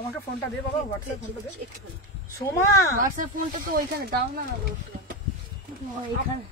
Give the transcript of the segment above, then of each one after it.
আমাকে ফোনটা দে বাবা, হোয়াটসঅ্যাপ ফোনটা দে সোমা। হোয়াটসঅ্যাপ ফোনটা তো ওইখানে দাও না, ওইখানে।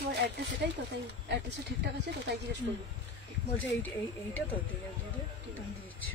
তোমার অ্যাড্রেস এটাই তো, তাই অ্যাড্রেসটা ঠিকঠাক আছে তো, তাই জিজ্ঞেস করবো। বলছে এইটা তো টান দিয়ে দিচ্ছি।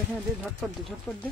এখানে দে, ঝটপট দে, ঝটপট দে।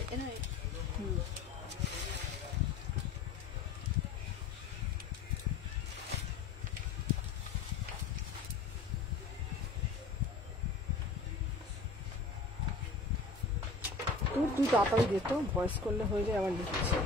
তুই তাড়াতাড়ি দে তো, ভয়েস করলে হয়ে যায়, আবার লিখছি।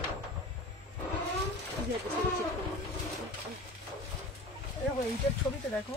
দেখো এইটার ছবিতে দেখো,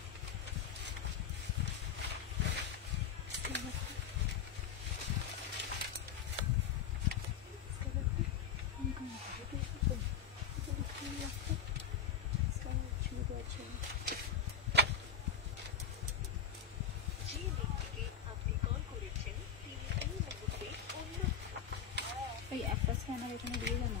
এই একটা স্ক্যানার এখানে দিয়ে জানো।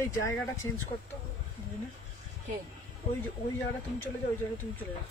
এই জায়গাটা চেঞ্জ করতে হবে, ওই জায়গাটা তুমি চলে যাও, ওই জায়গাটা তুমি চলে যাও।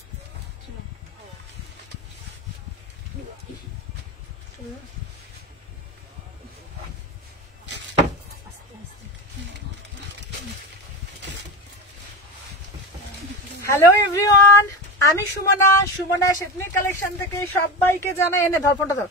হ্যালো এভরিওয়ান, আমি সুমনা এথনিক কালেকশন থেকে সবাইকে জানাই, এনে ধর ফোনটা ধর,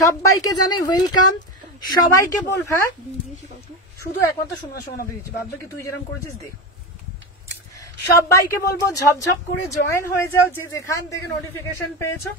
সবাইকে জানাই ওয়েলকাম। সবাইকে বল, হ্যাঁ শুধু একমাত্র সুমনা দিয়েছি, বাদ বাকি তুই যেরকম করেছিস দে। সবাইকে বলবো ঝপঝপ করে জয়েন হয়ে যাও, যে যেখান থেকে নোটিফিকেশন পেয়েছো।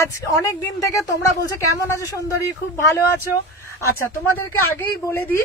আজ অনেক দিন থেকে তোমরা বলছো কেমন আছো সুন্দরী, খুব ভালো আছো। আচ্ছা, তোমাদেরকে আগেই বলে দিই,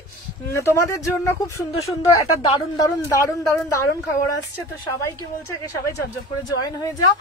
তোমাদের জন্য খুব সুন্দর সুন্দর একটা দারুণ খবর আসছে। তো সবাইকে বলছে আগে সবাই ঝপঝপ করে জয়েন হয়ে যাও।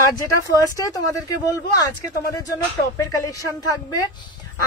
আর যেটা ফার্স্টে তোমাদেরকে বলবো, আজকে তোমাদের জন্য টপের কালেকশন থাকবে,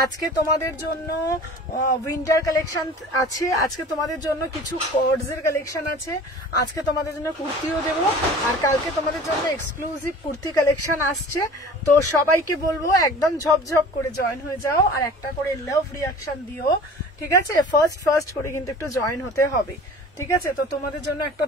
আজকে তোমাদের জন্য উইন্টার কালেকশন আছে, আজকে তোমাদের জন্য কিছু কর্ডসের কালেকশন আছে, আজকে তোমাদের জন্য কুর্তিও দেবো, আর কালকে তোমাদের জন্য এক্সক্লুসিভ কুর্তি কালেকশন আসছে। তো সবাইকে বলবো একদম ঝপঝপ করে জয়েন হয়ে যাও, আর একটা করে লাভ রিয়াকশন দিও, ঠিক আছে? ফার্স্ট করে কিন্তু একটু জয়েন হতে হবে, ঠিক আছে? তো তোমাদের জন্য একটা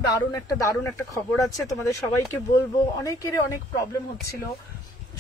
দারুণ একটা খবর আছে, তোমাদের সবাইকে বলবো। অনেকেরই অনেক প্রবলেম হচ্ছিল,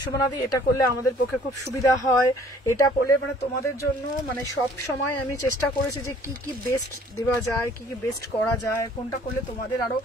সুমনাদি এটা করলে আমাদের পক্ষে খুব সুবিধা হয়, এটা করলে মানে তোমাদের জন্য মানে সব সময় আমি চেষ্টা করেছি যে কি বেস্ট দেওয়া যায়, কি বেস্ট করা যায়, কোনটা করলে তোমাদের আরো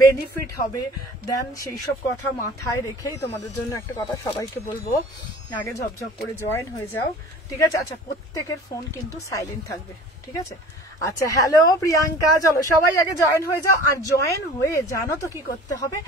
বেনিফিট হবে। দেন সেই সব কথা মাথায় রেখেই তোমাদের জন্য একটা কথা সবাইকে বলবো, আগে ঝপঝপ করে জয়েন হয়ে যাও, ঠিক আছে? আচ্ছা, প্রত্যেকের ফোন কিন্তু সাইলেন্ট থাকবে, ঠিক আছে? আচ্ছা, হ্যালো প্রিয়াঙ্কা, চলো সবাই আগে জয়েন হয়ে যাও। আর জয়েন হয়ে জানো তো কি করতে হবে,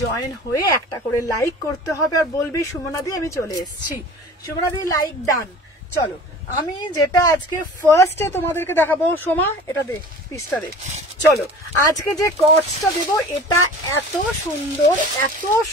জয়েন হয়ে একটা করে লাইক করতে হবে, আর বলবি সুমনাদি আমি চলে এসেছি, সুমনাদি লাইক ডান। চলো, আমি যেটা আজকে ফার্স্টে তোমাদেরকে দেখাবো, সোমা এটা দে, পিসটা দে। চলো, আজকে যে কর্ডসটা দেবো, এটা এত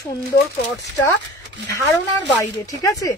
সুন্দর কর্ডসটা, ধারণার বাইরে, ঠিক আছে?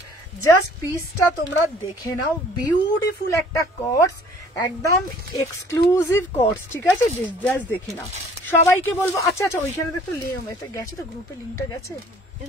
জাস্ট পিসটা তোমরা দেখে নাও, বিউটিফুল একটা কর্ডস, একদম এক্সক্লুসিভ কোর্স, ঠিক আছে? জাস্ট দেখে নাও, সবাইকে বলবো। আচ্ছা আচ্ছা, ওইখানে তো একটু এটা গেছে তো, গ্রুপে লিঙ্কটা গেছে,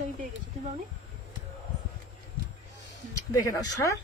আমি পেয়ে গেছি, তুমি পাওনি? দেখে নাও। হ্যাঁ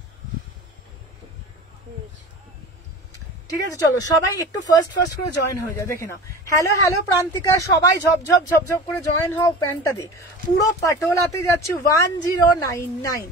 ঠিক আছে, চলো সবাই একটু ফার্স্ট করে জয়েন হয়ে যায়, দেখে নাও। হ্যালো হ্যালো প্রান্তিকা, সবাই ঝপঝপ ঝপঝপ করে জয়েন হও। প্যান্টটা দিয়ে পুরো পাটোলাতে যাচ্ছে 1099,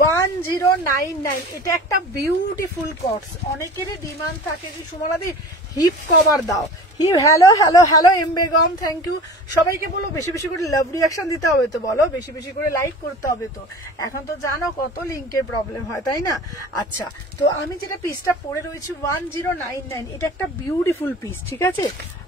1099। এটা একটা বিউটিফুল কটস। অনেকেরই ডিমান্ড থাকে যে সুমনাদি হিপ কভার দাও, hip. Hello hello hello M Begum, thank you. সবাইকে বলো বেশি বেশি করে লাভ রিয়াকশন দিতে হবে তো, বলো বেশি বেশি করে লাইক করতে হবে তো। এখন তো জানো কত লিঙ্কের প্রবলেম হয়, তাই না? আচ্ছা, তো আমি যেটা পিসটা পরে রয়েছি 1099, এটা একটা বিউটিফুল পিস, ঠিক আছে?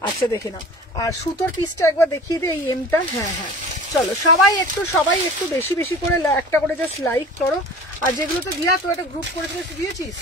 আচ্ছা দেখে নাও। আর সুতোর পিসটা একবার দেখিয়ে দিই, এই এমটা। হ্যাঁ হ্যাঁ, চলো সবাই একটু বেশি বেশি করে একটা করে জাস্ট লাইক করো। আর যেগুলোতে দিয়া তো একটা গ্রুপ করে দিয়েছিস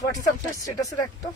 হোয়াটসঅ্যাপটা স্ট্যাটাসে রাখতো।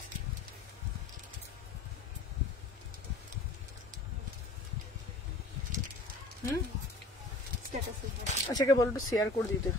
আচ্ছা, কে বলবো শেয়ার করে দিতে,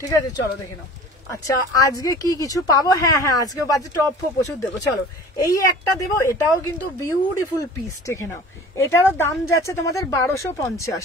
ঠিক আছে? চলো দেখে নাও। আচ্ছা, আজকে কি কিছু পাবো? হ্যাঁ হ্যাঁ, আজকে বাজে টপ প্রচুর দেবো। চলো এই একটা দেবো, এটাও কিন্তু বিউটিফুল পিস, দেখে নাও। এটারও দাম যাচ্ছে তোমাদের 1250।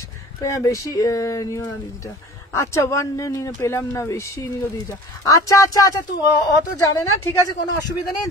বেশি নিও না দিদিটা। আচ্ছা, ওয়ান নিয়ে পেলাম না, বেশি নিও দিদিটা। আচ্ছা আচ্ছা আচ্ছা, তুই অত জানে না, ঠিক আছে, কোনো অসুবিধা নেই।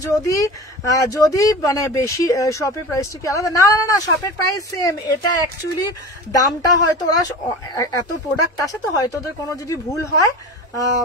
যদি মানে বেশি শপের প্রাইসটা কি আলাদা? না না না, শপের প্রাইস সেম। এটা অ্যাকচুয়ালি দামটা হয়তো ওরা এত প্রোডাক্ট আসে তো, হয়তো ওদের কোনো যদি ভুল হয়,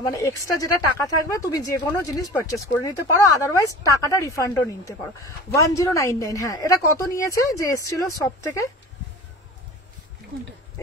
মানে এক্সট্রা যেটা টাকা থাকবে তুমি যে কোনো জিনিস পারচেস করে নিতে পারো, আদারওয়াইজ টাকাটা রিফান্ডও নিতে পারো। 1099। হ্যাঁ, এটা কত নিয়েছে যে এসছিল সব থেকে?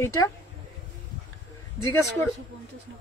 এইটা জিজ্ঞেস কর।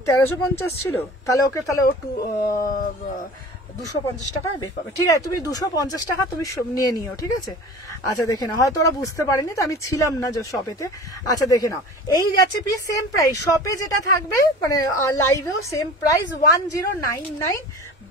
1350 ছিল, তাহলে ওকে, তাহলে ও 250 টাকায় বের পাবে। ঠিক আছে, তুমি 250 টাকা তুমি নিয়ে নিও, ঠিক আছে? আচ্ছা দেখে নাও, হয়তো ওরা বুঝতে পারেনি, তো আমি ছিলাম না যে শপেতে। আচ্ছা দেখে নাও, এই যাচ্ছে পিস সেম প্রাইস, শপে যেটা থাকবে মানে লাইভেও সেম প্রাইস 1099।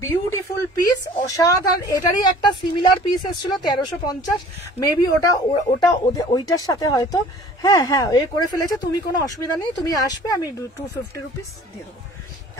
বিউটিফুল পিস, অসাধারণ। এটারই একটা সিমিলার পিস এসেছিল 1350, মেবি ওটা ওইটার সাথে হয়তো। হ্যাঁ হ্যাঁ, এ করে ফেলেছে, তুমি কোনো অসুবিধা নেই, তুমি আসবে, আমি 250 রুপিস দিয়ে দেবো।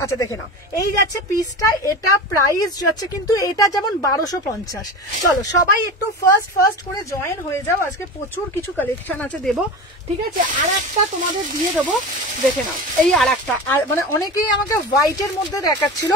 আচ্ছা দেখে নাও, এই যাচ্ছে পিসটা, এটা প্রাইস যাচ্ছে কিন্তু এটা যেমন 1250। চলো সবাই একটু ফার্স্ট করে জয়েন হয়ে যাও, আজকে প্রচুর কিছু কালেকশন আছে দেবো, ঠিক আছে? আর একটা তোমাদের দিয়ে দেবো, দেখে নাও। এই আর একটা, মানে অনেকেই আমাকে হোয়াইটের মধ্যে দেখাচ্ছিল,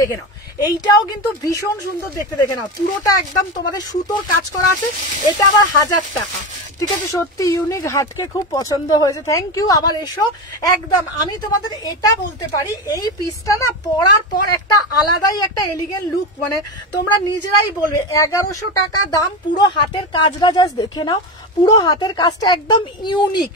দেখে নাও। এইটাও কিন্তু ভীষণ সুন্দর দেখতে, দেখে নাও। পুরোটা একদম তোমাদের সুতোর কাজ করা আছে, এটা আবার 1000 টাকা, ঠিক আছে? সত্যি ইউনিক, হাটকে খুব পছন্দ হয়েছে, থ্যাংক ইউ। আবার এসো একদম। আমি তোমাদের এটা বলতে পারি, এই পিসটা না পরার পর একটা আলাদাই একটা এলিগেন্ট লুক, মানে তোমরা নিজেরাই বলবে। 1100 টাকা দাম, পুরো হাতের কাজটা জাস্ট দেখে নাও, পুরো হাতের কাজটা একদম ইউনিক,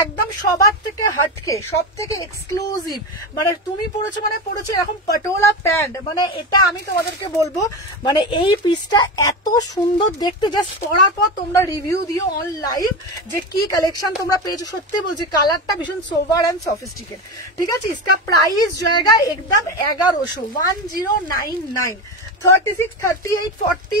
একদম সবার থেকে হটকে, সব থেকে এক্সক্লুসিভ। মানে তুমি পড়েছো মানে পড়েছো এরকম পটোলা প্যান্ট, মানে এটা আমি তোমাদেরকে বলবো, মানে এই পিসটা এত সুন্দর দেখতে, জাস্ট পরার পর তোমরা রিভিউ দিও অন লাইভ যে কি কালেকশন তোমরা পেয়েছো। সত্যি বলছি, কালারটা ভীষণ সোভার অ্যান্ড সফিস্টিকেট, ঠিক আছে? इसका প্রাইস জায়গা একদম 1100, 1099, 36, 38, 40,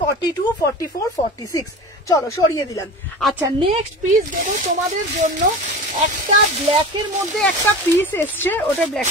42, 44, 46। চলো সরিয়ে দিলাম। আচ্ছা, নেক্সট পিস দেবো তোমাদের জন্য, একটা ব্ল্যাকের মধ্যে একটা পিস এসছে, ওটা ব্ল্যাক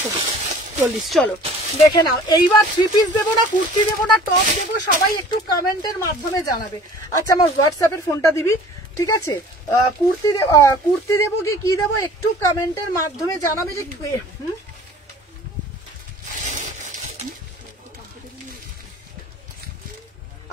40। চলো দেখে নাও। এইবার 3 পিস দেবো না, কুর্তি দেবো না, টপ দেবো, সবাই একটু কমেন্টের মাধ্যমে জানাবে। আচ্ছা, আমার হোয়াটসঅ্যাপের ফোনটা দিবি, ঠিক আছে? কুর্তি দেবো কি দেবো, একটু কমেন্টের মাধ্যমে জানাবে যে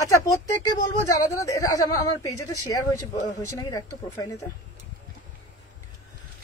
আচ্ছা, প্রত্যেককে বলবো যারা যারা। আচ্ছা, আমার পেজেতে শেয়ার হয়েছে নাকি দেখতো, প্রোফাইলেতে,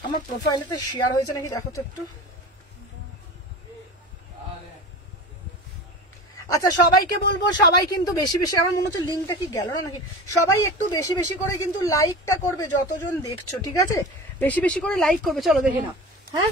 আমার প্রোফাইলেতে শেয়ার হয়েছে নাকি দেখো তো একটু। আচ্ছা, সবাইকে বলবো, সবাই কিন্তু বেশি বেশি, আমার মনে হচ্ছে লিঙ্কটা কি গেল না নাকি, সবাই একটু বেশি বেশি করে কিন্তু লাইকটা করবে, যতজন দেখছো, ঠিক আছে? বেশি বেশি করে লাইক করবে। চলো দেখে নাও। হ্যাঁ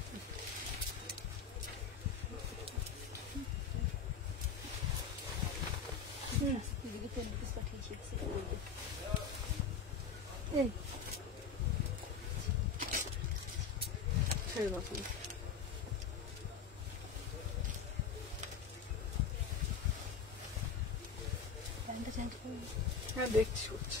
হ্যাঁ, দেখছি হচ্ছে।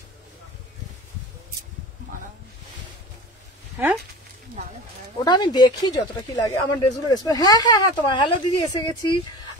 হ্যাঁ, ওটা আমি দেখি যতটা কি লাগে আমার ড্রেসগুলো রেসপন্স। হ্যাঁ হ্যাঁ হ্যাঁ তোমার হ্যালো দিদি এসে গেছি।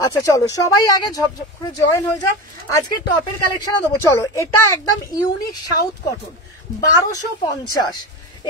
আচ্ছা চলো সবাই আগে ঝপঝপ করে জয়েন হয়ে যাও। আজকে টপের কালেকশন দেবো। চলো এটা একদম ইউনিক সাউথ কটন 1250,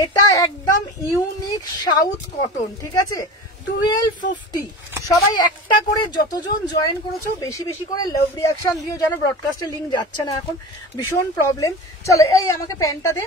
এটা একদম ইউনিক সাউথ কটন, ঠিক আছে 1250। সবাই একটা করে যতজন জয়েন করেছো বেশি বেশি করে লাভ রিয়াকশন দিও, যেন ব্রডকাস্টের লিঙ্ক যাচ্ছে না এখন, ভীষণ প্রবলেম। চলো এই আমাকে প্যান্টটা দে,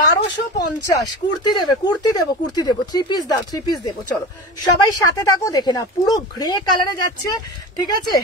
1250। কুর্তি দেবে, কুর্তি দেবো, কুর্তি দেবো, 3 পিস দাও, 3 পিস দেবো। চলো সবাই সাথে থাকো, দেখে না পুরো গ্রে কালারে যাচ্ছে, ঠিক আছে।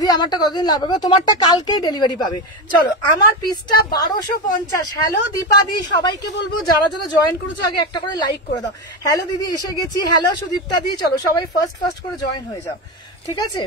দি আমারটা কতদিন লাগবে? তোমারটা কালকেই ডেলিভারি পাবে। চলো আমার পিসটা 1250। হ্যালো দীপা দি, সবাইকে বলবো যারা যারা জয়েন করেছো আগে একটা করে লাইক করে দাও। হ্যালো দিদি এসে গেছি, হ্যালো সুদীপ্তা দি। চলো সবাই ফার্স্ট করে জয়েন হয়ে যাও, ঠিক আছে।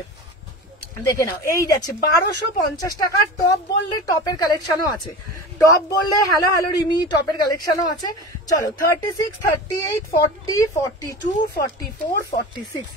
দেখে নাও এই যাচ্ছে 1250 টাকার টপ। বললে টপের কালেকশনও আছে, টপ বললে হ্যালো হ্যালো রিমি টপের কালেকশনও আছে। চলো 36, 38, 40, 42, 44, 46,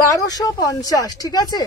1250, ঠিক আছে।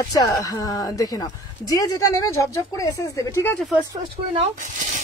আচ্ছা হ্যাঁ দেখে নাও, যে যেটা নেবে ঝপঝপ করে এসএস দেবে, ঠিক আছে। ফার্স্ট করে নাও।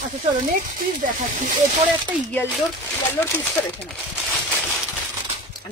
আচ্ছা চলো নেক্সট পিস দেখাচ্ছি। এরপরে একটা ইয়েলোর পিসটা দেখে নাও।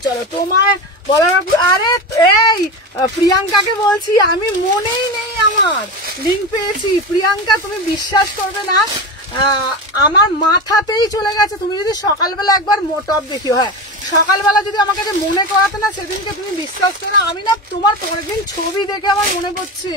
চলো তোমার বলার, আরে এই প্রিয়াঙ্কাকে বলছি, আমি মনেই নেই আমার লিঙ্ক পেয়েছি। প্রিয়াঙ্কা তুমি বিশ্বাস করবে না, আমার মাথাতেই চলে গেছে। তুমি যদি সকালবেলা একবার টপ দেখিও, হ্যাঁ সকালবেলা যদি আমাকে যে মনে করাতে না সেদিনকে, তুমি বিশ্বাস করো আমি না তোমার পরের ছবি দেখে আমার মনে পড়ছে,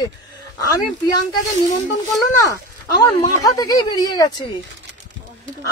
আমি প্রিয়াঙ্কাকে নিমন্ত্রণ করলো না, আমার মাথা থেকেই বেরিয়ে গেছে।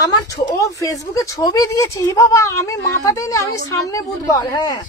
আমার ও ফেসবুকে ছবি দিয়েছি বাবা, আমি মাথাতেই নেই, আমি সামনে বুধবার, হ্যাঁ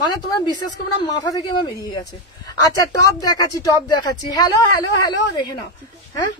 মানে তোমার বিশ্বাস করবে না, মাথা থেকে আমার বেরিয়ে গেছে। আচ্ছা টপ দেখাচ্ছি, টপ দেখাচ্ছি। হ্যালো হ্যালো হ্যালো দেখে নাও। হ্যাঁ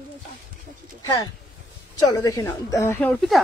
হ্যাঁ চলো দেখে নাও। হ্যাঁ অর্পিতা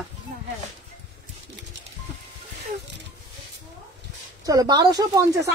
চলো 1250।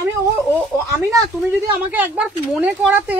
আমি না, তুমি যদি আমাকে একবার মনে করাতে,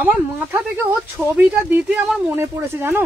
আমার মাথা থেকে ওর ছবিটা দিতে আমার মনে পড়েছে জানো।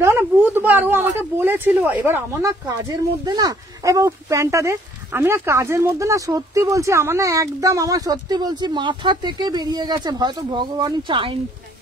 না বুধবার ও আমাকে বলেছিল। এবার আমার না কাজের মধ্যে না, এবার প্যান্টটা দে, আমি না কাজের মধ্যে না সত্যি বলছি, আমার না একদম, আমার সত্যি বলছি মাথা থেকে বেরিয়ে গেছে। হয়তো ভগবানই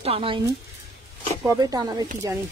টানায়নি, কবে টানাবে কি জানি।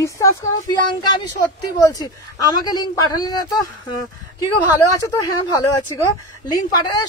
বিশ্বাস করো প্রিয়াঙ্কা আমি সত্যি বলছি, আমাকে লিঙ্ক পাঠালি না তো। কি গো ভালো আছো তো? হ্যাঁ ভালো আছি গো। লিঙ্ক পাঠালে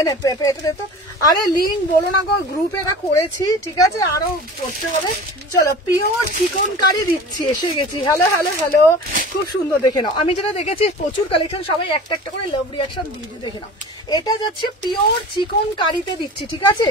এনে পেটে দে তো। আরে লিঙ্ক বলো না গো, গ্রুপে এটা করেছি, ঠিক আছে আরো করতে হবে। চলো পিওর চিকন কারি দিচ্ছি, এসে গেছি। হ্যালো হ্যালো হ্যালো, খুব সুন্দর দেখে নাও। আমি যেটা দেখেছি প্রচুর কালেকশন, সবাই একটা একটা করে লাভ রিয়াকশন দিয়ে দেখে নাও। এটা যাচ্ছে পিওর চিকন কারিতে দিচ্ছি, ঠিক আছে।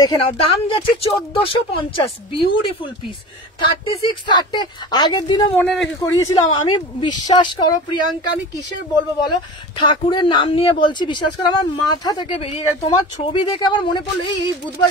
দেখে নাও দাম যাচ্ছে 1450। Beautiful piece 36, 30। আগের দিনও মনে রেখে করিয়েছিলাম আমি। বিশ্বাস করো প্রিয়াঙ্কা, আমি কিসের বলবো বলো, ঠাকুরের নাম নিয়ে বলছি, বিশ্বাস করো আমার মাথা থেকে বেরিয়ে গেছে। তোমার ছবি দেখে আমার মনে পড়লো, এই বুধবার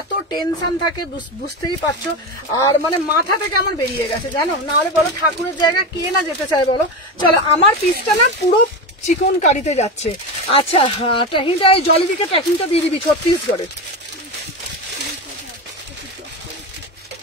এত টেনশন থাকে বুঝতেই পারছো, আর মানে মাথা থেকে আমার বেরিয়ে গেছে জানো। নাহলে বলো ঠাকুরের জায়গা কে না যেতে চায় বলো। চলো আমার পিসটা না পুরো চিকন কারিতে যাচ্ছে। আচ্ছা হ্যাঁ ট্যাকিংটা, এই জলি দিকে ট্যাকিংটা দিয়ে দিবি 36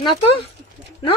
না তো না।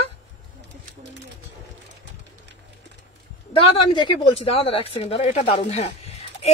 দাঁড়া আমি দেখে বলছি, দাঁড়া 1 সেকেন্ড দাঁড়া। এটা দারুণ, হ্যাঁ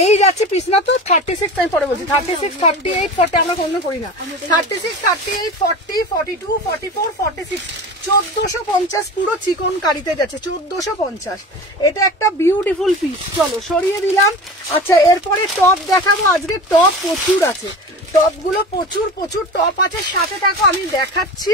এই যাচ্ছে পিস না তো 36। আমি পরে বলছি 36, 38, 40 আমরা কোনো করি না। 36, 38, 40, 42, 44, 46, 1450 পুরো চিকন কারিতে যাচ্ছে 1450। এটা একটা বিউটিফুল পিস। চলো সরিয়ে দিলাম। আচ্ছা এরপরে টপ দেখাবো। আজকে টপ প্রচুর আছে, টপগুলো প্রচুর টপ আছে, সাথে থাকো আমি দেখাচ্ছি,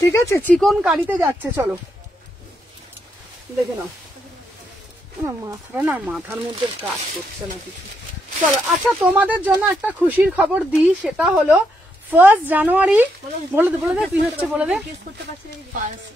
ঠিক আছে। চিকন কারিতে যাচ্ছে, চলো দেখে নাও। মাথার মধ্যে কাজ করছে না কিছু। চলো আচ্ছা তোমাদের জন্য একটা খুশির খবর দিই, সেটা হলো 1 জানুয়ারি। বলে দে কি হচ্ছে, বলে দে।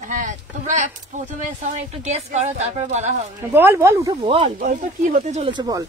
হ্যাঁ তোমরা প্রথমে সবাই একটু গেস করো, তারপর বলা হবে। বল উঠে বল তো কি হতে চলেছে, বল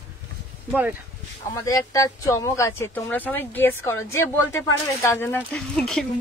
এটা। আমাদের একটা চমক আছে, তোমরা সবাই গেস করো, যে বলতে পারবে তার জন্য একটা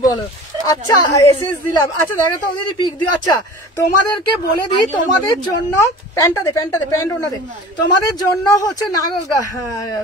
বলো। আচ্ছা এসএস দিলাম। আচ্ছা দেখো তো ওদেরই পিক দিও। আচ্ছা তোমাদেরকে বলে দিই, তোমাদের জন্য প্যান্টটা দে, প্যান্ট ওনা দে। তোমাদের জন্য হচ্ছে না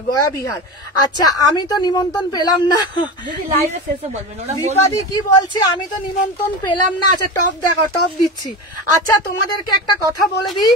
গয়া বিহার। আচ্ছা আমি তো নিমন্ত্রণ পেলাম না, দীপাদি কি বলছে, আমি তো নিমন্ত্রণ পেলাম না। আচ্ছা টপ দেখো, টপ দিচ্ছি। আচ্ছা তোমাদেরকে একটা কথা বলে দিই,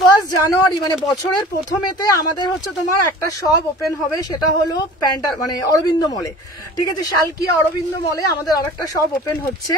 1 জানুয়ারি মানে বছরের প্রথমেতে আমাদের হচ্ছে তোমার একটা শপ ওপেন হবে, সেটা হলো প্যান্টার মানে অরবিন্দ মলে, ঠিক আছে। শালকিয়া অরবিন্দ মলে আমাদের আরেকটা শপ ওপেন হচ্ছে,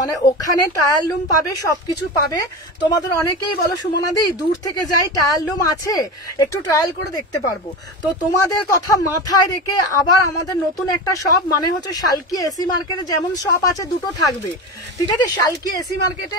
মানে ওখানে ট্রায়াল রুম পাবে, সবকিছু পাবে। তোমাদের অনেকেই বলো সুমনাদি দূর থেকে যাই, ট্রায়াল রুম আছে, একটু ট্রায়াল করে দেখতে পারবো। তো তোমাদের কথা মাথায় রেখে আবার আমাদের নতুন একটা শপ, মানে হচ্ছে শালকিয়া এসি মার্কেটে যেমন শপ আছে দুটো থাকবে, ঠিক আছে। শালকিয়া এসি মার্কেটে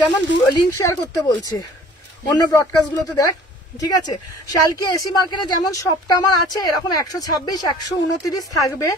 যেমন লিঙ্ক শেয়ার করতে বলছে অন্য ব্রডকাস্ট গুলোতে, দেখ, ঠিক আছে। শালকিয়া এসি মার্কেটে যেমন শপটা আমার আছে, এরকম 126, 129 থাকবে,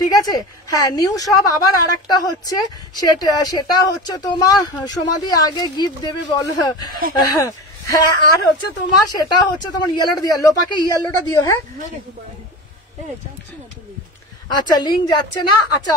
ঠিক আছে। হ্যাঁ, নিউ শপ আবার আর একটা হচ্ছে, সেটা হচ্ছে তোমার সমাধি আগে গিফট দেবে বল। হ্যাঁ, আর হচ্ছে তোমার সেটা হচ্ছে তোমার ইয়েলোটা দিও, লোপাকে ইয়েলোটা দিও। হ্যাঁ, আচ্ছা, লিঙ্ক যাচ্ছে না। আচ্ছা,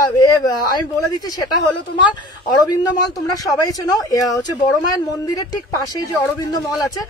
আমি বলে দিচ্ছি, সেটা হলো তোমার অরবিন্দ মল, তোমরা সবাই চেনো, হচ্ছে বড় মায়ের মন্দিরের ঠিক পাশেই যে অরবিন্দ মল আছে,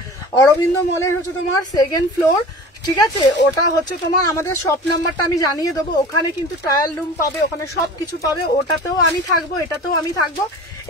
অরবিন্দ মলের হচ্ছে তোমার 2nd ফ্লোর, ঠিক আছে। ওটা হচ্ছে তোমার আমাদের শপ নাম্বারটা আমি জানিয়ে দেবো, ওখানে কিন্তু ট্রায়াল রুম পাবে, ওখানে সবকিছু পাবে। ওটাতেও আমি থাকবো, এটাতেও আমি থাকবো।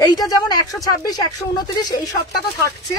এইটা যেমন 126, 129 এই শপটা তো থাকছে,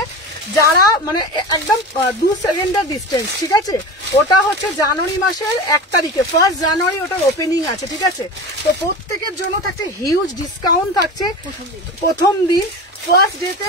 যারা মানে একদম 2 সেকেন্ডের ডিস্টেন্স, ঠিক আছে। ওটা হচ্ছে জানুয়ারি মাসের 1 তারিখে, 1 জানুয়ারি ওটার ওপেনিং আছে, ঠিক আছে। তো প্রত্যেকের জন্য থাকছে হিউজ ডিসকাউন্ট থাকছে প্রথম দিন, ফার্স্ট ডেতে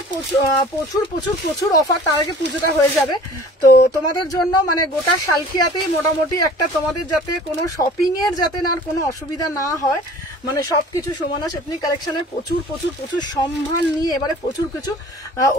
প্রচুর প্রচুর প্রচুর অফার, তার আগে পুজোটা হয়ে যাবে। তো তোমাদের জন্য মানে গোটা শালকিয়াতেই মোটামুটি একটা, তোমাদের যাতে কোনো শপিং এর যাতে না কোনো অসুবিধা না হয়, মানে সবকিছু সুমনা এথনিক কালেকশনের প্রচুর প্রচুর প্রচুর সম্মান নিয়ে এবারে প্রচুর কিছু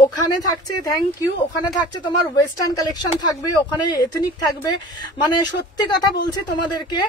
ওখানে থাকছে। Thank you. ওখানে থাকছে তোমার ওয়েস্টার্ন কালেকশন থাকবে, ওখানে এথনিক থাকবে। মানে সত্যি কথা বলছি তোমাদেরকে,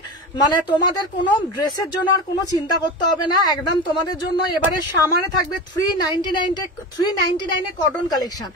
মানে তোমাদের কোনো ড্রেসের জন্য আর কোনো চিন্তা করতে হবে না, একদম তোমাদের জন্য এবারে সামানে থাকবে 399 কটন কালেকশন।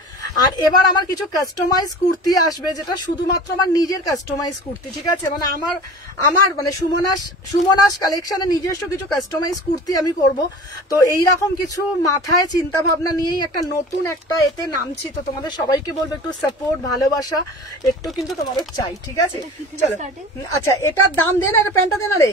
আর এবার আমার কিছু কাস্টমাইজ কুর্তি আসবে, যেটা শুধুমাত্র আমার নিজের কাস্টমাইজ কুর্তি, ঠিক আছে। মানে আমার মানে সুমনাস কালেকশনে নিজস্ব কিছু কাস্টমাইজ কুর্তি আমি করব। তো এইরকম কিছু মাথায় চিন্তা ভাবনা নিয়েই একটা নতুন একটা এতে নামছি। তো তোমাদের সবাইকে বলবো একটু সাপোর্ট, ভালোবাসা একটু কিন্তু তোমাদের চাই, ঠিক আছে। চলো, আচ্ছা, এটার দাম দেন, এটা প্যান্টটা দেন রে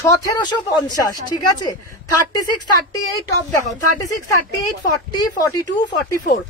1750, ঠিক আছে। 36, 38 টপ দেখো, 36, 38, 40, 42, 44,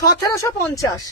1750।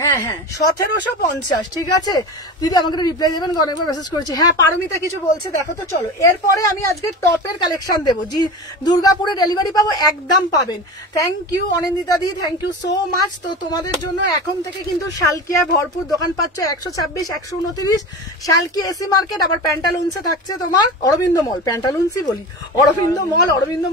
হ্যাঁ হ্যাঁ, 1750, ঠিক আছে। দিদি আমাকে রিপ্লাই দেবেন, অনেকবার মেসেজ করেছি। হ্যাঁ, পারমিতা কিছু বলছে, দেখো তো। চলো, এরপরে আমি আজকে টপের কালেকশন দেবো, জি দুর্গাপুরে ডেলিভারি পাবো, একদম পাবেন। Thank you Anindita di, thank you so much. তো তোমাদের জন্য এখন থেকে কিন্তু শালকিয়া ভরপুর দোকান পাচ্ছ, 126, 129 শালকিয়া এসি মার্কেট। আবার প্যান্টালুন্সে থাকছে তোমার অরবিন্দ মল, প্যান্টালুন্সই বলি, অরবিন্দ মল, অরবিন্দ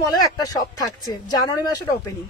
মলেও একটা শপ থাকছে, জানুয়ারি মাসের ওপেনিং।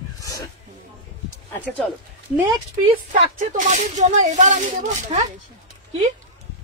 আচ্ছা চলো, নেক্সট পিস থাকছে তোমাদের জন্য, এবার আমি দেবো। হ্যাঁ, কি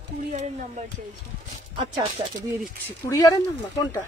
কুরিয়ারের নাম্বার চাইছে? আচ্ছা আচ্ছা আচ্ছা, দিয়ে দিচ্ছি। কুরিয়ারের নাম্বার কোনটা?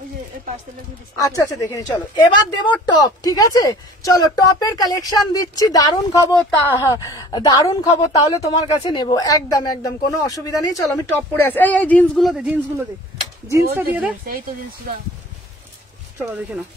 ওই যে পার্সেলের। আচ্ছা আচ্ছা, দেখে নি। চলো, এবার দেবো টপ, ঠিক আছে। চলো, টপের কালেকশন দিচ্ছি, দারুণ খবর, দারুণ খবর। তাহলে তোমার কাছে নেবো, একদম একদম কোনো অসুবিধা নেই। চলো, আমি টপ পরে আসি। এই জিন্স গুলো দে, জিন্স গুলো দে, জিন্সটা দিয়ে দে। চলো দেখে নাও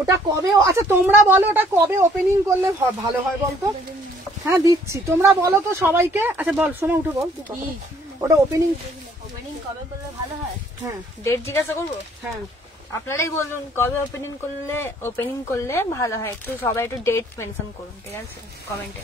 ওটা কবে। আচ্ছা, তোমরা বলো ওটা কবে ওপেনিং করলে ভালো হয় বলতো। হ্যাঁ, দিচ্ছি, তোমরা বলো তো সবাইকে। আচ্ছা বল, সময় উঠে বল ওটা ওপেনিং কবে করলে ভালো হয়। হ্যাঁ, ডেট জিজ্ঞাসা করবো? হ্যাঁ, আপনারাই বলুন কবে ওপেনিং করলে ভালো হয়। একটু সবাই একটু ডেট মেনশন করুন, ঠিক আছে, কমেন্টে।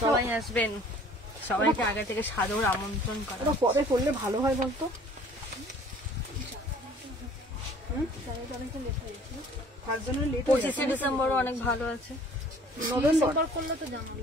সবাই আসবেন, সবাইকে আগে থেকে সাদর আমন্ত্রণ করা। কবে করলে ভালো হয় বলতো। 25 ডিসেম্বরও অনেক ভালো আছে। নভেম্বর করলে তো জানুয়ারি,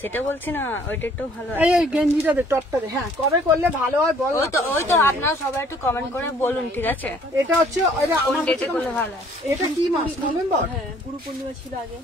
সেটা বলছি না, ওই ডেটটাও ভালো আছে। এই গেঞ্জিটা দে, টপটা দে। হ্যাঁ, কবে করলে ভালো হয় বল। ওই তো আপনারা সবাই একটু কমেন্ট করে বলুন, ঠিক আছে। এটা হচ্ছে কোন ডেটে করলে ভালো হয়। এটা কি মাস? নভেম্বর। হ্যাঁ, গুরু পূর্ণিমা ছিল আগে,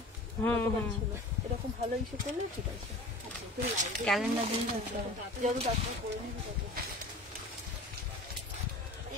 ছিল এরকম ভালো ইস্যু করলে ঠিক আছে। ক্যালেন্ডার দিন যত তাড়াতাড়ি করে নিবি তত।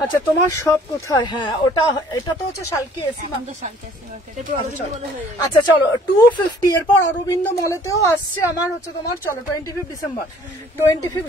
আচ্ছা, তোমার সব কোথায়? হ্যাঁ, ওটা এটা তো হচ্ছে শালকিয়া এসি। আচ্ছা চলো, 250। এরপর অরবিন্দ মলেতেও আসছে আমার হচ্ছে তোমার। চলো, 25 ডিসেম্বর, 25।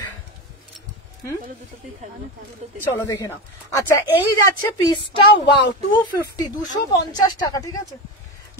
চলো দেখে নাও। আচ্ছা, এই যাচ্ছে পিসটা, ওয়াও, 250, 250 টাকা, ঠিক আছে,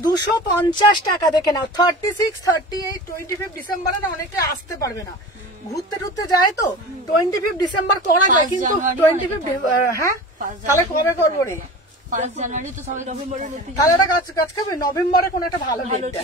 250 টাকা। দেখে নাও, 36, 38, 25 ডিসেম্বরে না অনেকে আসতে পারবে না, ঘুরতে টুরতে যায়, তো 25 ডিসেম্বর করা যায়, কিন্তু 25। হ্যাঁ, তাহলে কবে করবো রে? 5 জানুয়ারি তো সবাই নভেম্বরের মধ্যে তাহলে একটা কাজ করবে, নভেম্বরে কোনো একটা ভালো ডেট,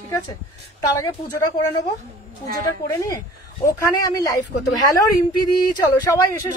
ঠিক আছে? তার আগে পুজোটা করে নেবো, পুজোটা করে নিয়ে ওখানে আমি লাইভ করতে হবে। হ্যালো রিম্পি দি, চলো সবাই এসে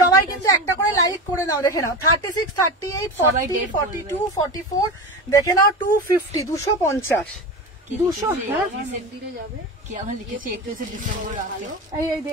সবাই কিন্তু একটা করে লাইভ করে নাও, দেখে নাও 36, 38, 40, 42, 44, দেখে নাও 250, 250, 200, হ্যাঁ যাবে কি আমার লিখেছি 31 ডিসেম্বর আলো এই দে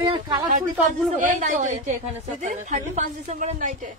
এই কালারফুল টপগুলো এখানে 31 ডিসেম্বরের নাইটে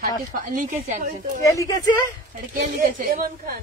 35 লিখেছে একজন, কে লিখেছে? এটা কে লিখেছে? এমন খান।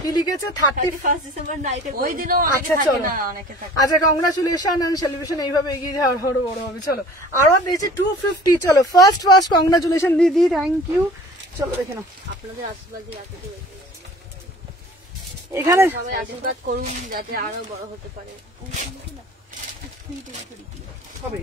কি লিখেছে? 31 ডিসেম্বর নাইটে ওই দিনও অনেকে থাকে না, অনেকে থাকে। আচ্ছা কংগ্রাচুলেশন এন্ড সেলিব্রেশন এইভাবে এগিয়ে যাওয়ার আরো বড় হবে। চলো আরো দিয়েছে 250, চলো ফার্স্ট কংগ্রাচুলেশন দিদি, থ্যাংক ইউ। চলো দেখে নাও, আপনাদের আশীর্বাদই আছে, এখানে সবাই আশীর্বাদ করুন যাতে আরো বড় হতে পারে। হবে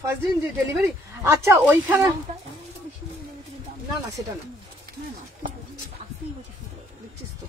ফার্স্ট দিন ডেলিভারি। আচ্ছা ওইখানে না সেটা না, দেখছিস তো,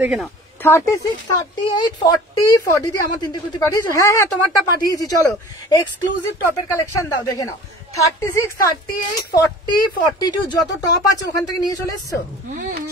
দেখে নাও 36, 38, 40, 40 দিয়ে আমার 3টে কুর্তি পাঠিয়েছো? হ্যাঁ তোমারটা পাঠিয়েছি। চলো এক্সক্লুসিভ টপের কালেকশন দাও, দেখে নাও 36, 38, 40, 42 যত টপ আছে ওখান থেকে নিয়ে চলে এসছো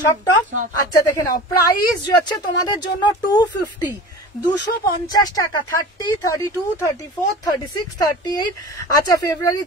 সব টপ। আচ্ছা দেখে নাও, প্রাইস যাচ্ছে তোমাদের জন্য 250, 250 টাকা, 30, 32, 34, 36, 38। আচ্ছা ফেব্রুয়ারি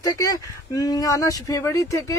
থেকে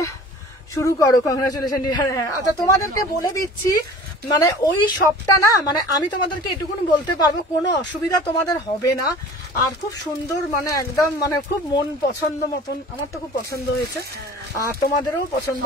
শুরু করো কংগ্রাচুলেশন। হ্যাঁ আচ্ছা তোমাদেরকে বলে দিচ্ছি, মানে ওই সবটা না, মানে আমি তোমাদেরকে এটুকুনি বলতে পারবো, কোনো অসুবিধা তোমাদের হবে না। আর খুব সুন্দর, মানে একদম মানে খুব মন পছন্দ মতন, আমার তো খুব পছন্দ হয়েছে, আর তোমাদেরও পছন্দ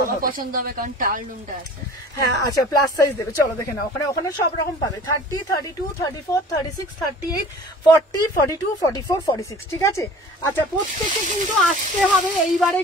হবে কারণ টাল রুমটা আছে। হ্যাঁ আচ্ছা প্লাস সাইজ দেবে, চলো দেখে নাও, ওখানে সব রকম পাবে, 30, 32, 34, 36, 38, 40, 42, 44, 46, ঠিক আছে? আচ্ছা প্রত্যেককে কিন্তু আসতে হবে এইবারে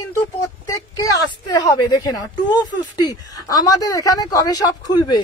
কিন্তু প্রত্যেককে আসতে হবে। দেখে নাও 250, আমাদের এখানে কবে সব খুলবে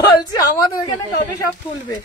বলছি, আমাদের এখানে কবে সব খুলবে।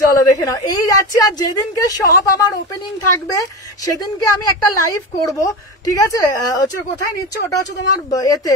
চলো দেখে নাও, এই যাচ্ছি। আর যেদিনকে সব আমার ওপেনিং থাকবে সেদিনকে আমি একটা লাইভ করব, ঠিক আছে? হচ্ছে কোথায় নিচ্ছ, ওটা হচ্ছে তোমার এতে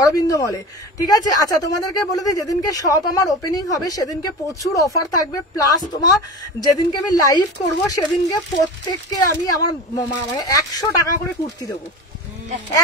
অরবিন্দ মলে, ঠিক আছে? আচ্ছা তোমাদেরকে বলে দিই, যেদিনকে সব আমার ওপেনিং হবে সেদিনকে প্রচুর অফার থাকবে, প্লাস তোমার যেদিনকে আমি লাইভ করব সেদিনকে প্রত্যেককে আমি আমার মানে 100 টাকা করে কুর্তি দেবো,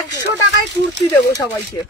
100 টাকায় কুর্তি দেবো সবাইকে,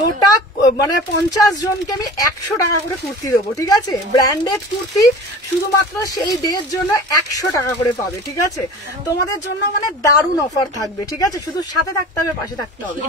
গোটা মানে 50 জনকে আমি 100 টাকা করে কুর্তি দেবো, ঠিক আছে? ব্র্যান্ডেড কুর্তি শুধুমাত্র সেই ডের জন্য 100 টাকা করে পাবে, ঠিক আছে? তোমাদের জন্য মানে দারুণ অফার থাকবে, ঠিক আছে? শুধু সাথে থাকতে হবে, পাশে থাকতে হবে।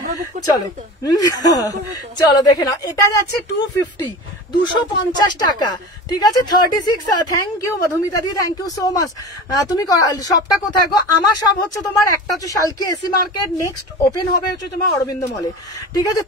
চলো দেখে নাও, এটা যাচ্ছে 250, 250 টাকা, ঠিক আছে? 36, thank you Madhumita di, thank you so much. তুমি সবটা কোথায় গো? আমার সব হচ্ছে তোমার, একটা হচ্ছে শালকি এসি মার্কেট, নেক্সট ওপেন হবে হচ্ছে তোমার অরবিন্দ মলে, ঠিক আছে?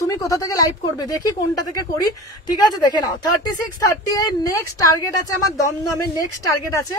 তুমি কোথা থেকে লাইভ করবে, দেখি কোনটা থেকে করি, ঠিক আছে? দেখে নাও 36, 38, নেক্সট টার্গেট আছে আমার দমদমে, নেক্সট টার্গেট আছে,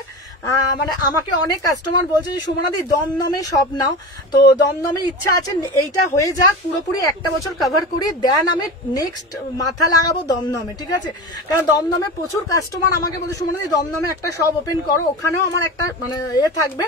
মানে আমাকে অনেক কাস্টমার বলছে যে সুমনাদি দমদমে সব নাও, তো দমদমে ইচ্ছা আছে এইটা হয়ে যাক, পুরোপুরি একটা বছর কভার করি, দেন আমি নেক্সট মাথা লাগাবো দমদমে, ঠিক আছে? কারণ দমদমে প্রচুর কাস্টমার আমাকে বলছে সুমনাদি দমদমে একটা সব ওপেন করো, ওখানেও আমার একটা মানে থাকবে,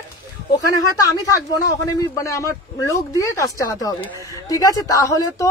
ওখানে হয়তো আমি থাকবো না, ওখানে আমি মানে আমার লোক দিয়ে কাজ চালাতে হবে, ঠিক আছে? তাহলে তো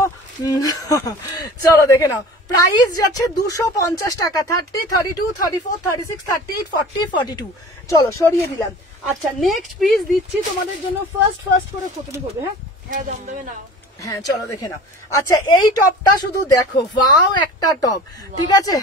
চলো দেখে নাও, প্রাইস যাচ্ছে 250 টাকা, 30, 32, 34, 36, 38, 40, 42। চলো সরিয়ে দিলাম। আচ্ছা নেক্সট পিস দিচ্ছি তোমাদের জন্য, ফার্স্ট করে খতম করবে। হ্যাঁ দমদমে নাও, হ্যাঁ চলো দেখে নাও। আচ্ছা এই টপটা শুধু দেখো, ওয়াও একটা টপ, ঠিক আছে?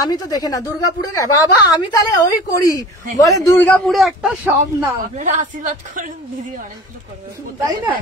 আমি তো দেখে না দুর্গাপুরে, বাবা আমি তাহলে ওই করি, বলে দুর্গাপুরে একটা সব না, আপনারা আশীর্বাদ করুন দিদি, অনেকগুলো করবে, তাই না?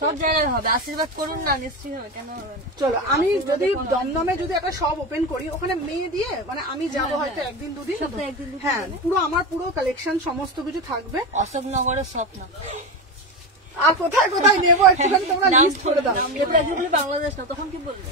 সব জায়গায় হবে, আশীর্বাদ করুন না, নিশ্চয়ই হবে, কেন হবে না? চলো আমি যদি দমদমে যদি একটা শপ ওপেন করি, ওখানে মেয়ে দিয়ে মানে আমি যাবো হয়তো একদিন দুদিন, হ্যাঁ পুরো আমার পুরো কালেকশন সমস্ত কিছু থাকবে। অশোকনগরের স্বপ্ন আর কোথায় কোথায় নেবো একটুখানি তোমরা লিস্ট করে দাও। বাংলাদেশ না, তখন কি বলবে?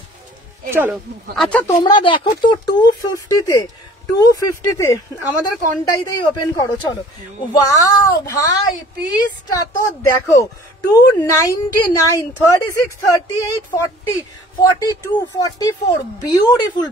চলো আচ্ছা তোমরা দেখো তো 250 তে আমাদের কন্টাইতেই ওপেন করো। চলো ওয়াও ভাই পিসটা তো দেখো, 299, 36, 38, 40, 42, 44, ब्यूटीफुल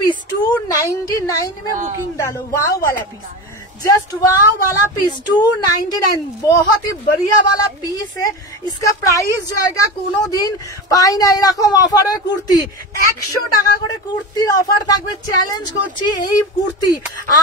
पीस 299 में बुकिंग डालो, वाव वाला पीस। जस्ट वाव वाला पीस 299 बहुत ही बढ़िया वाला पीस है। इसका प्राइस जाएगा কোনো দিন পাই না এরকম অফারের কুর্তি 100 টাকা করে কুর্তির অফার থাকবে। চ্যালেঞ্জ করছি এই কুর্তি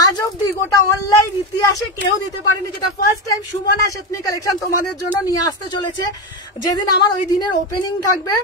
আজ অব্দি গোটা অনলাইন ইতিহাসে কেউ দিতে পারেনি, যেটা ফার্স্ট টাইম সুমনা শেতনি কালেকশন তোমাদের জন্য নিয়ে আসতে চলেছে। যেদিন আমার ওই দিনের ওপেনিং থাকবে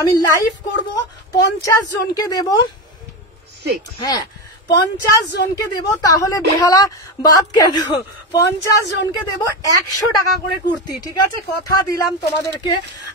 আমি লাইভ করব, 50 জনকে দেব, হ্যাঁ 50 জনকে দেব, তাহলে বেহালা বাদ কেন, 50 জনকে দেব 100 টাকা করে কুর্তি, ঠিক আছে? কথা দিলাম তোমাদেরকে,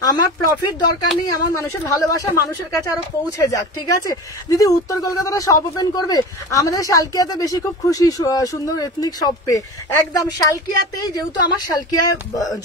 আমার প্রফিট দরকার নেই, আমার মানুষের ভালোবাসা মানুষের কাছে আরো পৌঁছে যাক, ঠিক আছে? দিদি উত্তর কলকাতাটা শপ ওপেন করবে, আমাদের শালকিয়াতে বেশি খুব খুশি সুন্দর এথনিক শপ পেয়ে, একদম শালকিয়াতেই, যেহেতু আমার শালকিয়ায়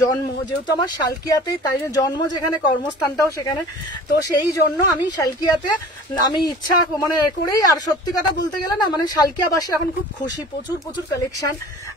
জন্ম, যেহেতু আমার শালকিয়াতেই, তাই জন্ম যেখানে কর্মস্থানটাও সেখানে, তো সেই জন্য আমি শালকিয়াতে আমি ইচ্ছা মানে করেই, আর সত্যি কথা বলতে গেলে না মানে শালকিয়াবাসী এখন খুব খুশি, প্রচুর প্রচুর কালেকশন,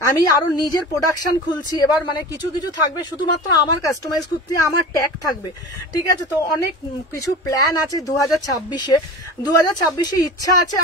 আমি আরো নিজের প্রোডাকশন খুলছি এবার, মানে কিছু কিছু থাকবে শুধুমাত্র আমার কাস্টমাইজ করতে, আমার ট্যাগ থাকবে, ঠিক আছে? তো অনেক কিছু প্ল্যান আছে 2026-এ ইচ্ছা আছে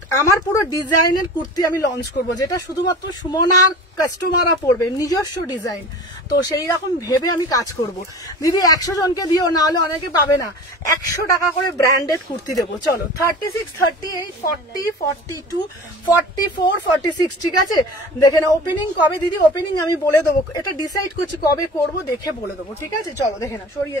আমার পুরো ডিজাইনের কুর্তি আমি লঞ্চ করব, যেটা শুধুমাত্র সুমনার কাস্টমাররা পড়বে, নিজস্ব ডিজাইন। তো সেই রকম ভেবে আমি কাজ করব। দিদি 100 জনকে দিও, না হলে অনেকে পাবে না, 100 টাকা করে ব্র্যান্ডেড কুর্তি দেবো। চলো 36, 38, 40, 42, 44, 46, ঠিক আছে? দেখে না ওপেনিং কবে দিদি, ওপেনিং আমি বলে দেবো, এটা ডিসাইড করছি কবে করব, দেখে বলে দেবো, ঠিক আছে? চলো দেখে না, সরিয়ে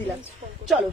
দিলাম। চলো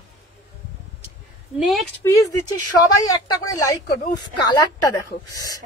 নেক্সট পিস দিচ্ছি, সবাই একটা করে লাইক করবে। উফ কালারটা দেখো,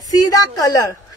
সিদা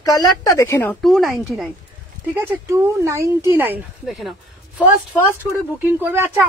কালারটা দেখে নাও, 299, ঠিক আছে? 299 দেখে নাও, ফার্স্ট করে বুকিং করবে। আচ্ছা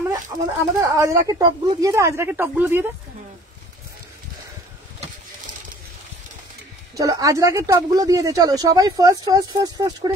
আমাদের আজরাকের টপগুলো দিয়ে দে, চলো আজরাকের টপগুলো দিয়ে দে। চলো সবাই ফার্স্ট করে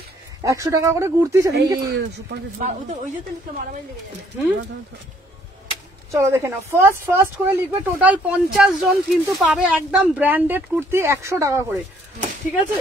100 টাকা করে কুর্তি সেদিনকে। চলো দেখে নাও, ফার্স্ট করে লিখবে, টোটাল 50 জন কিন্তু পাবে একদম ব্র্যান্ডেড কুর্তি 100 টাকা করে, ঠিক আছে?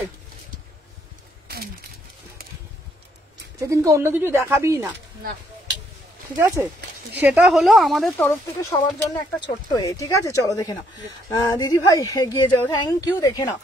সেদিনকে অন্য কিছু দেখাবি না, ঠিক আছে? সেটা হলো আমাদের তরফ থেকে সবার জন্য একটা ছোট্ট ঠিক আছে? চলো দেখে নাও দিদি ভাই, এগিয়ে যাও, থ্যাংক ইউ। দেখে নাও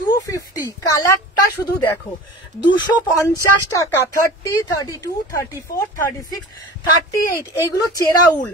250, কালারটা শুধু দেখো, 250 টাকা, 30, 32, 34, 36, 38, এইগুলো চেরা উল।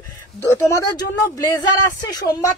তোমাদের জন্য ব্লেজার আসছে সোমবার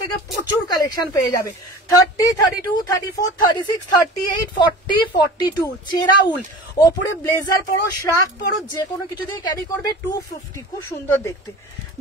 থেকে প্রচুর কালেকশন পেয়ে যাবে। 30, 32, 34, 36, 38, 40, 42 চেরা উল, ওপরে ব্লেজার পরো, শ্রাক পরো, যে কোনো কিছু দিয়ে ক্যারি করবে। 250, খুব সুন্দর দেখতে,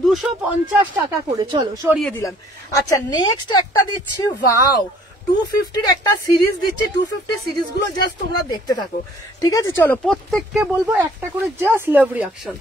250 টাকা করে। চলো সরিয়ে দিলাম। আচ্ছা নেক্সট একটা দিচ্ছি, ওয়াও 250-র একটা সিরিজ দিচ্ছি, 250 সিরিজ গুলো জাস্ট তোমরা দেখতে থাকো, ঠিক আছে? চলো প্রত্যেককে বলবো একটা করে জাস্ট লাভ রিয়াকশন।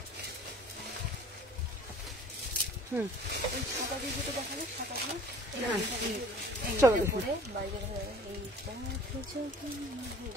চলো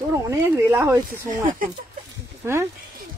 তোর অনেক রেলা হয়েছে সময় এখন, হ্যাঁ?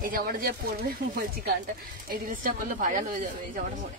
এই জামাটা যে পরবে বলছি, গানটা এই রিলসটা করলে ভাইরাল হয়ে যাবে, এই জামাটা পরে।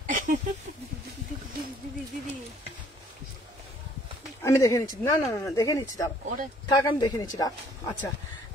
আমি দেখে নিচ্ছি, না দেখে নিচ্ছি, দাঁড়া থাক, আমি দেখে নিচ্ছি, দাঁড়া। আচ্ছা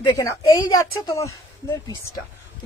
দেখে নাও, এই যাচ্ছে তোমাদের পিসটা,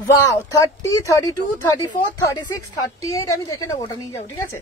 ওয়াও 30, 32, 34, 36, 38, আমি দেখে নেবো, ওটা নিয়ে যাবো, ঠিক আছে?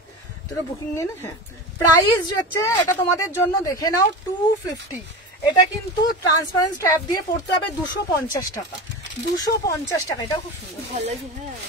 তোরা বুকিং নিয়ে না। হ্যাঁ প্রাইস হচ্ছে এটা তোমাদের জন্য, দেখে নাও 250, এটা কিন্তু ট্রান্সপারেন্ট স্ট্র্যাপ দিয়ে পড়তে হবে 250 টাকা, 250 টাকা। এটাও খুব সুন্দর, ভালো লাগে। হ্যাঁ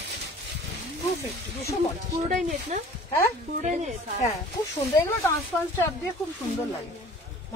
250, 250 পুরোটাই নেট না? হ্যাঁ পুরোটাই নেট, হ্যাঁ খুব সুন্দর, এগুলো ট্রান্সপারেন্ট স্ট্র্যাপ দিয়ে খুব সুন্দর লাগে,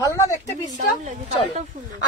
ভালো না দেখতে পিসটা?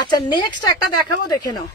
আচ্ছা নেক্সট একটা দেখাবো, দেখে নাও।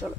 চলো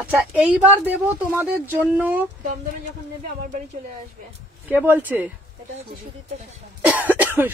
আচ্ছা এইবার দেব তোমাদের জন্য, দমদমে যখন নেবে আমার বাড়ি চলে আসবে। কে বলছে? এটা হচ্ছে সুদীপ্তা,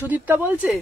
সুদীপ্তা বলছে,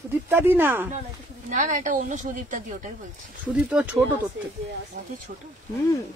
সুদীপ্তা দি না, না এটা অন্য সুদীপ্তা দি, ওটাই বলছি। সুদীপ্তা ছোট তোর থেকে, ছোট।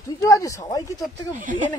তুই তো আছিস, সবাই কি তোর থেকে?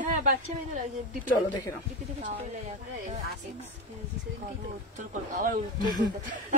হ্যাঁ বাচ্চা মেয়েদের লাগে। চলো দেখে নাও,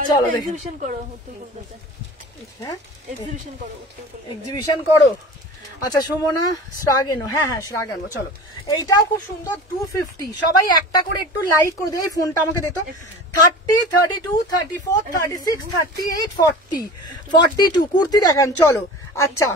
চলো এক্সিবিশন করো, হ্যাঁ এক্সিবিশন করো। আচ্ছা সুমনা শ্রাগ এনো, হ্যাঁ শ্রাগ আনবো। চলো এইটাও খুব সুন্দর, 250, সবাই একটা করে একটু লাইক করে দিও। এই ফোনটা আমাকে দিত। 30, 32, 34, 36, 38, 40, 42 কুর্তি দেখান। চলো আচ্ছা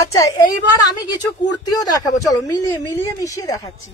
আচ্ছা এইবার আমি কিছু কুর্তিও দেখাবো, চলো মিলিয়ে মিলিয়ে মিশিয়ে দেখাচ্ছি।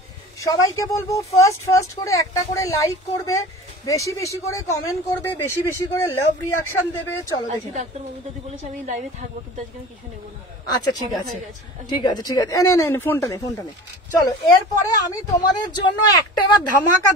সবাইকে বলবো ফার্স্ট করে একটা করে লাইক করবে, বেশি বেশি করে কমেন্ট করবে, বেশি বেশি করে লাভ রিয়াকশন দেবে। চলো দেখি। ডাক্তার মমতাদি বলেছে আমি লাইভে থাকবো, কিন্তু আজকে আমি কিছু নেব না। আচ্ছা ঠিক আছে ঠিক আছে ঠিক আছে, নে ফোনটা নে। চলো এরপরে আমি তোমাদের জন্য একটা এবার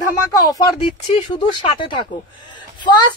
ধামাকা অফার দিচ্ছি, শুধু সাথে থাকো।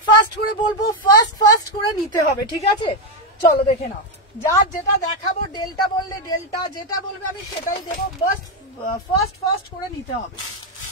ফার্স্ট করে বলবো, ফার্স্ট করে নিতে হবে, ঠিক আছে? চলো দেখে নাও, যার যেটা দেখাবো, ডেল্টা বললে ডেল্টা, যেটা বলবে আমি সেটাই দেবো, বাস ফার্স্ট করে নিতে হবে,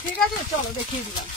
ঠিক আছে? চলো দেখিয়ে দিলাম।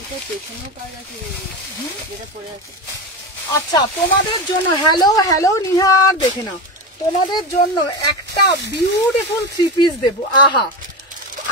এটা পেছনেও কাজ আছে, যেটা পরে আছে। আচ্ছা তোমাদের জন্য হ্যালো নিহার, দেখে নাও তোমাদের জন্য একটা বিউটিফুল 3 পিস দেবো। আহা,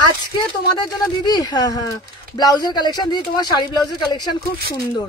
আজকে তোমাদের জন্য দিদি, হ্যাঁ ব্লাউজের কালেকশন দিদি, তোমার শাড়ি ব্লাউজের কালেকশন খুব সুন্দর।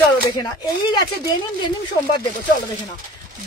চলো দেখে নাও, এই গেছে ডেনিম সোমবার দেবো। চলো দেখে নাও,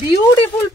বিউটিফুল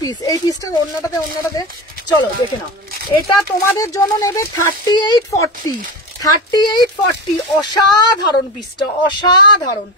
পিস। এই পিসটার অন্যটাতে চলো দেখে নাও। এটা তোমাদের জন্য নেবে 3840, অসাধারণ পিসটা, অসাধারণ।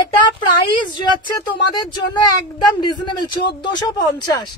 এটা প্রাইস হচ্ছে তোমাদের জন্য একদম রিজনেবল, 1450।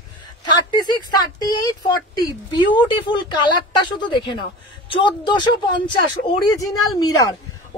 36, 38, 40, বিউটিফুল কালারটা শুধু দেখে নাও। 1450, অরিজিনাল মিরার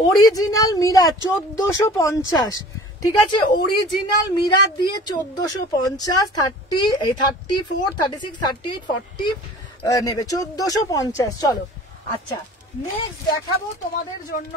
1450, ঠিক আছে? অরিজিনাল মিরার দিয়ে 1450, 34, 36, 38, 40 নেবে 1450। চলো আচ্ছা, নেক্সট দেখাবো তোমাদের জন্য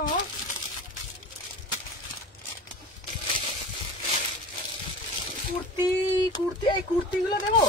এই কুর্তিগুলো দেবো।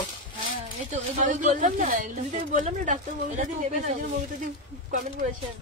বললাম না ডাক্তার মমতাদি নেবেন, মমতাদি কমেন্ট করেছেন,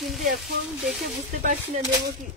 কিন্তু এখন দেখে বুঝতে পারছি না নেবো কি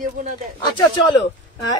নেবো না। আচ্ছা চলো,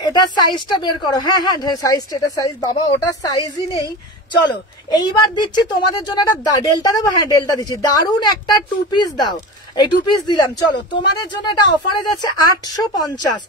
এটা সাইজটা বের করো। হ্যাঁ সাইজটা, এটা সাইজ বাবা, ওটা সাইজই নেই। চলো এইবার দিচ্ছি তোমাদের জন্য একটা ডেল্টা দেবো। হ্যাঁ ডেল্টা দিচ্ছি, দারুণ একটা 2 পিস দাও। এই 2 পিস দিলাম। চলো তোমাদের জন্য এটা অফারে যাচ্ছে 850।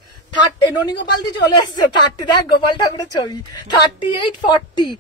ননী গোপাল দি চলে এসছে, 30, দেখ গোপাল ঠাকুরের ছবি, 38, 40,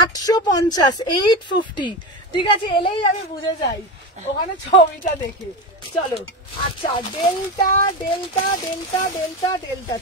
850, 850, ঠিক আছে? এলেই আমি বুঝে যাই ওখানে ছবিটা দেখে। চলো আচ্ছা, ডেল্টা।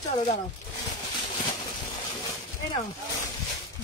চলো দাঁড়াও, এই নাও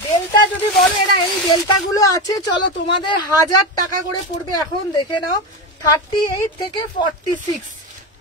ডেল্টা। যদি বলো এরা এই ডেল্টা গুলো আছে, চলো তোমাদের 1000 টাকা করে পড়বে। এখন দেখে নাও, 38 থেকে 46,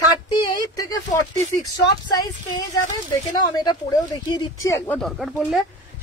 38 থেকে 46 সব সাইজ পেয়ে যাবে। দেখে নাও, আমি এটা পরেও দেখিয়ে দিচ্ছি একবার, দরকার পড়লে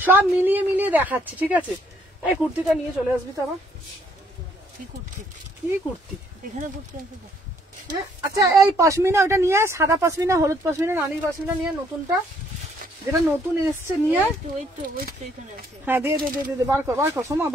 সব মিলিয়ে দেখাচ্ছি, ঠিক আছে? এই কুর্তিটা নিয়ে চলে আসবি তো আবার। কি কুর্তি এখানে কুর্তি আছে? আচ্ছা এই পশমিনা, ওটা নিয়ে, সাদা পশমিনা, হলুদ পশমিনা, রানী পশমিনা নিয়ে, নতুনটা যেটা নতুন এসছে নিয়ে। হ্যাঁ দিয়ে বার কর সোমা,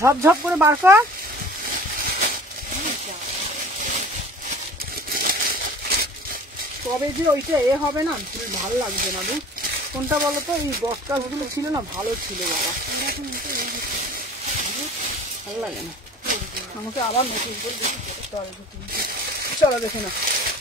ঝপঝপ করে বার কর। তবে যে ওইটা হবে না, ভালো লাগবে না। কোনটা বলো তো? এই বটকাস গুলো ছিল না, ভালো ছিল বাবা, ভালো লাগে না আমাকে। আবার নতুন করে চলো দেখে না।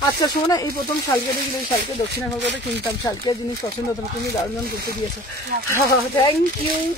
আচ্ছা শোনো, এই প্রথম শালকে দেখি, এই শালকে দক্ষিণা কলকাতা কিনতাম, শালকে জিনিস পছন্দ হতো না, তুমি দারুণ করতে দিয়েছো।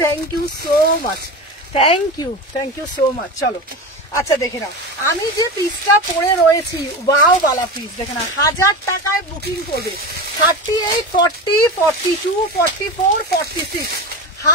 Thank you so much, thank you so much. চলো আচ্ছা দেখে নাও, আমি যে পিসটা পরে রয়েছি, ওয়াও বালা পিস, দেখে নাও, 1000 টাকায় বুকিং করবে। 38, 40, 42, 44, 46,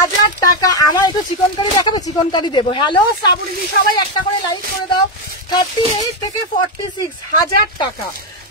1000 টাকা। আমার একটু চিকন কারি দেখাবে, চিকন কারি দেবো। হ্যালো শ্রাবণী, সবাই একটা করে লাইক করে দাও। 38 থেকে 46, 1000 টাকা।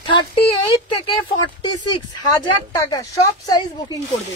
38 থেকে 46, 1000 টাকা। সব সাইজ বুকিং করবে,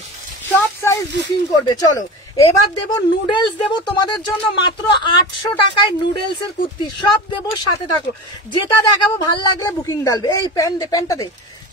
চলো এবার দেবো নুডলস, দেবো তোমাদের জন্য মাত্র 800 টাকায় নুডলস এর কুর্তি, সব দেবো, সাথে থাকো। যেটা দেখাবো ভাল লাগলে বুকিং ডালবে। এই প্যান্টটা দে,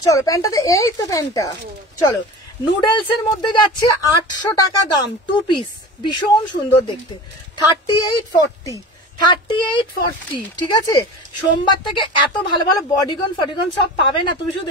চলো প্যান্টটা দে, এই তো প্যান্টটা। চলো নুডলস এর মধ্যে যাচ্ছে 800 টাকা দাম, 2 পিস, ভীষণ সুন্দর দেখতে। 38, 40, ঠিক আছে? সোমবার থেকে এত ভালো বডিগন ফডিগন সব পাবে না, তুমি শুধু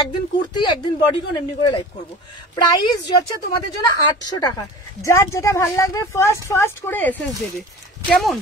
একদিন কুর্তি, একদিন বডিগন, এমনি করে লাইভ করবো। প্রাইস হচ্ছে তোমাদের জন্য 800 টাকা। যার যেটা ভালো লাগবে ফার্স্ট করে এসএস দেবে, কেমন?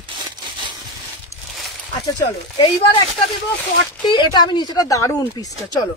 আচ্ছা চলো এইবার একটা দেবো 40, এটা আমি নিচেটা দারুন পিসটা, চলো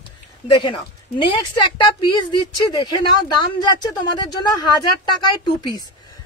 দেখে নাও। নেক্সট একটা পিস দিচ্ছি, দেখে নাও, দাম যাচ্ছে তোমাদের জন্য 1000 টাকায় 2 পিস,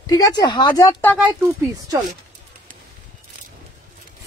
ঠিক আছে? 1000 টাকায় 2 পিস। চলো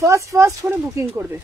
ফার্স্ট করে বুকিং করবে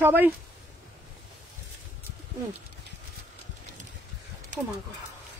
সবাই।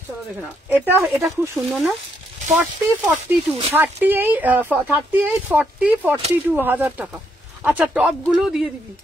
চলো দেখে নাও, এটা এটা খুব সুন্দর না? 40, 42, 38, 40, 42 হাজার টাকা। আচ্ছা টপ গুলো দিয়ে দিবি।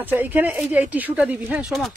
আচ্ছা এখানে এই যে এই টিস্যুটা দিবি। হ্যাঁ সোমা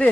দে,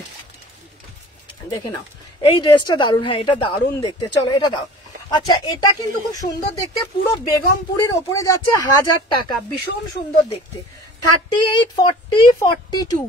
দেখে নাও এই ড্রেসটা দারুন। হ্যাঁ এটা দারুন দেখতে, চলো এটা দাও। আচ্ছা এটা কিন্তু খুব সুন্দর দেখতে, পুরো বেগমপুরীর ওপরে যাচ্ছে, 1000 টাকা, ভীষণ সুন্দর দেখতে। 38, 40, 42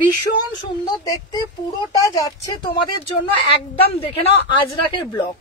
ভীষণ সুন্দর দেখতে, পুরোটা যাচ্ছে তোমাদের জন্য একদম। দেখে নাও আজরাকের ব্লক,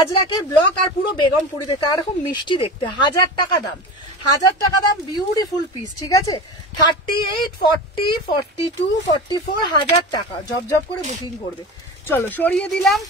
আজরাকের ব্লক আর পুরো বেগমপুরি দেখতে, আর খুব মিষ্টি দেখতে। 1000 টাকা দাম, 1000 টাকা দাম, বিউটিফুল পিস। ঠিক আছে 38, 40, 42, 44 1000 টাকা, জব করে বুকিং করবে। চলো সরিয়ে দিলাম।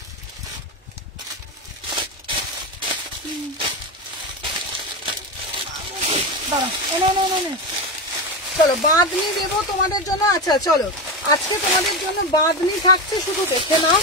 চলো বাঁধনি দেবো তোমাদের জন্য। আচ্ছা চলো আজকে তোমাদের জন্য বাঁধনি থাকছে, শুধু দেখে নাও,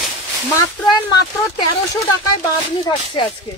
মাত্র আর মাত্র 1300 টাকায় বাঁধনি থাকছে আজকে।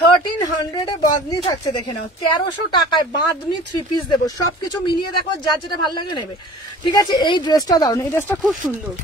1300 বাঁধনি থাকছে, দেখে নাও 1300 টাকায় বাঁধনি 3 পিস দেবো। সবকিছু মিলিয়ে দেখো, যার যেটা ভালো লাগে নেবে। ঠিক আছে এই ড্রেসটা দাও, এই ড্রেসটা খুব সুন্দর।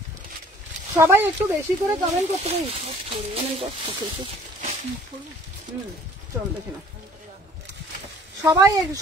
সবাই একটু বেশি করে কমেন্ট করতে পারি। চল দেখে নাও,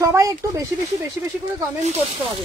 সবাই একটু বেশি বেশি বেশি বেশি করে কমেন্ট করতে হবে।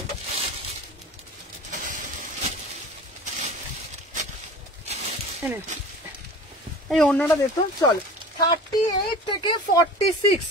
এই অন্যটা দেখতো। চল 38 থেকে 46,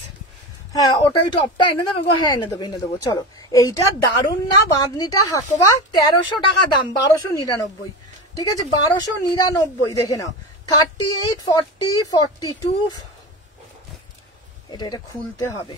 হ্যাঁ ওটাই টপটা এনে দেবে গো। হ্যাঁ এনে দেবো। চলো এইটা দারুন না বাঁধনিটা? হাকোবা 1300 টাকা দাম, 1299। ঠিক আছে 1299, দেখে নাও। 38, 40, 42 এটা খুলতে হবে,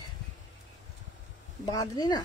বাঁধনি না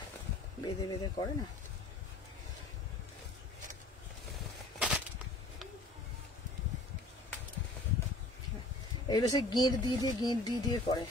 বেঁধে বেঁধে করে না। এইগুলো সে গিঁট দিয়ে করে।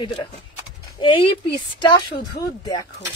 এইটা দেখো, এই পিসটা শুধু দেখো,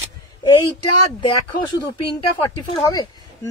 এইটা দেখো শুধু। পিঙ্কটা 44 হবে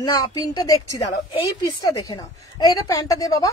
না? পিঙ্কটা দেখছি, দাঁড়াও। এই পিসটা দেখে নাও। এইটা প্যান্টটা দে বাবা।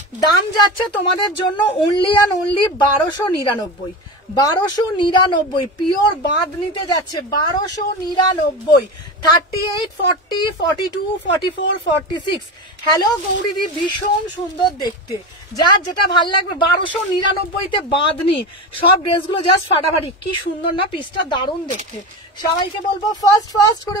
দাম যাচ্ছে তোমাদের জন্য অনলি অ্যান্ড অনলি 1299। 1299 পিওর বাঁধনিতে যাচ্ছে 1299। 38, 40, 42, 44, 46। হ্যালো গৌরীদি, ভীষণ সুন্দর দেখতে, যার যেটা ভাল লাগবে। 1299-তে বাঁধনি, সব ড্রেসগুলো জাস্ট ফাটাফাটি। কি সুন্দর না পিসটা, দারুণ দেখতে। সবাইকে বলবো ফার্স্ট করে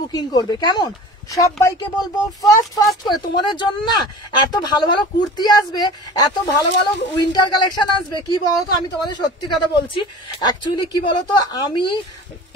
বুকিং করবে, কেমন? সবাইকে বলবো ফার্স্ট করে। তোমাদের জন্য না এত ভালো ভালো কুর্তি আসবে, এত ভালো ভালো উইন্টার কালেকশন আসবে। কি বলতো, আমি তোমাদের সত্যি কথা বলছি, অ্যাকচুয়ালি কি বলতো, আমি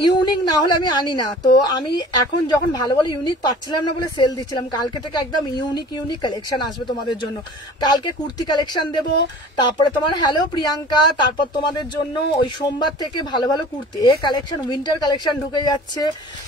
ইউনিক না হলে আমি আনি না। তো আমি এখন যখন ভালো ভালো ইউনিক পাচ্ছিলাম না বলে সেল দিচ্ছিলাম। কালকে থেকে একদম ইউনিক কালেকশন আসবে তোমাদের জন্য। কালকে কুর্তি কালেকশন দেবো, তারপরে তোমার হ্যালো প্রিয়াঙ্কা, তারপর তোমাদের জন্য ওই সোমবার থেকে ভালো ভালো কুর্তি কালেকশন, উইন্টার কালেকশন ঢুকে যাচ্ছে।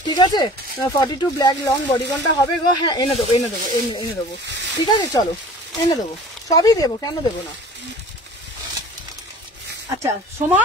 ঠিক আছে 42 ব্ল্যাক লং বডিগনটা হবে গো। হ্যাঁ এনে দেবো। ঠিক আছে চলো এনে দেবো, সবই দেবো, কেন দেবো না। আচ্ছা সোমা,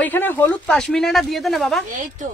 ওইখানে হলুদ পশমিনাটা দিয়ে দে না বাবা। এই তো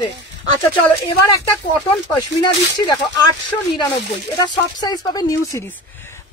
দে। আচ্ছা চলো এবার একটা কটন পশমিনা দিচ্ছি, দেখো 899। এটা সব সাইজ পাবে, নিউ সিরিজ,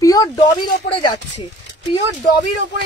পিওর ডবির ওপরে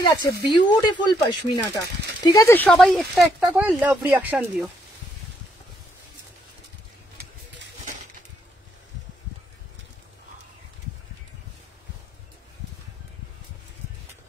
যাচ্ছে, বিউটিফুল পশমিনাটা। ঠিক আছে সবাই একটা করে লাভ রিয়াকশন দিও।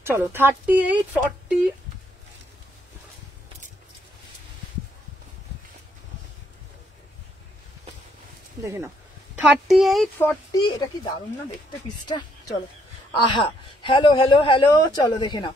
চলো 38, 40 দেখে নাও। 38, 40 এটা কি দারুণ না দেখতে পিসটা। চলো আহা, হ্যালো, চলো দেখে নাও।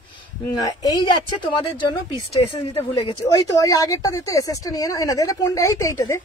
এই যাচ্ছে তোমাদের জন্য পিসটা। এসএস নিতে ভুলে গেছি। ওই তো ওই আগেরটা দিতে, এসএসটা নিয়ে নাও। এটা ফোনটা এইটা দে,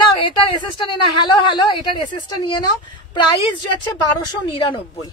নাও এটার এসএসটা নিয়ে নাও। হ্যালো এটার এসএসটা নিয়ে নাও। প্রাইস যাচ্ছে 1299।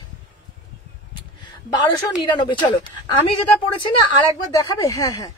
1299। চলো আমি যেটা পড়েছি না আর একবার দেখাবে। হ্যাঁ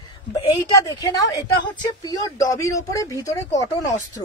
এইটা দেখে নাও, এটা হচ্ছে পিওর ডবির ওপরে, ভিতরে কটন অস্ত্র।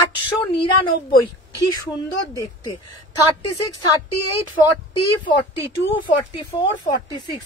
899, কি সুন্দর দেখতে। 36, 38, 40, 42, 44, 46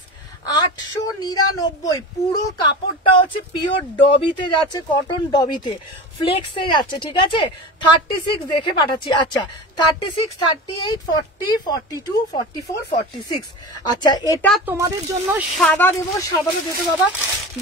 899। পুরো কাপড়টা হচ্ছে পিওর ডবিতে যাচ্ছে, কটন ডবিতে, ফ্লেক্সে যাচ্ছে। ঠিক আছে 36 দেখে পাঠাচ্ছি। আচ্ছা 36, 38, 40, 42, 44, 46। আচ্ছা এটা তোমাদের জন্য সাদা দেবো, সাদাটা দিতে বাবা।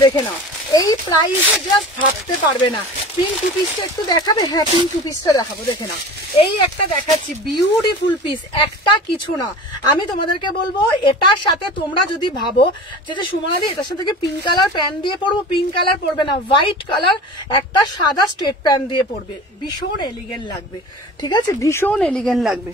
দেখে নাও এই প্রাইসে জাস্ট ভাবতে পারবে না। পিঙ্ক টু পিসটা একটু দেখাবে? হ্যাঁ পিঙ্ক টু পিসটা দেখাবো, দেখে নাও এই একটা দেখাচ্ছি বিউটিফুল পিস, একটা কিছু না। আমি তোমাদেরকে বলবো এটার সাথে তোমরা যদি ভাবো যে সুমনাদি এটার সাথে পিঙ্ক কালার প্যান্ট দিয়ে পরবো, পিঙ্ক কালার পরবে না, হোয়াইট কালার একটা সাদা স্ট্রেট প্যান্ট দিয়ে পরবে, ভীষণ এলিগেন্ট লাগবে, ঠিক আছে, ভীষণ এলিগেন্ট লাগবে।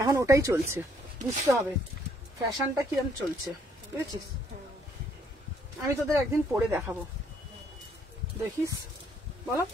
এখন ওটাই চলছে, বুঝতে হবে ফ্যাশনটা কিরম চলছে, বুঝেছিস? আমি তোদের একদিন পরে দেখাবো, দেখিস, বলো।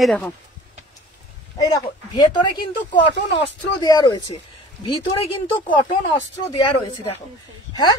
এই দেখো, এই দেখো ভেতরে কিন্তু কটন অস্ত্র দেয়া রয়েছে, ভিতরে কিন্তু কটন অস্ত্র দেয়া রয়েছে, দেখো, হ্যাঁ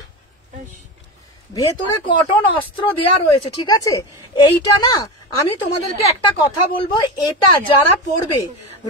ভেতরে কটন অস্ত্র দেয়া রয়েছে, ঠিক আছে। এইটা না আমি তোমাদেরকে একটা কথা বলবো, এটা যারা পরবে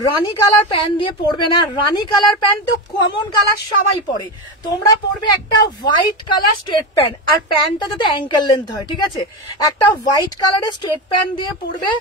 রানী কালার প্যান্ট দিয়ে পরবে না, রানী কালার প্যান্ট তো কমন কালার সবাই পরে, তোমরা পরবে একটা হোয়াইট কালার স্ট্রেট প্যান্ট, আর প্যান্টটা যাতে অ্যাঙ্কেল লেন্থ হয়, ঠিক আছে, একটা হোয়াইট কালারের স্ট্রেট প্যান্ট দিয়ে পরবে।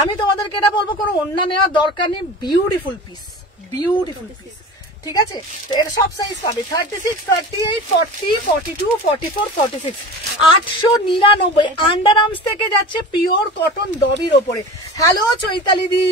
আমি তোমাদেরকে এটা বলবো কোনো ওড়না নেওয়ার দরকার নেই, বিউটিফুল পিস, বিউটিফুল পিস, ঠিক আছে। তো এর সব সাইজ পাবে 36, 38, 40, 42, 44, 46, 899 আন্ডার আর্মস থেকে যাচ্ছে পিওর কটন ডবির ওপরে। হ্যালো চৈতালি দি,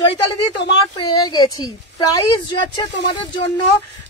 চৈতালি দি তোমার পেয়ে গেছি, প্রাইস যাচ্ছে তোমাদের জন্য,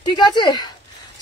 ঠিক আছে,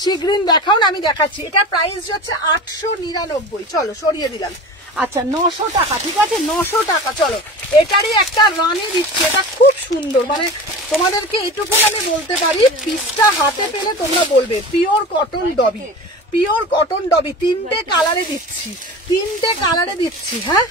শিগগির দেখাও না, আমি দেখাচ্ছি। এটা প্রাইস যাচ্ছে 899, চলো সরিয়ে দিলাম। আচ্ছা 900 টাকা, ঠিক আছে 900 টাকা। চলো এটারই একটা রানি দিচ্ছি, এটা খুব সুন্দর, মানে তোমাদেরকে এইটুকু আমি বলতে পারি, পিসটা হাতে পেলে তোমরা বলবে পিওর কটন ডবি, পিওর কটন ডবি, তিনটে কালারে দিচ্ছি, তিনটে কালারে দিচ্ছি, হ্যাঁ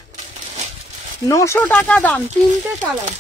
900 টাকা দাম, তিনটে কালার।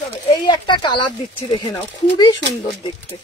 চলো এই একটা কালার দিচ্ছি, দেখে নাও, খুবই সুন্দর দেখতে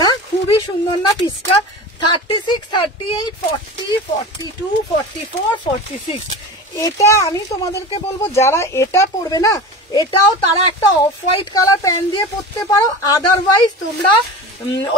না, খুবই সুন্দর না পিসটা। 36, 38, 40, 42, 44, 46, এটা আমি তোমাদেরকে বলবো যারা এটা পরবে না, এটাও তারা একটা অফ হোয়াইট কালার প্যান্ট দিয়ে পরতে পারো, আদারওয়াইজ তোমরা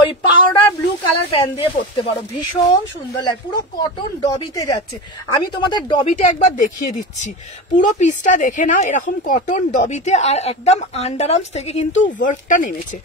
ওই পাউডার ব্লু কালার প্যান্ট দিয়ে পরতে পারো, ভীষণ সুন্দর লাগে, পুরো কটন ডবিতে যাচ্ছে। আমি তোমাদের ডবিটা একবার দেখিয়ে দিচ্ছি, পুরো পিসটা দেখে নাও, এরকম কটন ডবিতে, আর একদম আন্ডার আর্মস থেকে কিন্তু ওয়ার্কটা নেমেছে,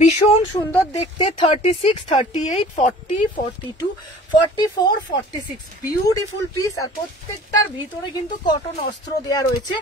ভীষণ সুন্দর দেখতে। 36, 38, 40, 42, 44, 46, বিউটিফুল পিস, আর প্রত্যেকটার ভিতরে কিন্তু কটন অস্ত্র দেয়া রয়েছে,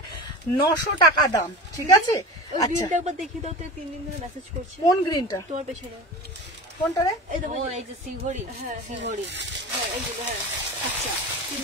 900 টাকা দাম, ঠিক আছে। আচ্ছা একবার দেখিয়ে দাও তো, 3 দিন ধরে মেসেজ করছে। কোন গ্রিনটা? তোমার পেছনে কোনটা রে? এই দেখো, এই যে সিভরি, হ্যাঁ সিভরি, হ্যাঁ এইগুলো, হ্যাঁ। আচ্ছা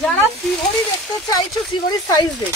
যারা সিভরি দেখতে চাইছো, সিভরি সাইজ দেখ,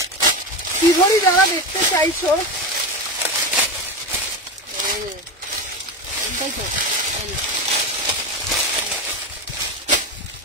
সিভরি যারা দেখতে চাইছো,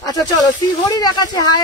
আচ্ছা চলো সিভরি দেখাচ্ছে। হাই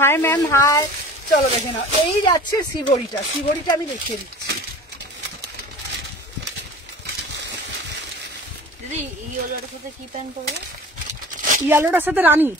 হাই ম্যাম, হাই, চলো দেখে নাও, এই যাচ্ছে সিভরিটা, সিভরিটা আমি দেখিয়ে দিচ্ছি। দিদি ইয়েলোটার সাথে কি প্যান্ট পরবে? ইয়েলোটার সাথে রানী,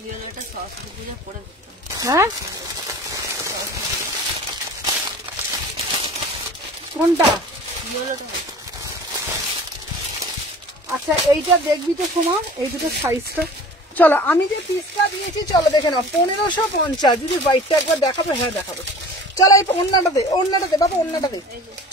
ইয়েলোটা সরস্বতী পূজা পরে, হ্যাঁ কোনটা? ইয়েলোটা। আচ্ছা এইটা দেখবি তো সমান, এই দুটো সাইজটা। চলো আমি যে পিসটা দিয়েছি, চলো দেখে নাও, 1550। যদি হোয়াইটটা একবার দেখাবো, হ্যাঁ দেখাবো, চলো এই ওড়নাটা দে, ওড়নাটা দে বাবা, ওড়নাটা দে।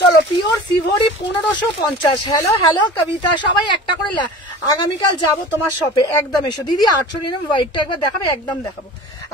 চলো পিওর সিভরি 1550। হ্যালো হ্যালো কবিতা, সবাই একটা করে আগামীকাল যাবো তোমার শপে, একদম এসো দিদি। 800 নিলাম, হোয়াইটটা একবার দেখাবে, একদম দেখাবো।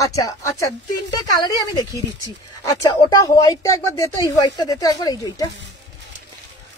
আচ্ছা আচ্ছা তিনটে কালারই আমি দেখিয়ে দিচ্ছি। আচ্ছা ওটা হোয়াইটটা একবার দিতে, এই হোয়াইটটা দিতে একবার, এই যেটা।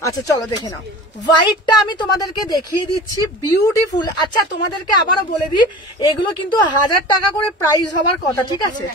আচ্ছা চলো দেখে নাও, হোয়াইটটা আমি তোমাদেরকে দেখিয়ে দিচ্ছি, বিউটিফুল। আচ্ছা তোমাদেরকে আবারও বলে দিই, এগুলো কিন্তু 1000 টাকা করে প্রাইস হওয়ার কথা, ঠিক আছে,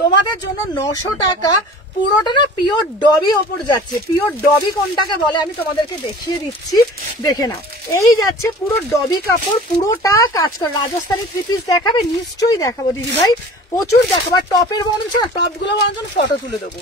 তোমাদের জন্য 900 টাকা। পুরোটা না পিওর ডবি ওপর যাচ্ছে, পিওর ডবি কোনটাকে বলে আমি তোমাদেরকে দেখিয়ে দিচ্ছি, দেখে নাও, এই যাচ্ছে পুরো ডবি কাপড়, পুরোটা কাজ কর। রাজস্থানি 3 পিস দেখাবে? নিশ্চয়ই দেখাবো দিদি ভাই, প্রচুর দেখাবো। টপের বরঞ্চ না, টপ গুলো বরঞ্চ ফটো তুলে দেবো,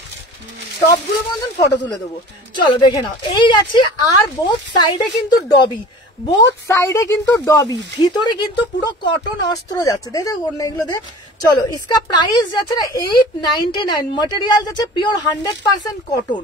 সবগুলো বন্ধন ফটো তুলে দেবো। চলো দেখে নাও, এই যাচ্ছে। আর বোথ সাইডে কিন্তু ডবি, বোথ সাইডে কিন্তু ডবি, ভিতরে কিন্তু পুরো কটন অস্ত্র যাচ্ছে। দেখো এগুলো দে। চলো इसका प्राइस যাচ্ছে না 899, মটেরিয়াল যাচ্ছে পিওর 100% কটন,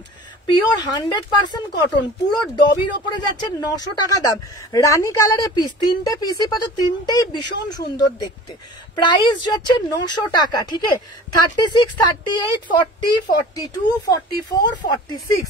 পিওর 100% কটন, পুরো ডবির ওপরে যাচ্ছে 900 টাকা দাম। রানী কালারের পিস, 3টে পিসই পাচ্ছ, 3টেই ভীষণ সুন্দর দেখতে। প্রাইস যাচ্ছে 900 টাকা, ঠিক আছে। 36, 38, 40, 42, 44, 46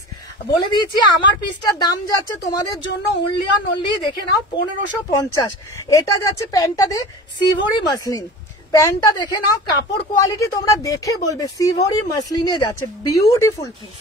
বলে দিয়েছি। আমার পিসটার দাম যাচ্ছে তোমাদের জন্য অনলি অন অনলি দেখে নাও 1550। এটা যাচ্ছে প্যান্টটা দে সিভরি মাসলিন, প্যান্টটা দেখে নাও, কাপড় কোয়ালিটি তোমরা দেখে বলবে সিভরি মাসলিনে যাচ্ছে, বিউটিফুল পিস,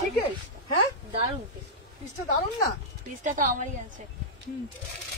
ঠিক আছে। হ্যাঁ দারুণ পিস, পিসটা দারুণ না? পিসটা তো আমারই আছে।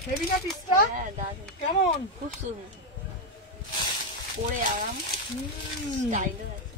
হেভি না পিসটা? হ্যাঁ দারুণ, কেমন? খুব সুন্দর, পরে আরাম, স্টাইলও আছে,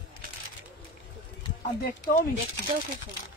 আর দেখতেও মিষ্টি, দেখতেও খুব সুন্দর,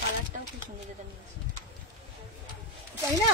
কালারটাও খুব সুন্দর যেটা নিয়েছে, তাই না?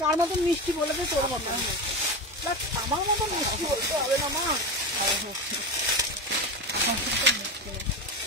কার মতন মিষ্টি বলে দে, তোর মতন। আমার মতন মিষ্টি বলতে হবে না মা।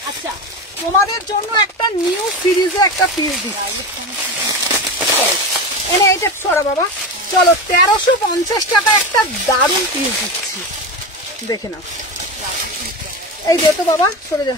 আচ্ছা, তোমাদের জন্য একটা নিউ সিরিজে একটা পিস দিচ্ছি, এনে এইটা সরা বাবা। চলো 1350 টাকা একটা দারুণ পিস দিচ্ছি, দেখে নাও। এই দে তো বাবা, সরে যা।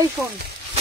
এই শোন,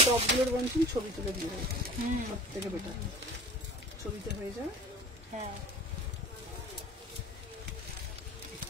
টপগুলোর বলছি ছবি তুলে দিয়ে দেবে, সব থেকে বেটার ছবিতে হয়ে যাবে। হ্যাঁ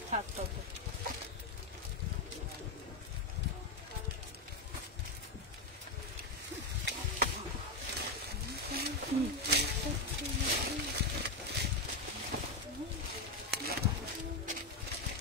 থাক তবে।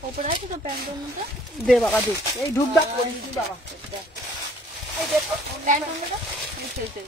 ওপরে আছে তো প্যান্টের মধ্যে, দে বাবা দে, এই ঢুকঢাক করিস বাবা। এই দেখো প্যান্টের মধ্যে এই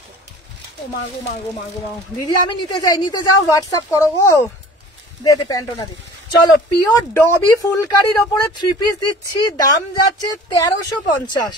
ও মাগো মাগো মাগো মাগো, দিদি আমি নিতে চাই, নিতে যাও, হোয়াটসঅ্যাপ করো গো। দে দে প্যান্টটা দে। চলো পিওর ডবি ফুলকারির ওপরে 3 পিস দিচ্ছি, দাম যাচ্ছে 1350,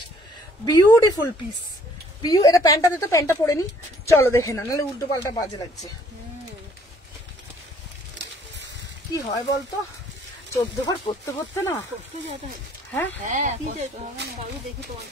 বিউটিফুল পিস। এটা প্যান্টটা দে তো, প্যান্টটা পরে নি। চলো দেখে না, নাহলে উল্টো পাল্টা বাজে লাগছে। কি হয় বলতো, 14 বার করতে করতে না। হ্যাঁ হ্যাঁ দেখি তোমার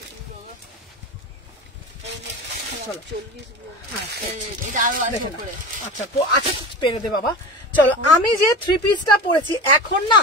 আচ্ছা আচ্ছা পেরে দে বাবা। চলো আমি যে 3 পিসটা পরেছি এখন না,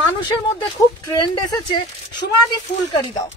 মানুষের মধ্যে খুব ট্রেন্ড এসেছে সুমনাদি ফুলকারি দাও,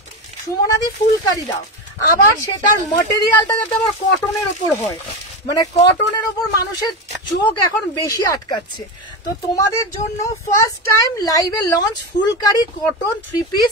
সুমনাদি ফুলকারি দাও। আবার সেটার ম্যাটেরিয়ালটা যাতে আবার কটনের উপর হয়, মানে কটনের উপর মানুষের চোখ এখন বেশি আটকাচ্ছে। তো তোমাদের জন্য ফার্স্ট টাইম লাইভে launch phulkari cotton 3 piece,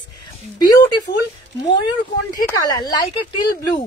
beautiful ময়ূরকণ্ঠী colour, like a teal blue,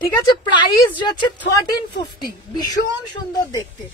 ঠিক আছে। প্রাইস যাচ্ছে 1350, ভীষণ সুন্দর দেখতে।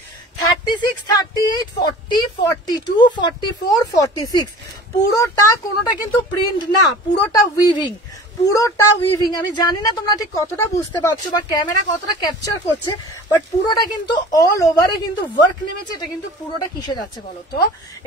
36, 38, 40, 42, 44, 46 পুরোটা, কোনোটা কিন্তু প্রিন্ট না, পুরোটা উইভিং, পুরোটা উইভিং। আমি জানি না তোমরা ঠিক কতটা বুঝতে পারছো বা ক্যামেরা কতটা ক্যাপচার করছে, বাট পুরোটা কিন্তু অল ওভারে কিন্তু ওয়ার্ক নেমেছে। এটা কিন্তু পুরোটা কিসে যাচ্ছে বলো তো,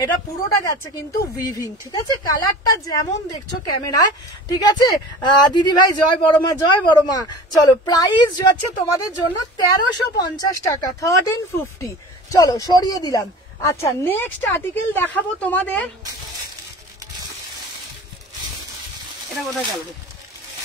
এটা পুরোটা যাচ্ছে কিন্তু উইভিং, ঠিক আছে। কালারটা যেমন দেখছো ক্যামেরায়, ঠিক আছে। দিদি ভাই জয় বড় মা, জয় বড় মা। চলো প্রাইস যাচ্ছে তোমাদের জন্য 1350 টাকা, 1350। চলো সরিয়ে দিলাম। আচ্ছা নেক্সট আর্টিকেল দেখাবো তোমাদের, এটা কোথায় গেল?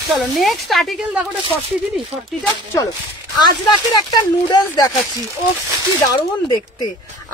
চলো নেক্সট আর্টিকেল দেখো, 40 দিনই 40টা। চলো আজরাকের একটা নুডলস দেখাচ্ছি, ও কি দারুণ দেখতে।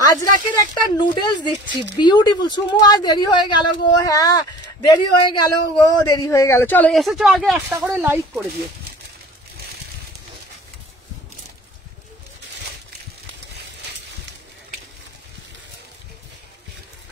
আজরাকের একটা নুডলস দিচ্ছি, বিউটিফুল। সুমু আজ দেরি হয়ে গেল গো, হ্যাঁ দেরি হয়ে গেল গো, দেরি হয়ে গেল। চলো এসেছো আগে একটা করে লাইক করে দিও।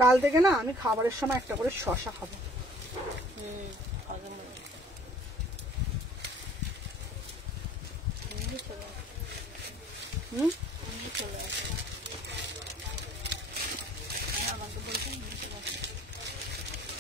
কাল থেকে না আমি খাবারের সময় একটা করে শশা খাবো।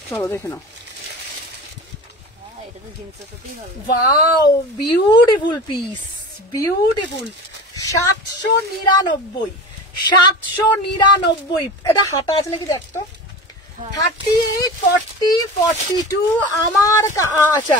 চলো দেখে নাও। Wow beautiful piece, beautiful. 799, 799। এটা হাতা আছে নাকি দেখতো। 38, 40, 42 আমার। আচ্ছা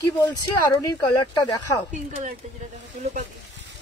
কি বলছি, আরনির কালারটা দেখাও, পিঙ্ক কালারটা যেটা দেখো,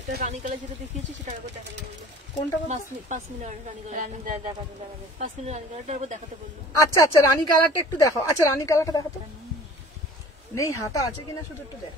এটা রানী কালার যেটা দেখিয়েছি সেটা একবার দেখানো। কোনটা 5 মিনিট রানী কালার দেখাতে 5 মিনিট রানী কালারটার উপর দেখাতে বললো। আচ্ছা আচ্ছা, রানী কালারটা একটু দেখো। আচ্ছা রানী কালারটা দেখো তো, নেই হাতা আছে কিনা শুধু একটু দেখ।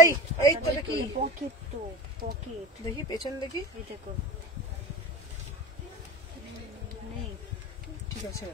এই এই তো দেখি পকেট, তো পকেট দেখি পেছন দেখি। এই দেখো নেই। ঠিক আছে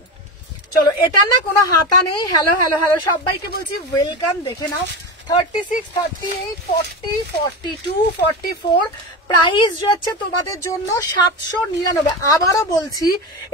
চলো, এটার না কোনো হাতা নেই। হ্যালো হ্যালো হ্যালো সবাইকে বলছি ওয়েলকাম। দেখে নাও 36, 38, 40, 42, 44 প্রাইস যাচ্ছে তোমাদের জন্য 799। আবারও বলছি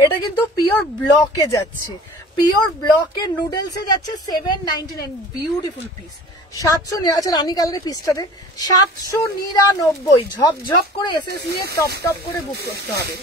এটা কিন্তু পিওর ব্লকে যাচ্ছে, পিওর ব্লকের নুডলসে যাচ্ছে 799। Beautiful piece 700। আচ্ছা রানী কালারের পিসটাতে 799। ঝপঝপ করে এসএস নিয়ে টপ টপ করে বুক করতে হবে।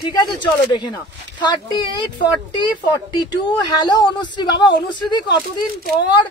ঠিক আছে চলো দেখে নাও 38, 40, 42। হ্যালো অনুশ্রী, বাবা অনুশ্রী কতদিন পর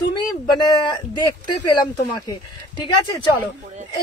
তুমি মানে দেখতে পেলাম তোমাকে। ঠিক আছে চলো,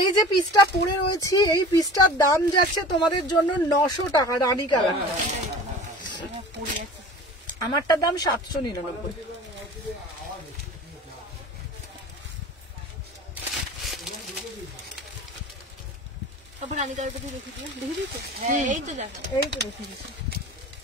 এই যে পিসটা পরে রয়েছি এই পিসটার দাম যাচ্ছে তোমাদের জন্য 900 টাকা। রানী কালারটা আমারটার দাম 799। রানী কালারটা দিয়ে দেখি দিও, দেখি দিচ্ছ? হ্যাঁ এই তো দেখো, এই তো দেখি দিচ্ছি।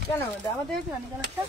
কেন আমাদের রানী কালারটা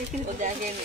দেখি দেখে নি।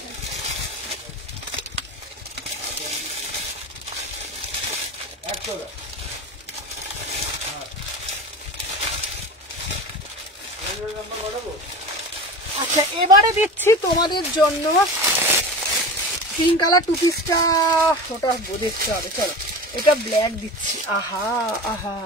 আচ্ছা এবারে দিচ্ছি তোমাদের জন্য পিঙ্ক কালার টু পিসটা, ওটা দেখতে হবে। চলো এটা ব্ল্যাক দিচ্ছি। আহা আহা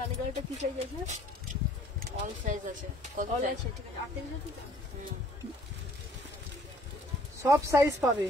রানী কালারটা কি সাইজ আছে? অল সাইজ আছে। কত সাইজ? ঠিক আছে 38 আছে। সব সাইজ পাবে।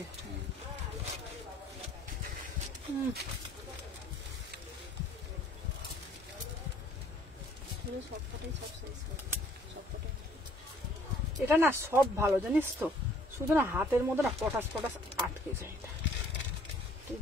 এটা না সব ভালো জানিস তো, শুধু না হাতের মধ্যে না পটাশ পটাশ আটকে যায়। এটা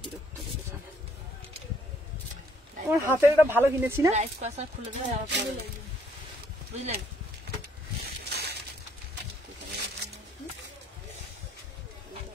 বিরক্ত আমার হাতের এটা ভালো কিনেছি না। বুঝলেন?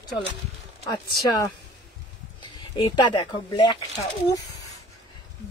চলো আচ্ছা এটা দেখো ব্ল্যাকটা, উফ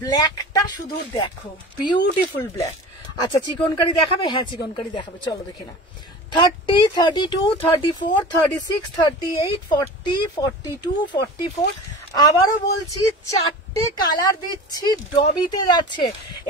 ব্ল্যাকটা শুধু দেখো বিউটিফুল ব্ল্যাক। আচ্ছা চিকনকারি দেখাবে? হ্যাঁ চিকনকারি দেখাবে, চলো দেখে না। 30, 32, 34, 36, 38, 40, 42, 44। আবারও বলছি 4টে কালার দিচ্ছি, ডবিতে যাচ্ছে।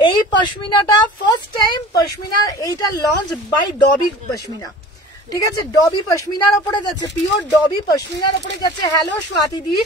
এই পশমিনাটা ফার্স্ট টাইম পশমিনার এইটা লঞ্চ বাই ডবি পশমিনা। ঠিক আছে ডবি পশমিনার উপরে যাচ্ছে, পিওর ডবি পশমিনার উপরে যাচ্ছে। হ্যালো স্বাতি দি,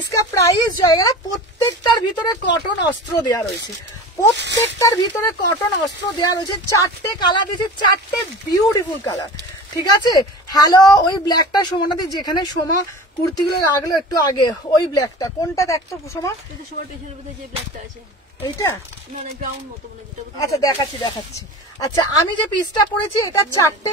इसका প্রাইস জায়গা প্রত্যেকটার ভিতরে কটন অস্ত্র দেওয়া রয়েছে, প্রত্যেকটার ভিতরে কটন অস্ত্র দেওয়া রয়েছে। 4টে কালার দিয়েছে, 4টে বিউটিফুল কালার। ঠিক আছে হ্যালো ওই ব্ল্যাকটা সোমানাদি যেখানে সোমা কুর্তিগুলো রাখলো একটু আগে, ওই ব্ল্যাকটা কোনটা দেখতো সোমা? সোমার পেছনের ভিতরে যে ব্ল্যাকটা আছে এইটা মানে গ্রাউন্ড মতো মানে যেটা। আচ্ছা দেখাচ্ছি দেখাচ্ছি। আচ্ছা আমি যে পিসটা পরেছি এটা 4টে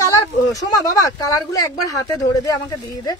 কালার। সোমা বাবা কালারগুলো একবার হাতে ধরে দে, আমাকে দিয়ে দে।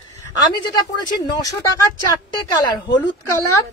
আমি যেটা পরেছি 900 টাকা, 4টে কালার, হলুদ কালার,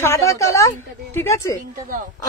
সাদা কালার। ঠিক আছে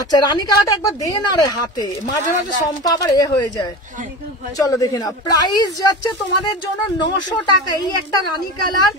আচ্ছা রানী কালারটা একবার দে না রে হাতে, মাঝে মাঝে সম্পা আবার এ হয়ে যায়। চলো দেখে নাও প্রাইস যাচ্ছে তোমাদের জন্য 900 টাকা। এই একটা রানী কালার,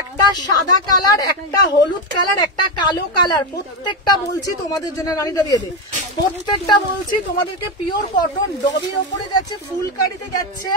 একটা সাদা কালার, একটা হলুদ কালার, একটা কালো কালার। প্রত্যেকটা বলছি তোমাদের জন্য রানীটা দিয়ে দে, প্রত্যেকটা বলছি তোমাদেরকে পিওর কটন ডবির ওপরে যাচ্ছে, ফুলকারিতে যাচ্ছে।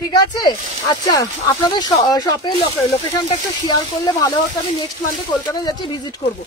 ঠিক আছে আচ্ছা আপনাদের শপের লোকেশনটা একটু শেয়ার করলে ভালো হতো, আমি নেক্সট মান্থে কলকাতায় যাচ্ছি, ভিজিট করবো।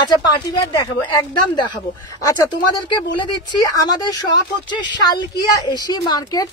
আচ্ছা পার্টি ওয়্যার দেখাবো, একদম দেখাবো। আচ্ছা তোমাদেরকে বলে দিচ্ছি আমাদের শপ হচ্ছে শালকিয়া এসি মার্কেট।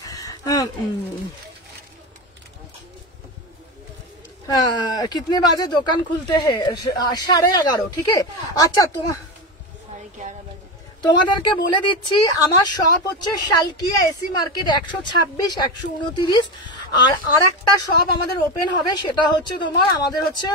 कितने बजे दुकान खुलते हैं? 11:30। ठीक है अच्छा তোমাদেরকে বলে দিচ্ছি আমার শপ হচ্ছে শালকিয়া এসি মার্কেট 126 129, আর একটা শপ আমাদের ওপেন হবে, সেটা হচ্ছে তোমার আমাদের হচ্ছে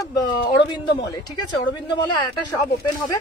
অরবিন্দ মলে। ঠিক আছে, অরবিন্দ মলে আর একটা শপ ওপেন হবে।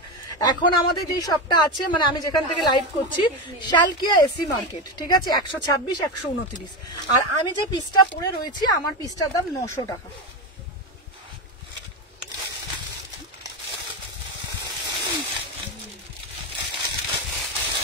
এখন আমাদের যে শপটা আছে, মানে আমি যেখান থেকে লাইভ করছি, শালকিয়া এসি মার্কেট। ঠিক আছে, 126 129। আর আমি যে পিসটা পরে রয়েছি, আমার পিসটার দাম 900 টাকা।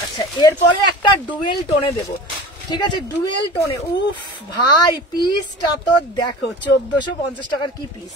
আচ্ছা, এরপরে একটা ডুয়েল টোনে দেব। ঠিক আছে, ডুয়েল টোনে। উফ ভাই, পিসটা তো দেখো, 1450 টাকার কি পিস।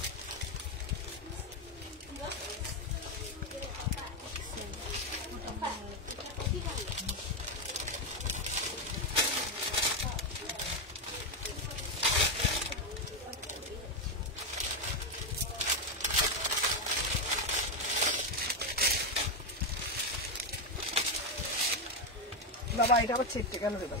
বাবা এটা আবার চেপতে কেন দেবেন,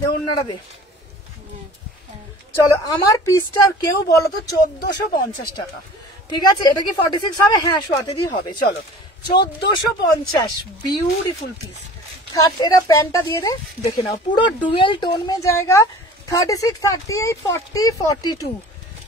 যে অন্যটা দে। চলো, আমার পিসটা কেউ বলো তো 1450 টাকা। ঠিক আছে, এটা কি 46 হবে? হ্যাঁ, সোয়াতে দিয়ে হবে। চলো, 1450, বিউটিফুল পিস। এটা প্যান্টটা দিয়ে দে, দেখে নাও, পুরো ডুয়েল টোন মে জায়গা। 36, 38, 40, 42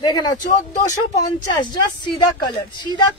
देखे ना 1450 जस्ट सीधा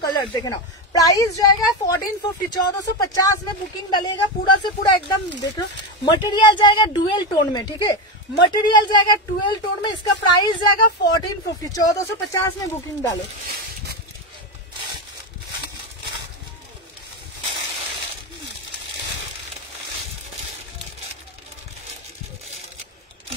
कलर देखे ना। प्राइस जाएगा 1450, 1450 में बुकिंग डालेगा पूरा से पूरा एकदम देखो। मटेरियल जाएगा डुअल टोन में, ठीक है, मटेरियल जाएगा डुअल टोन में। इसका प्राइस जाएगा 1450, 1450 में बुकिंग डालो।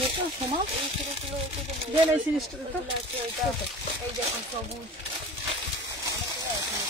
দেখো সোমা এই ছোটগুলো যে এই সিরিজটা দেখো, এই দেখো সবুজ, এখানে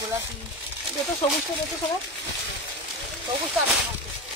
গোলাপি, দেখো সবুজটা দেখো সোমা, সবুজটা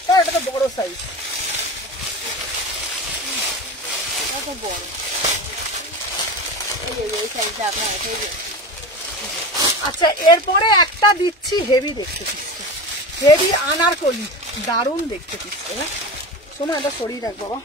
তার এটা তো বড় সাইজ, এটা তো বড়, এই সাইজটা আপনার এই যে। আচ্ছা, এরপরে একটা দিচ্ছি হেভি দেখতে পিসটা, হেভি আনারকলি, দারুণ দেখতে পিসটা। হ্যাঁ সোমা এটা সরিয়ে রাখ বাবা।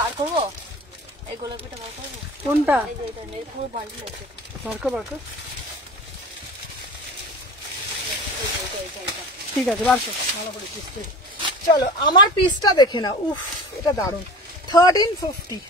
বার করবো এই গোলাপিটা, বার করবো কোনটা, ঠিক আছে বার কর, ভালো করে পিস। চলো আমার পিসটা দেখে না, উফ এটা দারুণ। 1350,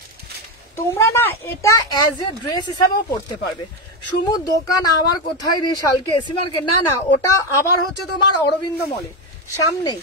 তোমরা না এটা অ্যাজ এ ড্রেস হিসাবেও পড়তে পারবে। সুমুর দোকান আবার কোথায় রে, শালকিয়া এসি মার্কেট? না না, ওটা আবার হচ্ছে তোমার অরবিন্দ মলে সামনেই,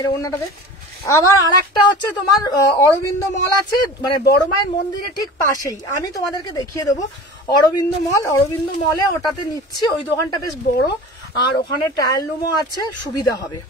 এর অন্যটাতে। আবার আর একটা হচ্ছে তোমার অরবিন্দ মল আছে, মানে বড় মায়ের মন্দিরের ঠিক পাশেই। আমি তোমাদেরকে দেখিয়ে দেবো অরবিন্দ মল। অরবিন্দ মলে ওটাতে নিচ্ছি, ওই দোকানটা বেশ বড়, আর ওখানে ট্রায়াল রুমও আছে, সুবিধা হবে।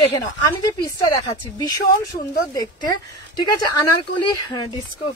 দেখে নাও, আমি যে পিসটা দেখাচ্ছি ভীষণ সুন্দর দেখতে, ঠিক আছে, আনারকলি ডিস্কো।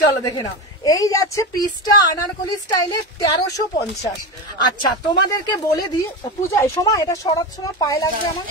চলো দেখে নাও, এই যাচ্ছে পিসটা আনারকলি স্টাইলে 1350। আচ্ছা তোমাদেরকে বলে দিই, পূজা এই সময় এটা সরার সময় পায়ে লাগবে আমার,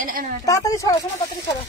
তাড়াতাড়ি ছড়া সময়, তাড়াতাড়ি ছড়া।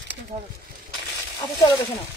আচ্ছা চলো দেখে নাও,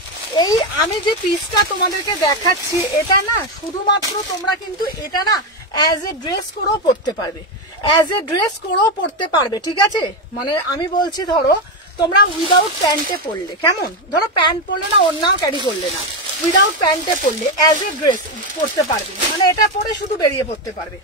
এই আমি যে পিসটা তোমাদেরকে দেখাচ্ছি, এটা না শুধুমাত্র তোমরা কিন্তু এটা না অ্যাজ এ ড্রেস করেও পড়তে পারবে, অ্যাজ এ ড্রেস করেও পড়তে পারবে, ঠিক আছে। মানে আমি বলছি ধরো তোমরা উইদাউট প্যান্টে পরলে, কেমন, ধরো প্যান্ট পরলে না, ওড়নাও ক্যারি করলে না, উইদাউট প্যান্টে পরলে অ্যাজ এ ড্রেস পরতে পারবে, মানে এটা পরে শুধু বেরিয়ে পড়তে পারবে।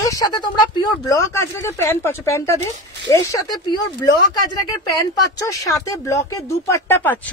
এর সাথে তোমরা পিওর ব্লক আজরাকের প্যান্ট পাচ্ছ, প্যান্টটা দিয়ে এর সাথে পিওর ব্লক আজরাকের প্যান্ট পাচ্ছ, সাথে ব্লকের দুপাট্টা পাচ্ছ।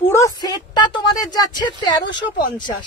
পুরো সেটটা তোমাদের যাচ্ছে 1350।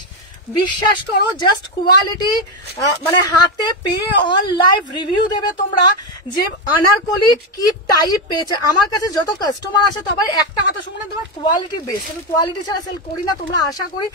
বিশ্বাস করো, জাস্ট কোয়ালিটি, মানে হাতে পেয়ে অন লাইভ রিভিউ দেবে তোমরা যে আনারকলি কি টাইপ পেয়েছে। আমার কাছে যত কাস্টমার আসে সবাই একটা কথা শুনে, তোমার কোয়ালিটি বেস্ট, আমি কোয়ালিটি ছাড়া সেল করি না, তোমরা আশা করি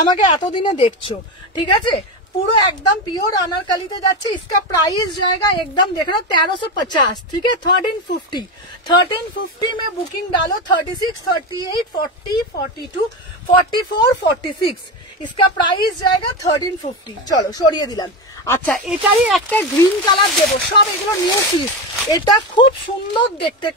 আমাকে এতদিনে দেখছো, ঠিক আছে। पूरा एकदम प्योर अनारकली जाच्छे। इसका प्राइस जाएगा एकदम देख रहे हो 1350, ठीक है। 1350 में बुकिंग डालो। 36, 38, 40, 42, 44, 46 इसका प्राइस जाएगा 1350। चलो सरिए दिलाम। अच्छा एटारই একটা গ্রিন কালার দেব, সব এগুলো নিউ পিস। এটা খুব সুন্দর দেখতে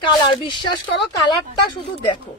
কালার, বিশ্বাস করো কালারটা শুধু দেখো,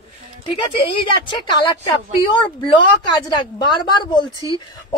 ঠিক আছে। এই যাচ্ছে কালারটা, পিওর ব্লক আজরাক। বারবার বলছি,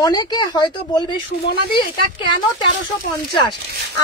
অনেকে হয়তো বলবে সুমনা দি এটা কেন 1350।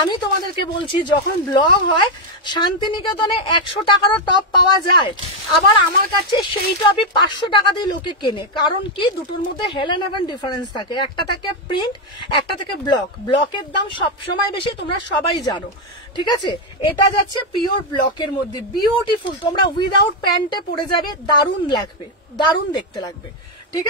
আমি তোমাদেরকে বলছি, যখন ব্লক হয় শান্তিনিকেতনে 100 টাকারও টপ পাওয়া যায়, আবার আমার কাছে সেই টপই 500 টাকা দিয়ে লোকে কেনে। কারণ কি, দুটোর মধ্যে হেলেন হেভেন ডিফারেন্স থাকে, একটা থেকে প্রিন্ট, একটা থেকে ব্লক। ব্লকের দাম সবসময় বেশি, তোমরা সবাই জানো, ঠিক আছে। এটা যাচ্ছে পিওর ব্লকের মধ্যে, বিউটিফুল। তোমরা উইদাউট প্যান্টে পরে যাবে, দারুণ লাগবে, দারুণ দেখতে লাগবে, ঠিক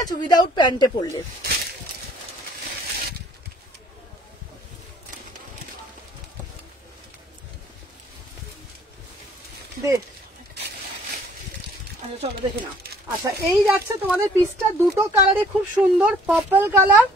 আছে, উইদাউট প্যান্টে পরলে। দেখ, আচ্ছা চলো দেখে নাও। আচ্ছা এই যাচ্ছে তোমাদের পিসটা, দুটো কালারে খুব সুন্দর, পার্পল কালার,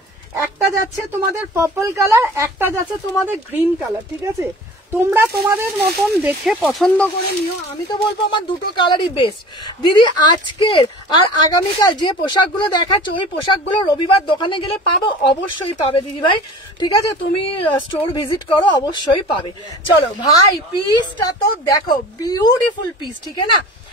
একটা যাচ্ছে তোমাদের পার্পল কালার, একটা যাচ্ছে তোমাদের গ্রিন কালার, ঠিক আছে। তোমরা তোমাদের মতন দেখে পছন্দ করে নিও। আমি তো বলবো আমার দুটো কালারই বেস্ট। দিদি আজকের আর আগামীকাল যে পোশাকগুলো দেখাচ্ছে, ওই পোশাকগুলো রবিবার দোকানে গেলে পাবো, অবশ্যই পাবে দিদি ভাই, ঠিক আছে। তুমি স্টোর ভিজিট করো, অবশ্যই পাবে। চলো ভাই, পিসটা তো দেখো, ब्यूटीफुल पीस, ठीक है ना,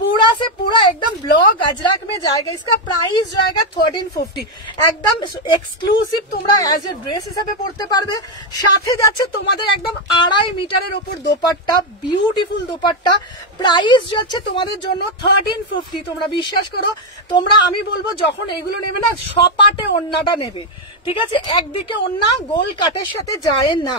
पूरा से पूरा एकदम ब्लॉक अजरक में जाएगा। इसका प्राइस जाएगा 1350, একদম এক্সক্লুসিভ। তোমরা অ্যাজ এ ড্রেস হিসেবে পড়তে পারবে। সাথে যাচ্ছে তোমাদের একদম 2.5 মিটারের ওপর দোপাট্টা, বিউটিফুল দোপাট্টা। প্রাইস যাচ্ছে তোমাদের জন্য 1350। তোমরা বিশ্বাস করো, তোমরা আমি বলবো যখন এগুলো নেবে না, সপাটে ওড়নাটা নেবে, ঠিক আছে। একদিকে ওড়না গোল কাটের সাথে যায় না,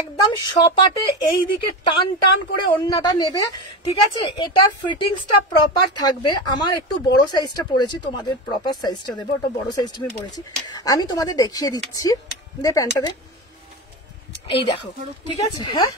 একদম সপাটে এই দিকে টান টান করে ওড়নাটা নেবে, ঠিক আছে। এটার ফিটিংসটা প্রপার থাকবে। আমার একটু বড় সাইজটা পড়েছি, তোমাদের প্রপার সাইজটা দেবো, ওটা বড় সাইজটা আমি পড়েছি। আমি তোমাদের দেখিয়ে দিচ্ছি, দে প্যান্টটা দে, এই দেখো, ঠিক আছে। হ্যাঁ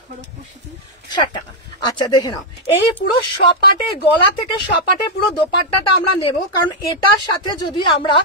60 টাকা। আচ্ছা দেখে নাও, এই পুরো সপাটে, গলা থেকে সপাটে পুরো দোপাট্টাটা আমরা নেব। কারণ এটার সাথে যদি আমরা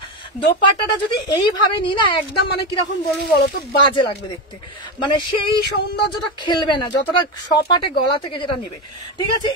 দোপাট্টাটা যদি এইভাবে নিই না, একদম মানে কিরকম বলবো বলো তো, বাজে লাগবে দেখতে, মানে সেই সৌন্দর্যটা খেলবে না যতটা সপাটে গলা থেকে যেটা নিবে, ঠিক আছে।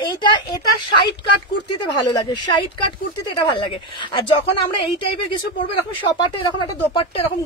এটা সাইড কাট কুর্তিতে ভালো লাগে, সাইড কাট কুর্তিতে এটা ভালো লাগে। আর যখন আমরা এই টাইপের কিছু পরবো, এরকম সপাটে এরকম একটা দোপাট্টা এরকম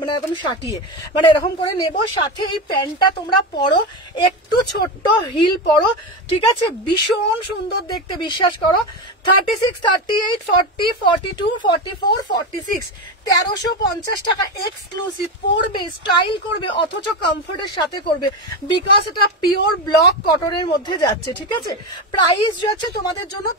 মানে এরকম সাটিয়ে, মানে এরকম করে নেব। সাথে এই প্যান্টটা তোমরা পরো, একটু ছোট্ট হিল পরো, ঠিক আছে, ভীষণ সুন্দর দেখতে, বিশ্বাস করো। 36, 38, 40, 42, 44, 46, 1350 টাকা এক্সক্লুসিভ। পরবে, স্টাইল করবে, অথচ কমফোর্টের সাথে করবে, বিকজ এটা পিওর ব্লক কটনের মধ্যে যাচ্ছে, ঠিক আছে। প্রাইস যাচ্ছে তোমাদের জন্য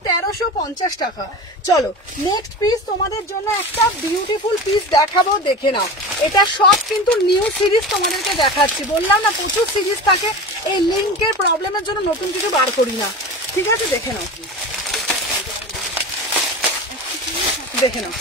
1350 টাকা। চলো নেক্সট পিস তোমাদের জন্য একটা বিউটিফুল পিস দেখাবো, দেখে নাও। এটা সব কিন্তু নিউ সিরিজ তোমাদেরকে দেখাচ্ছি, বললাম না প্রচুর সিরিজ থাকে, এই লিঙ্কের প্রবলেমের জন্য নতুন কিছু বার করি না, ঠিক আছে। দেখে নাও, দেখে নাও।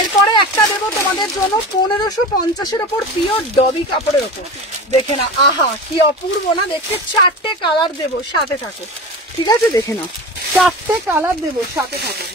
এরপরে একটা দেবো তোমাদের জন্য 1550-এর ওপর পিওর ডবি কাপড়ের ওপর, দেখে না, আহা কি অপূর্ব না দেখতে। 4টে কালার দেবো, সাথে থাকো, ঠিক আছে। দেখে নাও, 4টে কালার দেবো, সাথে থাকো।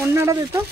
ওড়নাটা দে তো,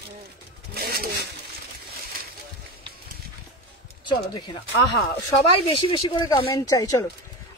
চলো দেখে না, আহা সবাই বেশি বেশি করে কমেন্ট চাই। চলো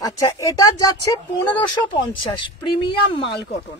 আচ্ছা, এটা যাচ্ছে 1550, প্রিমিয়াম মাল কটন।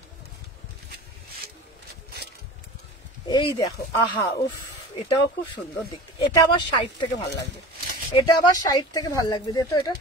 এই দেখো, আহা উফ, এটাও খুব সুন্দর দেখতে। এটা আবার সাইড থেকে ভালো লাগবে, এটা আবার সাইড থেকে ভালো লাগবে। দেখো এটা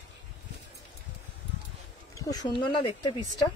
খুব সুন্দর না দেখতে, পিসটা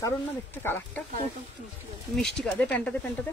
দারুণ না দেখতে, কালারটা মিষ্টি কাদে। প্যান্টাতে প্যান্টাতে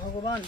ভগবান,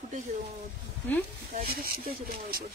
ফুটেছে তোমার উপর,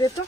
দেখো।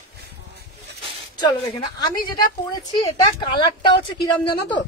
চলো দেখে না, আমি যেটা পরেছি এটা কালারটা হচ্ছে কিরম জানো তো,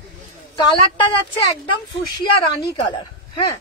কালারটা যাচ্ছে একদম ফুসিয়া রানী কালার। হ্যাঁ,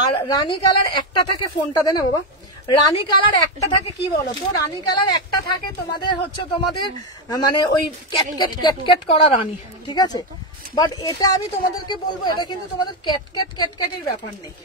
আর রানী কালার একটা থাকে, ফোনটা দে না বাবা, রানী কালার একটা থাকে, কি বলো তো, রানী কালার একটা থাকে তোমাদের হচ্ছে তোমাদের মানে ওই ক্যাটক্যাট ক্যাটক্যাট করা রানী, ঠিক আছে। বাট এটা আমি তোমাদেরকে বলবো, এটা কিন্তু তোমাদের ক্যাটক্যাটের ব্যাপার নেই।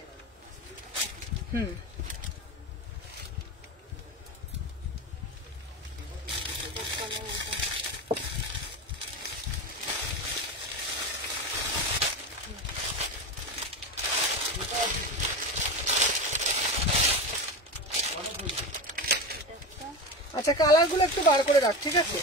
আচ্ছা কালার গুলো একটু বার করে রাখ, ঠিক আছে?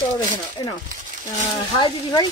চলো দেখে নাও, এ নাও। হাই দিদি ভাই,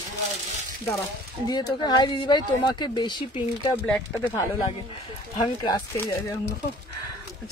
দাঁড়া দিয়ে তোকে। হাই দিদি ভাই, তোমাকে বেশি পিঙ্কটা ব্ল্যাকটাতে ভালো লাগে, আমি ক্লাস খেয়ে যাই।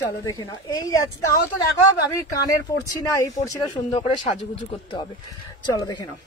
চলো দেখে নাও, এই যাচ্ছে। তাও তো দেখো আমি কানের পড়ছি না, এই পড়ছি না, সুন্দর করে সাজুগুজু করতে হবে। চলো দেখে নাও।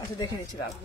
আচ্ছা দেখে নিচ্ছি, দাঁড়া।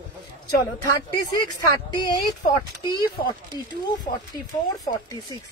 চলো 36, 38, 40, 42, 44, 46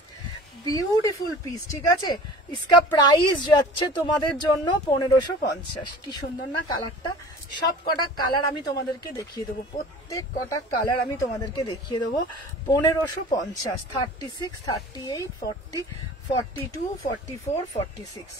বিউটিফুল পিস, ঠিক আছে? इसका প্রাইস যাচ্ছে তোমাদের জন্য 1550। কি সুন্দর না কালারটা? সব কটা কালার আমি তোমাদেরকে দেখিয়ে দেবো, প্রত্যেক কটা কালার আমি তোমাদেরকে দেখিয়ে দেবো 1550। 36, 38, 40, 42, 44, 46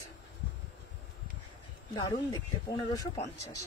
দারুণ দেখতে, 1550।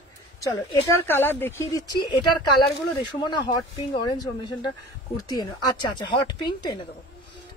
চলো এটার কালার দেখিয়ে দিচ্ছি। এটার কালার গুলো দেখো না, হট পিঙ্ক, অরেঞ্জ কম্বিনেশনটা কুর্তি এনে। আচ্ছা আচ্ছা, হট পিঙ্কটা এনে দেবো।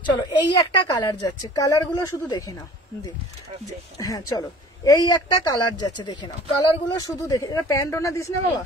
চলো এই একটা কালার যাচ্ছে, কালার গুলো শুধু দেখে নাও। হ্যাঁ চলো, এই একটা কালার যাচ্ছে, দেখে নাও। কালার গুলো শুধু দেখে, এটা প্যান্ট ওনা দিস না বাবা।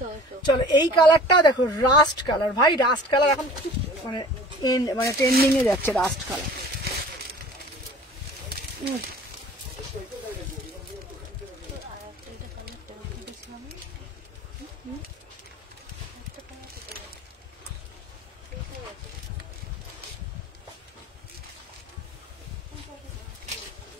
চলো এই কালারটা দেখো, রাস্ট কালার। ভাই রাস্ট কালার এখন মানে ট্রেন্ডিং এ যাচ্ছে রাস্ট কালার।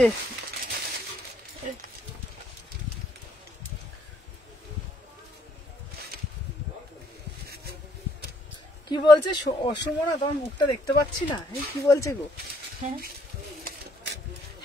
দেখ কি বলছে অসমনা, তোমার মুখটা দেখতে পাচ্ছি না। এই কি বলছে গো?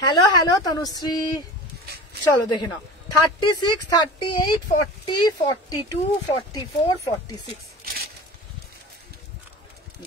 Hello hello Tanushree. চলো দেখে নাও, 36, 38, 40, 42, 44, 46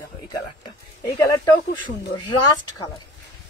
দেখো এই কালারটা। এই কালারটাও খুব সুন্দর, রাস্ট কালার,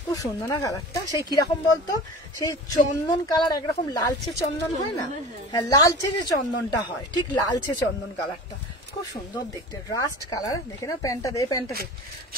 খুব সুন্দর না কালারটা? সেই কিরকম বলতো, সেই চন্দন কালার, একরকম লালচে চন্দন হয় না? হ্যাঁ লালচে যে চন্দনটা হয়, ঠিক লালচে চন্দন কালারটা, খুব সুন্দর দেখতে, রাস্ট কালার। দেখে না প্যান্টটা দে, প্যান্টটা দে।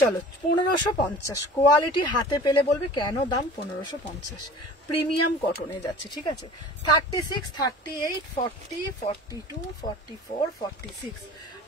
চলো 1550, কোয়ালিটি হাতে পেলে বলবে কেন দাম 1550। প্রিমিয়াম কটনে যাচ্ছে, ঠিক আছে? 36, 38, 40, 42, 44, 46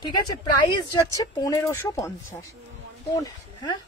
ঠিক আছে? প্রাইস যাচ্ছে 1550। হ্যাঁ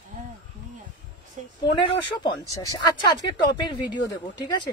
1550। আচ্ছা আজকে টপের ভিডিও দেবো, ঠিক আছে?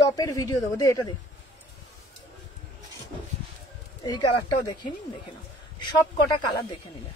টপের ভিডিও দেবো। দে এটা দে, এই কালারটাও দেখে নি, দেখে নাও। সব কটা কালার দেখে নিলে।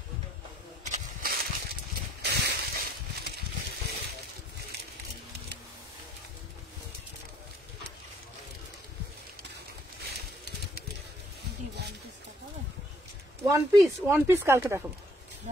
ওয়ান পিস কালকে দেখাবো।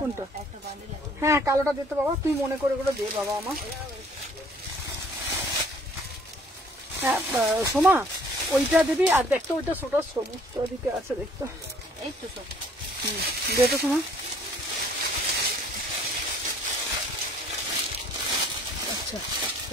কোনটা? হ্যাঁ কালোটা দিতে বাবা, তুই মনে করে করে দে বাবা আমার। হ্যাঁ সোমা ওইটা দিবি। আর দেখতো ওইটা ছোট সবুজ দিকে আছে, দেখতো এই তো সব। দে তো সোমা। আচ্ছা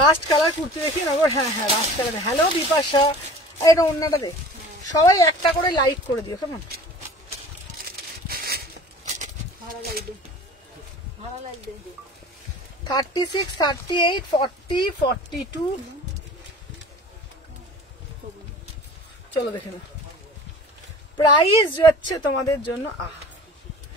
রাস্ট কালার কুর্তি দেখি না? হ্যাঁ হ্যাঁ রাস্ট কালার। হ্যালো বিপাশা, এটা অন্যটা দে। সবাই একটা করে লাইক করে দিও কেমন? ভালো লাগবে, ভালো লাগবে। 36, 38, 40, 42 চলো দেখে না। প্রাইস যাচ্ছে তোমাদের জন্য,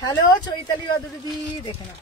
হ্যালো চৈতালি বাদুরিদি, দেখে না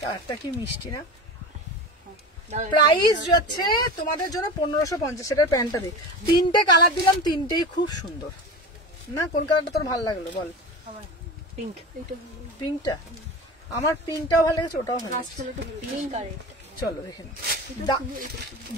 কালারটা কি মিষ্টি না? প্রাইস যাচ্ছে তোমাদের জন্য 1550। সেটার প্যান্টটা দিই, তিনটে কালার দিলাম, তিনটেই খুব সুন্দর না? কোন কালারটা তোর ভালো লাগলো বল? পিঙ্ক। পিঙ্কটা আমার, পিঙ্কটাও ভালো লেগেছে, ওটাও ভালো লেগেছে। চলো দেখে নাও।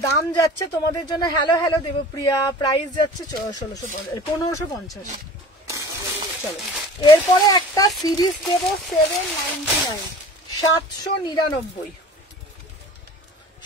দাম যাচ্ছে তোমাদের জন্য, হ্যালো হ্যালো দেবপ্রিয়া, প্রাইস যাচ্ছে 1550। চলো এরপরে একটা সিরিজ দেবো 799, 799।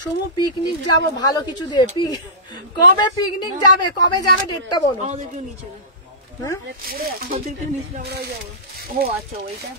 সমু পিকনিক যাবো, ভালো কিছু দে। কবে পিকনিক যাবে, কবে যাবে ডেটটা বলো। আমাদেরকেও নিয়ে চলে। হ্যাঁ আমাদেরকেও নিয়ে চলে, আমরাও যাবো। ও আচ্ছা, ওইটা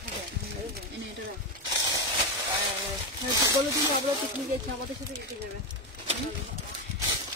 বলো তুমি, আমরা পিকনিক যাচ্ছি, আমাদের সাথে যেতে যাবে।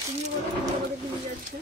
তুমি বলো, তুমি আমাদেরকে নিয়ে যাচ্ছে।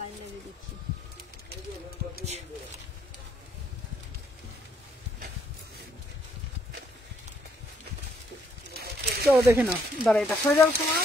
লাইন লাগিয়ে দিচ্ছি। চলো দেখে নাও, দাঁড়া এটা হয়ে যাবে তোমার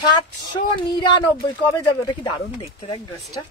799। কবে যাবে? ওটা কি দারুণ দেখতে, দেখ ড্রেসটা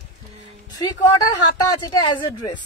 3/4 হাতা আছে, এটা অ্যাজ এ ড্রেস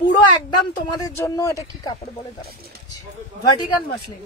পুরো একদম তোমাদের জন্য। এটা কি কাপড় বলে, দাঁড়া দিয়ে দিচ্ছি। ভার্টিকান মাসলিন,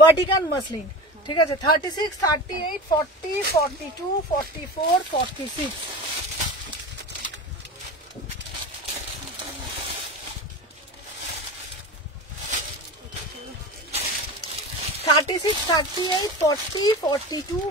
ভার্টিকান মাসলিন, ঠিক আছে। 36, 38, 40, 42,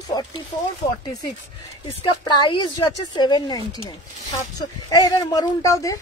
44, 46। इसका प्राइस जो है 799। 700। এটার মরুনটাও দে।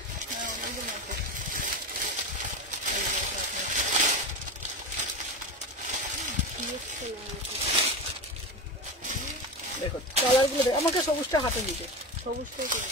দেখো কালার গুলো দেখ, আমাকে সবুজটা হাতে দিতে, সবুজটাই করে।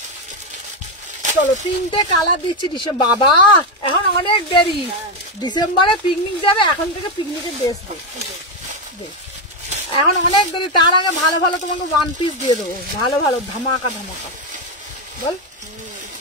চলো 3টে কালার দিচ্ছি। বাবা এখন অনেক দেরি, ডিসেম্বরে পিকনিক যাবে, এখন থেকে পিকনিকের ড্রেস দে। এখন অনেক দেরি, তার আগে ভালো ভালো তোমাকে ওয়ান পিস দিয়ে দেবো, ভালো ভালো ধামাকা ধামাকা। বল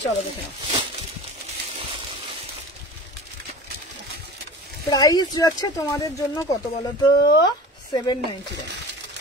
চলো দেখে নাও। প্রাইস যাচ্ছে তোমাদের জন্য কত বলো তো, 799।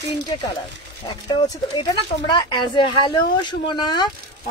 3টে কালার, একটা হচ্ছে তো এটা না, তোমরা as a hello Sumana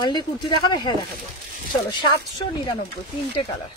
only kurti দেখাবে, হ্যাঁ দেখাবো। চলো 799, 3টে কালার।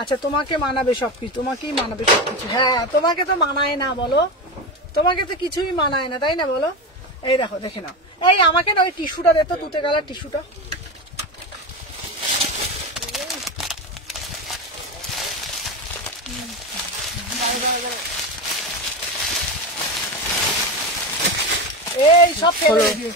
আচ্ছা তোমাকে মানাবে সবকিছু, তোমাকেই মানাবে সবকিছু। হ্যাঁ তোমাকে তো মানায় না বলো, তোমাকে তো কিছুই মানায় না, তাই না বলো। এই দেখো দেখে নাও। এই আমাকে না ওই টিস্যুটা দে তো, তুতে কালার টিস্যুটা। এই সব ফেলে দিও,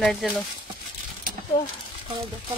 লাইট জ্বালো।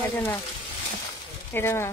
এটা না, এটা না।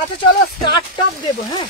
আচ্ছা চলো স্কার্ট টপ দেবো। হ্যাঁ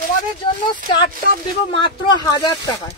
তোমাদের জন্য স্কার্ট টপ দেবো মাত্র 1000 টাকায়।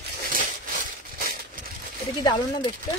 এটা কি দারুণ না দেখতে।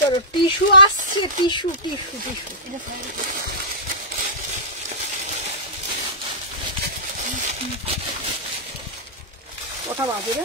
চলো টিস্যু আসছে, টিস্যু টিস্যু টিস্যু। কথা বাজে রে,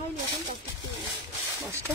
হয়নি এখন 5টা।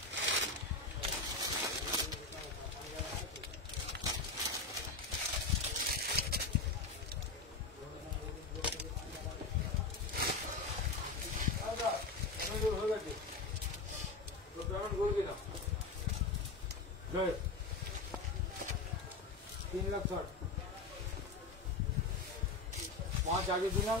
পাঁচ আগে দিলাম,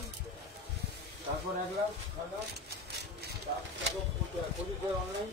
তারপর 1 লাখ, 6 লাখ, অনলাইন,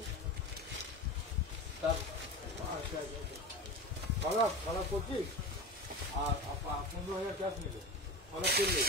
ভালো করছি। আর 15,000 ক্যাশ নিলে ভালো করলে,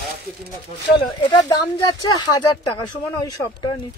আর আজকে 3 লাখ। চলো এটার দাম যাচ্ছে 1000 টাকা। সমান ওই সবটা নি,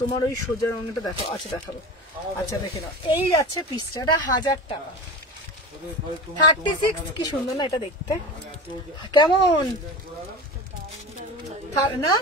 তোমার ওই সোজা রঙটা দেখো। আচ্ছা দেখাবো, আচ্ছা দেখে নাও। এই যাচ্ছে পিসটা, 1000 টাকা। 36 কি সুন্দর না এটা দেখতে, কেমন না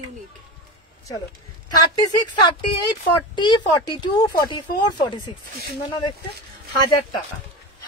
ইউনিক। চলো 36, 38, 40, 42, 44, 46 কি সুন্দর না দেখতে। 1000 টাকা,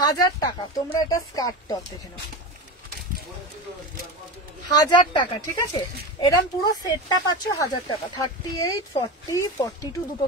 1000 টাকা। তোমরা এটা স্কার্ট টপ দেখে নাও, 1000 টাকা। ঠিক আছে, এরকম পুরো সেটটা পাচ্ছ 1000 টাকা। 38, 40, 42 দুটো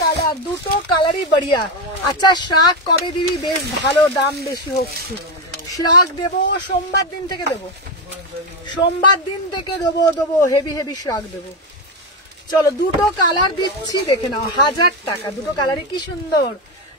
কালার, দুটো কালারই বড়িয়া। আচ্ছা শ্রাগ কবে দিবি? বেশ ভালো, দাম বেশি হচ্ছে। শ্রাগ দেবো সোমবার দিন থেকে দেবো, সোমবার দিন থেকে দেবো, হেভি হেভি শ্রাগ দেবো। চলো দুটো কালার দিচ্ছি দেখে নাও, 1000 টাকা। দুটো কালারই কি সুন্দর,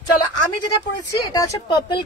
চলো আমি যেটা পরেছি এটা হচ্ছে পার্পল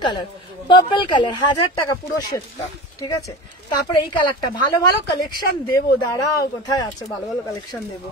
কালার 1000 টাকা পুরো সেটটা, ঠিক আছে। তারপরে এই কালারটা, ভালো ভালো কালেকশন দেবো, দাঁড়াও কোথায় আছে, ভালো ভালো কালেকশন দেবো।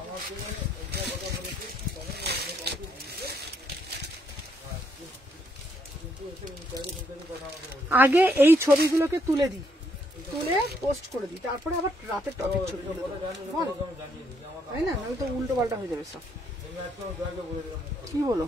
আগে এই ছবিগুলোকে তুলে দিই, তুলে পোস্ট করে দিই, তারপরে আবার রাতে টপিক ছবিগুলো দেবো, তাই না? নাহলে তো উল্টো পাল্টা হয়ে যাবে সব। কি বলো?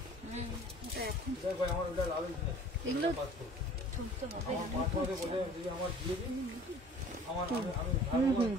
এগুলো তুলতে হবে।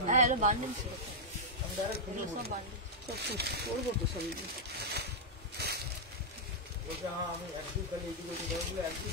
হ্যাঁ, এটা বান্ডেল ছিল, এগুলো সব বান্ডেল। করবো তো সব। আমি একদিন খালি একদিন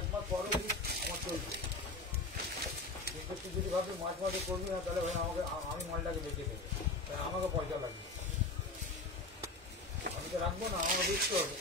একবার পরে আমার চলছে, কিন্তু তুই যদি ভাবি মাছ মাঝে করবি না, তাহলে ভাই আমাকে, আমি মালটাকে বেঁচে দেবো, আমাকে পয়সা লাগবে, আমি তো রাখবো না, আমাকে বেচতে হবে,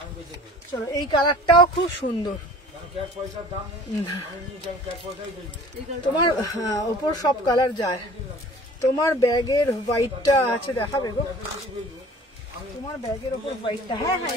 আমি বেঁচে দেবো। চলো এই কালারটাও খুব সুন্দর, কারণ ক্যাশ পয়সার দাম নেই, আমি নিয়েছি, আমি ক্যাশ পয়সাই বেচবো। তোমার ওপর সব কালার যায়। তোমার ব্যাগের হোয়াইটটা আছে, দেখাবে গো তোমার ব্যাগের ওপর হোয়াইটটা? হ্যাঁ হ্যাঁ,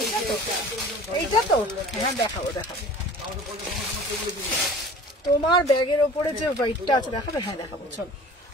এইটা তো হ্যাঁ, দেখাবো দেখাবো। তোমার ব্যাগের ওপরে যে হোয়াইটটা আছে দেখাবে? হ্যাঁ দেখাবো, চলো।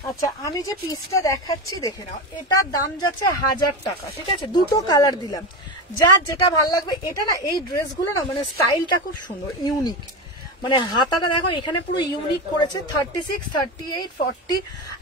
আচ্ছা আমি যে পিসটা দেখাচ্ছি দেখে নাও, এটার দাম যাচ্ছে 1000 টাকা, ঠিক আছে। দুটো কালার দিলাম, যার যেটা ভালো লাগবে। এটা না, এই ড্রেসগুলো না মানে স্টাইলটা খুব সুন্দর, ইউনিক, মানে হাতাটা দেখো এখানে পুরো ইউনিক করেছে। 36, 38, 40।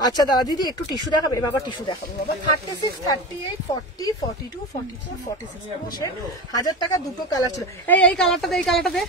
আচ্ছা দাদা দিদি একটু টিস্যু দেখাবে? বাবা টিস্যু দেখাবো বাবা। 36, 38, 40, 42, 44, 46 পুরো সেট 1000 টাকা। দুটো কালার ছিল। এই কালারটা দে, এই কালারটা দে,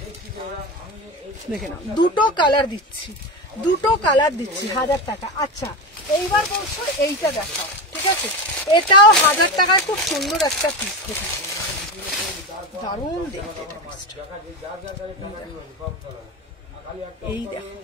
দেখে নাও দুটো কালার দিচ্ছি, দুটো কালার দিচ্ছি 1000 টাকা। আচ্ছা এইবার বলছো এইটা দেখাও, ঠিক আছে। এটাও 1000 টাকায় খুব সুন্দর একটা পিস, দারুণ দেখতে এটা পিসটা। এই দেখো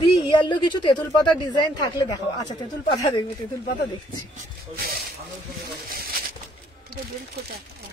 দি, ইয়ালো কিছু তেঁতুল পাতা ডিজাইন থাকলে দেখো। আচ্ছা তেঁতুল পাতা দেখবো, তেঁতুল পাতা দেখছি।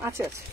আচ্ছা আচ্ছা,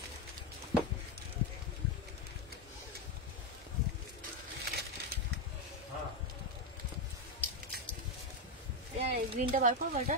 গ্রিনটা বার করবো এটা?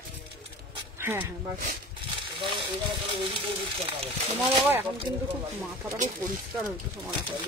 হ্যাঁ হ্যাঁ বার কর। তোমার বাবা এখন কিন্তু খুব মাথাটা খুব পরিষ্কার হয়েছে, তোমার এখন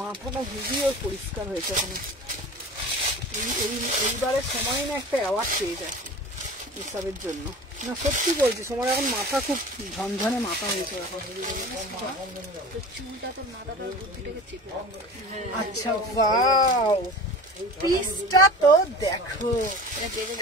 মাথাটা হেভি ওর পরিষ্কার হয়েছে এখন। এইবারের সময় না একটা অ্যাওয়ার্ড পেয়ে যায় এসবের জন্য। না সত্যি বলছি, তোমার এখন মাথা খুব ঝনঝনে মাথা হয়েছে এখন। আচ্ছা ওয়াও, পিসটা তো দেখো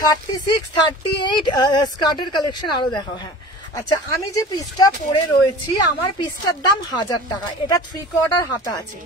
36, 38 স্কার্টের কালেকশন আরো দেখো। হ্যাঁ আচ্ছা, আমি যে পিসটা পরে রয়েছি, আমার পিসটার দাম 1000 টাকা। এটা 3/4 হাতা আছে।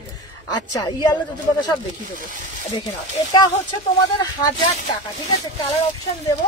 আচ্ছা ইয়ালো দুটো কথা সব দেখিয়ে দেবো, দেখে নাও। এটা হচ্ছে তোমাদের 1000 টাকা, ঠিক আছে। কালার অপশন দেবো,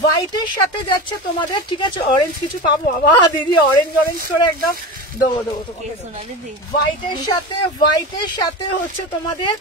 হোয়াইটের সাথে যাচ্ছে তোমাদের, ঠিক আছে। অরেঞ্জ কিছু পাবো? বাবা দিদি অরেঞ্জ করে একদম দেবো হোয়াইটের সাথে হচ্ছে তোমাদের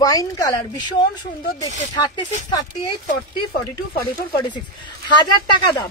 ওয়াইন কালার, ভীষণ সুন্দর দেখতে। 36, 38, 40, 42, 44, 46 1000 টাকা দাম,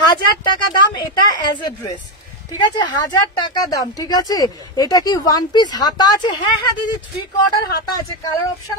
1000 টাকা দাম এটা অ্যাজ এ ড্রেস, ঠিক আছে। 1000 টাকা দাম, ঠিক আছে। এটা কি ওয়ান পিস হাতা আছে? হ্যাঁ হ্যাঁ দিদি 3/4 হাতা আছে। কালার অপশন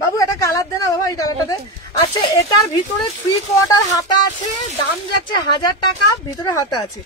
বাবু এটা কালার দে না বাবা, এই কালারটা দে। আচ্ছা এটার ভিতরে 3/4 হাতা আছে, দাম যাচ্ছে 1000 টাকা, ভিতরে হাতা আছে।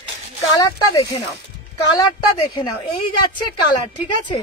কালারটা দেখে নাও, কালারটা দেখে নাও, এই যাচ্ছে কালার, ঠিক আছে।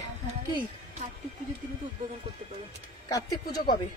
কি কার্তিক পুজোর দিনে তো উদ্বোধন করতে পারো। কার্তিক পুজো কবে?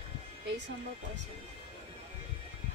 এই সোমবার পয়সা।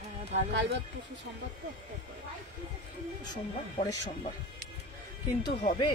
হ্যাঁ ভালো, কাল বাদ কিছু সোমবার তো, সোমবার পরের সোমবার কিন্তু হবে,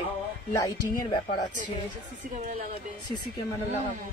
লাইটিং এর ব্যাপার আছে, সিসি ক্যামেরা লাগাবে, সিসি ক্যামেরা লাগাবো।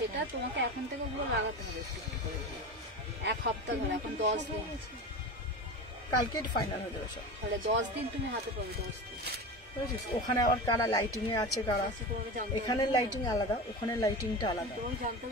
সেটা তোমাকে এখন থেকে ওগুলো লাগাতে হবে, এক সপ্তাহ ধরে, এখন 10 দিন, কালকে ফাইনাল হয়ে যাবে সব। তাহলে 10 দিন তুমি হাতে পাবে, 10 দিন। ওখানে আবার কারা লাইটিং এ আছে, কারা এখানের লাইটিং আলাদা, ওখানে লাইটিংটা আলাদা।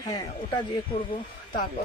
হ্যাঁ ওটা দিয়ে করবো। তারপর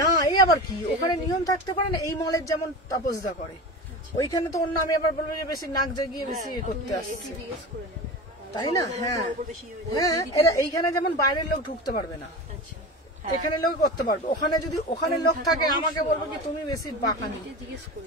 না এই আবার কি, ওখানে নিয়ম থাকতে পারে না, এই মলের যেমন তাপসদা করে, ওইখানে তো অন্য আমি আবার বলবো যে বেশি নাক জাগিয়ে বেশি করতে আসছে, তাই না? হ্যাঁ হ্যাঁ, এটা এইখানে যেমন বাইরের লোক ঢুকতে পারবে না, এখানে লোক করতে পারবে। ওখানে যদি ওখানে লোক থাকে আমাকে বলবো কি তুমি বেশি বাঁকানি।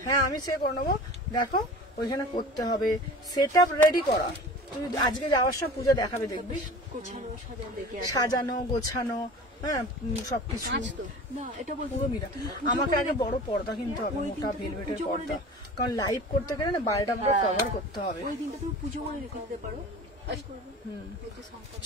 হ্যাঁ আমি সে করে নেবো। দেখো ওইখানে করতে হবে, সেট আপ রেডি করা। তুই আজকে যাওয়ার সময় পূজা দেখাবে, দেখবি সাজানো গোছানো হ্যাঁ সবকিছু না এটা বলতে পুরো মিরা। আমাকে আগে বড় পর্দা কিনতে হবে, মোটা ভেলভেটের পর্দা, কারণ লাইভ করতে গেলে না বাড়িটা পুরো কভার করতে হবে। ওই দিনটা তুমি পুজো করে রেখে দিতে পারো।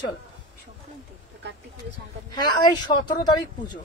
চল সংক্রান্তি কার্তিক পুজো সংক্রান্তি। হ্যাঁ এই 17 তারিখ পুজো,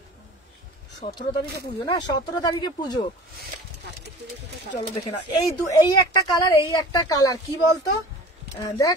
17 তারিখে পুজো না, 17 তারিখে পুজো। চলো দেখে না, এই একটা কালার, এই একটা কালার, কি বলতো দেখ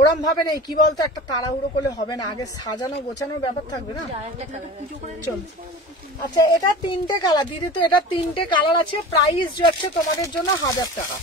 ওরম ভাবে নেই, কি বলতো একটা তাড়াহুড়ো করলে হবে না, আগে সাজানো গোছানোর ব্যাপার থাকবে না। চল আচ্ছা এটা 3টে কালার দিদি, তো এটা 3টে কালার আছে, প্রাইস যাচ্ছে তোমাদের জন্য 1000 টাকা।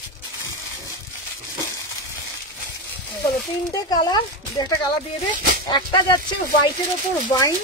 চলো 3টে কালার, একটা কালার দিয়ে দে। একটা যাচ্ছে হোয়াইটের ওপর ওয়াইন,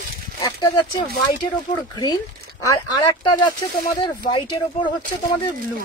একটা যাচ্ছে হোয়াইটের ওপর গ্রিন, আর একটা যাচ্ছে তোমাদের হোয়াইটের ওপর হচ্ছে তোমাদের ব্লু।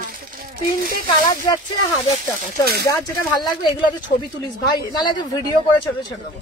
3টে কালার যাচ্ছে 1000 টাকা। চলো যার যেটা ভালো লাগবে এগুলো ছবি তুলিস ভাই, নাহলে আগে ভিডিও করে ছেড়ে দেবো,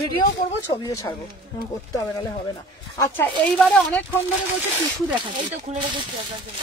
ভিডিও করবো ছবিও ছাড়বো, করতে হবে নাহলে হবে না। আচ্ছা এইবারে অনেকক্ষণ ধরে বলছে টিস্যু দেখা, এই তো খুলে রেখেছি আপনার জন্য।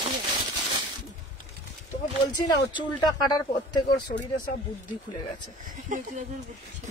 তোকে বলছি না, ও চুলটা কাটার পর থেকে ওর শরীরে সব বুদ্ধি খুলে গেছে।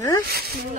হ্যাঁ চুল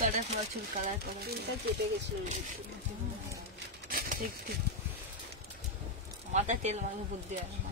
কাটা ফেলা, চুল কালার করা, চুলটা চেপে গেছিল। ঠিক ঠিক মাথায় তেল মাখবো, বুদ্ধি হয় না।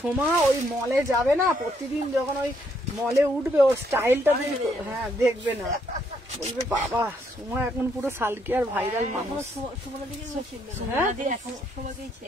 সোমা ওই মলে যাবে না, প্রতিদিন যখন ওই মলে উঠবে ওর স্টাইলটা হ্যাঁ দেখবে না, বলবে বাবা সোমা এখন পুরো সালকি আর ভাইরাল মানুষ।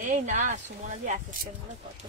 এই না সুমনাদি অ্যাসিস্ট্যান্ট বলে কত,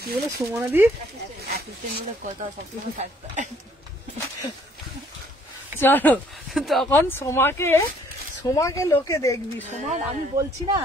কি বলে সুমনাদি অ্যাসিস্ট্যান্ট বলে কত সবসময় থাকতো। চলো তখন সোমাকে লোকে দেখবি, সোমার আমি বলছি না,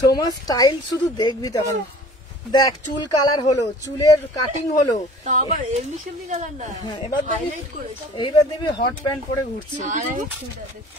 সোমার স্টাইল শুধু দেখবি তখন। দেখ চুল কালার হলো, চুলের কাটিং হলো, আবার এমনি সেমনি কালার না। হ্যাঁ এইবার দেখবি হট প্যান্ট পরে ঘুরছে।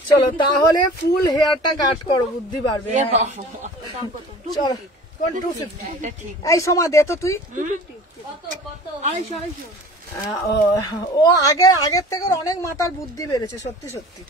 চলো তাহলে ফুল হেয়ারটা কাট করো, বুদ্ধি পারবে। চলো 250। এই সোমা দে তো তুই। ও আগের থেকে অনেক মাথার বুদ্ধি বেড়েছে, সত্যি সত্যি।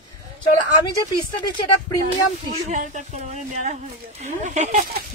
চলো আমি যে পিসটা দিচ্ছি এটা প্রিমিয়াম টিস্যু,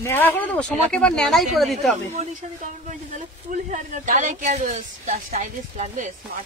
ন্যাড়া করে দেবো, সোমাকে এবার ন্যাড়াই করে দিতে হবে।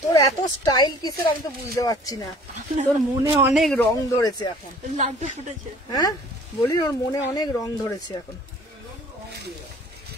তোর এত স্টাইল কিসের আমি তো বুঝতে পারছি না, তোর মনে অনেক রং ধরেছে এখন। হ্যাঁ বলি ওর মনে অনেক রং ধরেছে এখন।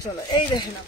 চলো এই দেখে না,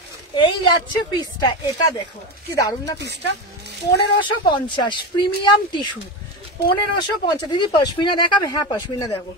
এই যাচ্ছে পিসটা, এটা দেখো কি দারুণ না পিসটা, 1550 প্রিমিয়াম টিস্যু, 1550। দিদি পশমিনা দেখাবে? হ্যাঁ পশমিনা দেখো,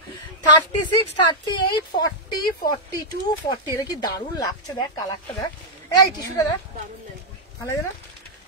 36, 38, 40, 42, 40। এটা কি দারুণ লাগছে, দেখ কালারটা দেখ, এই টিস্যুটা দেখ ভালো লাগে না,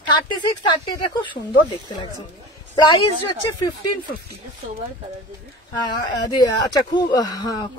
36, 30, এটা খুব সুন্দর দেখতে লাগছে। প্রাইস হচ্ছে 1550। আচ্ছা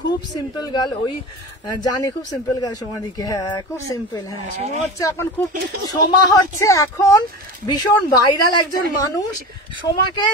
খুব সিম্পল গার্ল, ওই জানি খুব সিম্পল গার্ল সোমাদিকে, হ্যাঁ খুব সিম্পল। হ্যাঁ সোমা হচ্ছে এখন ভীষণ ভাইরাল একজন মানুষ। সোমাকে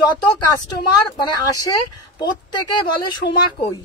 যত কাস্টমার মানে আসে প্রত্যেকে বলে সোমা কই,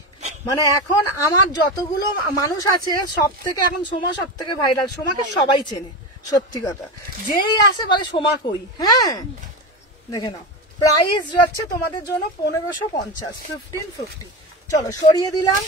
মানে এখন আমার যতগুলো মানুষ আছে সব থেকে এখন সোমা সব থেকে ভাইরাল, সোমাকে সবাই চেনে, সত্যি কথা, যেই আসে বলে সোমা কই। হ্যাঁ দেখে নাও, প্রাইস যাচ্ছে তোমাদের জন্য 1550, 1550। চলো সরিয়ে দিলাম।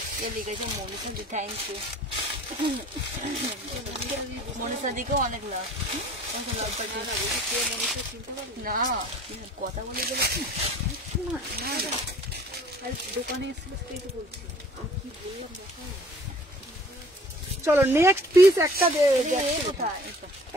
মনীষা দিকেও অনেক লাভ না, কথা বলে গেলে দোকানে এসে বলছি কি বললাম। চলো নেক্সট পিস একটা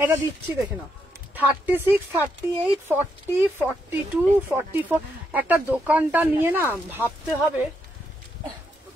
এটা দিচ্ছি, দেখে নাও, 36, 38, 40, 42, 44। একটা দোকানটা নিয়ে না ভাবতে হবে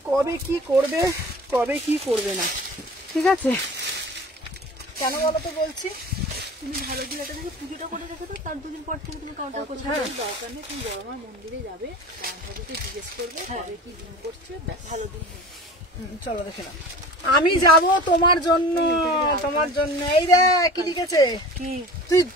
কবে কি করবে কবে কি করবে না, ঠিক আছে? কেন বলো তো বলছি, তুমি ভালো দিন এটা থেকে পুজোটা করে রেখে দাও, তার দুদিন পর থেকে তুমি কাউন্টার করছো। দরকার নেই, তুমি বড়মার মন্দিরে যাবে, রামভাবিকে জিজ্ঞেস করবে কবে কি দিন করছে, ভালো দিন। চলো দেখে নাও, আমি যাব তোমার জন্য, তোমার জন্য। এই দেখ কি লিখেছে, কি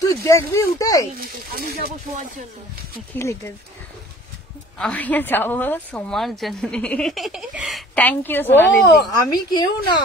তুই দেখবি উঠে, আমি যাব সোমার জন্য। কি লিখেছে, আমি যাবো সোমার জন্য। Thank you. আমি কেউ না,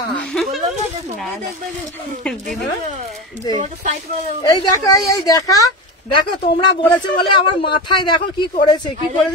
এই দেখো এই দেখো তোমরা বলেছে বলে আমার মাথায় দেখো কি করেছে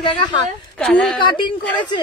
দেখা, চুল কাটিং করেছে,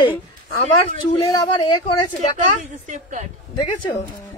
আবার চুলের আবার করেছে দেখা, স্টেপ কাট দেখেছো?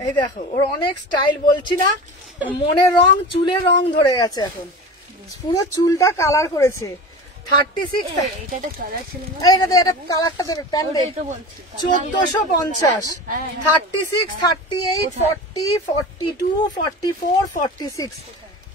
এই দেখো ওর অনেক স্টাইল, বলছি না মনের রং চুলের রং ধরে গেছে এখন, পুরো চুলটা কালার করেছে। 36 এটা একটা কালার ছিল না, এটা কালারটা দেবে, প্যান দে। ওটাই তো বলছি 1450, 36, 38, 40, 42, 44, 46,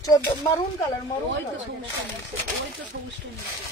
14 মারুন কালার, মারুন ওই তো কালার। সবুজটা নিচে, ওই তো সবুজটা নিচে।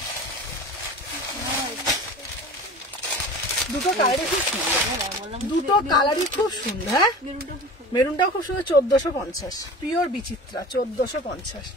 দুটো কালারই খুব সুন্দর, বললাম দুটো কালারই খুব সুন্দর। হ্যাঁ মেরুনটা খুব সুন্দর। মেরুনটাও খুব সুন্দর। 1450 পিওর বিচিত্রা, 1450।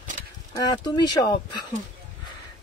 তুমি সব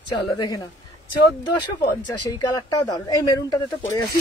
চলো দেখে না, 1450। এই কালারটাও দারুণ, এই মেরুনটাতে তো পরে আছি।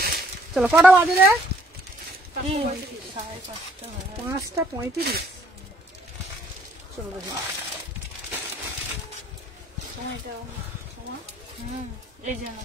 চলো কটা বাজে রে? 5:35। চলো দেখি সময়টা সময় এই যে না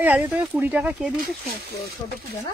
এই আজকে তোকে 20 টাকা কে দিয়েছে? ছোট পূজা না,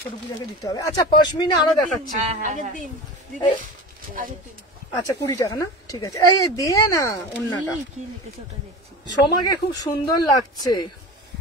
ছোট পূজাকে দিতে হবে। আচ্ছা পশমিনা আরো দেখাচ্ছি। আগের দিন দিদি, আগের দিন আচ্ছা 20 টাকা না, ঠিক আছে। এই দিয়ে না অন্যটা, কি লিখেছে ওটা দেখছি। সোমাকে খুব সুন্দর লাগছে।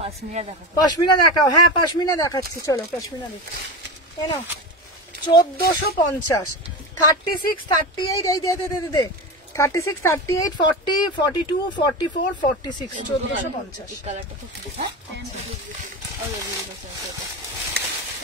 পাশমিরা দেখা পশমিনা দেখাও। হ্যাঁ পশমিনা দেখাচ্ছি, চলো পশমিনা দেখ। এই নাও 1450, 36, 38, এই দে দে দে দে 36, 38, 40, 42, 44, 46, 1450। এই কালারটা খুব সুন্দর। হ্যাঁ ওই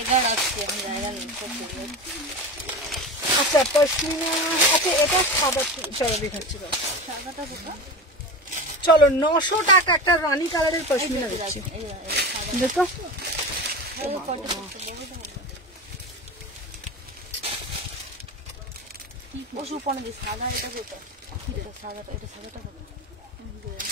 এটা রাখছি আমি, জায়গা নেই সব দিয়ে। আচ্ছা পশমিনা, আচ্ছা এটা সাদা, চলো দেখাচ্ছি। সাদাটা দেখো, চলো 900 টাকা একটা রানী কালারের পশমিনা দিচ্ছি, এই যে সাদা দেখো। এই কত ও সুপনে দিস সাদা, এটা কোথায়? এটা সাদাটা, এটা সাদাটা কোথায়?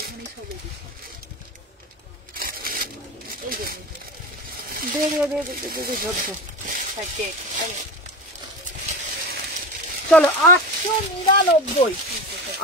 এখানেই সব দিচ্ছি। এই যে দে দে দে দে দে দে ঝোপ। 38 চলো 899।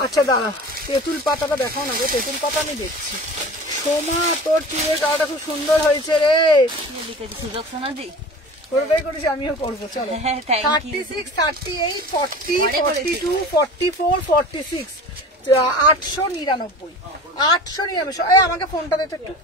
আচ্ছা দাঁড়া, তেঁতুল পাতাটা দেখাও না গো, তেঁতুল পাতা আমি দেখছি। সোমা তোর চুলের কালারটা খুব সুন্দর হয়েছে রে। লিখেছি সুযোগ শোনা দি। করবেই করেছি, আমিও করবো। চলো হ্যাঁ, thank you. 36, 38, 40, ঘরে করেছি। 42, 44, 46, 899। 899। এই আমাকে ফোনটা দে তো একটু।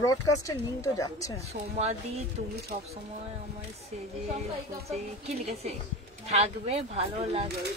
ব্রডকাস্টের লিঙ্ক তো যাচ্ছে না। সোমাদি তুমি সব সময় আমার সেজে গুজে কি লিখেছে থাকবে, ভালো লাগবে।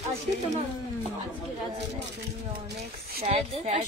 তুমি অনেক স্যাড স্যাড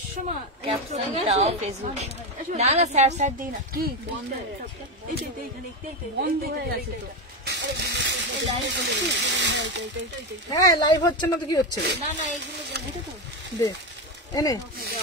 ক্যাপশন দাও ফেসবুকে। না না স্যাড স্যাড দিই না, কি বন্ধ হয়ে গেছে তো। হ্যাঁ লাইভ হচ্ছে না তো কি হচ্ছে রে? না না এগুলো দে এনে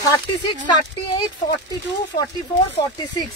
36, 38, 42, 44, 46,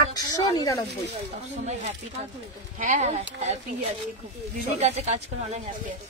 899। সবসময় হ্যাপি থাকবে। হ্যাঁ হ্যাপি আছি খুব, দিদির কাছে কাজ করে অনেক হ্যাপি আছি।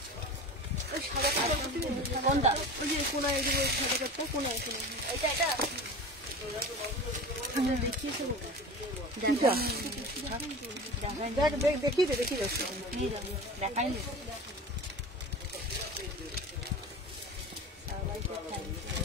কোনটা? ওই যে কোনায় এগুলো সাদা করতে, কোনায় কোনায় এটা এটা দেখিয়েছে কোথায়? কিটা? দেখ দেখ দেখি দে, দেখি দে। দেখাইনি সবাইকে থ্যাংক ইউ।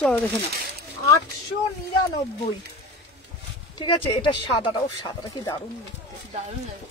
চলো দেখে না 899। ঠিক আছে, এটা সাদাটা, ও সাদাটা কি দারুণ দেখতে। দারুণ লাগে।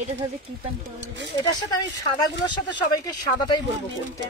এটার সাথে কি প্যান্ট পরে দেবে? এটার সাথে আমি সাদাগুলোর সাথে সবাইকে সাদাটাই বলবো পরতে।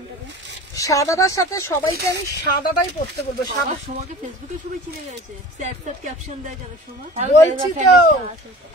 সাদাটার সাথে সবাইকে আমি সাদাটাই পরতে বলবো। সাদা সোমাকে ফেসবুকে সবাই চিনে গেছে, স্যাড স্যাড ক্যাপশন দেয় যাবে সোমা। বলছি তো,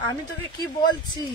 আমি তোকে কি বলছি।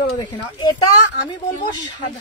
চলো দেখে নাও, এটা আমি বলবো সাদা,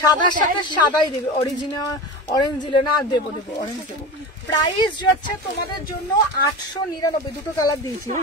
সাদার সাথে সাদাই দেবে। অরিজিনাল অরেঞ্জ দিলে না, দেবো দেবো অরেঞ্জ দেবো। প্রাইস যাচ্ছে তোমাদের জন্য 899। দুটো কালার দিয়েছি না।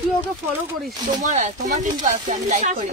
তুই ওকে ফলো করিস না। তোমার তোমার কিন্তু আছে, আমি লাইক করি,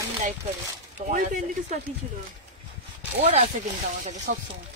আমি লাইক করি। তোমার আছে। ওর আছে কিন্তু আমার কাছে সবসময়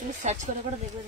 তুমি সার্চ করে করে দেখবে।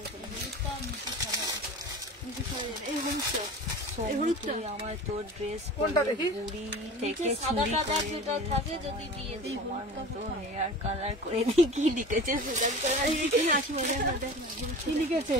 আমার তোর ড্রেস কোনটা দেখি? বুড়ি থেকে চুরি থাকে যদি বিয়ে দিই তোমার মতো হেয়ার কালার করে দিই। কি লিখেছে কি লিখেছে?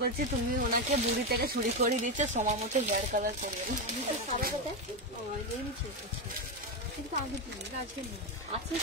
বলছে তুমি ওনাকে বুড়ি থেকে চুরি করে দিচ্ছে, সময় মতো হেয়ার কালার করে।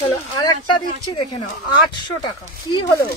চলো আর একটা দিচ্ছি দেখে নাও, 800 টাকা। কি হলো?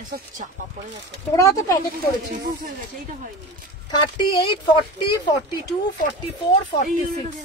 এসব চাপা পড়ে যাচ্ছে। তোরা তো প্যাকেট করেছিস। হয়ে গেছে, এইটা হয়নি। 38, 40, 42, 44, 46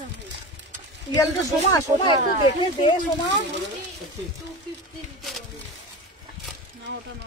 ইয়েলো তো সোমা একটু দেখে দে সোমা। না ওটা না,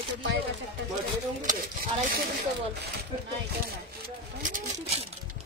এটা পায়ের কাছে একটা 250 দিতে বল। না এটাও না,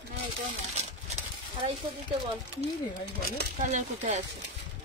না এটাও না, 250 দিতে বল। কি রে ভাই বলে তাহলে আর কোথায় আছে?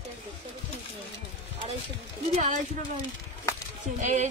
250 দিতে দিদি, 250 টাকা।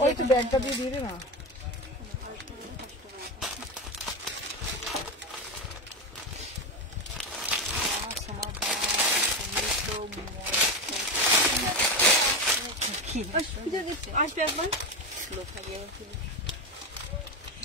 ওই তো ব্যাগটা দিয়ে দিয়ে দে না।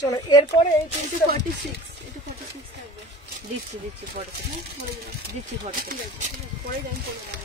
চলো এরপরে এই তিনটে 46, এটা 46 থাকবে। দিচ্ছি দিচ্ছি ফটো, হ্যাঁ পরে দিলাম, দিচ্ছি ফটো। ঠিক আছে, ঠিক আছে, পরে টাইম করে দেবো।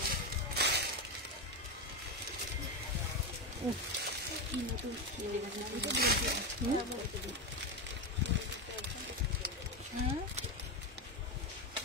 কি নতুন কি দেখেন?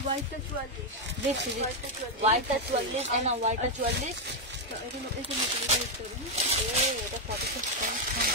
হোয়াইটটা 44 দিচ্ছি, হোয়াইটটা 44 আর না হোয়াইটটা 44। এখন এখানে রিভাইজ করবেন। এটা 46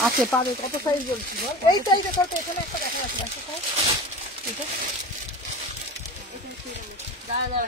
আছে পাবে কত সাইজ বলছিস বল? এই সাইজে কত? এখানে একটা দেখা যাচ্ছে দেখো তো। এটা দাঁড়া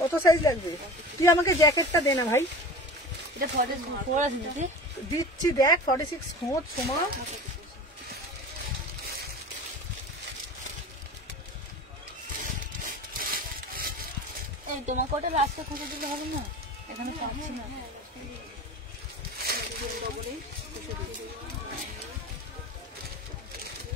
কত সাইজ লাগবে? তুই আমাকে জ্যাকেটটা দে না ভাই। এটা 44 আছে দিদি। দিচ্ছি দেখ 46 খোঁজ সোমা। এই তোমাকে ওটা লাস্টে খুঁজে দিলে হবে না? এখানে পাচ্ছি না।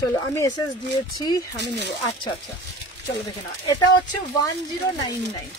চলো আমি এসএস দিয়েছি, আমি নেব। আচ্ছা আচ্ছা চলো দেখে না। এটা হচ্ছে 1099,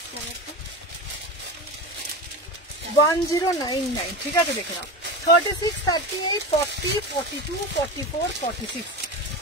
1099 ঠিক আছে দেখে নাও। 36, 38, 40, 42, 44, 46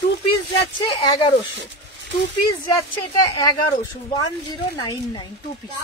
টু পিস যাচ্ছে 1100, টু পিস যাচ্ছে এটা 1100, 1099 টু পিস।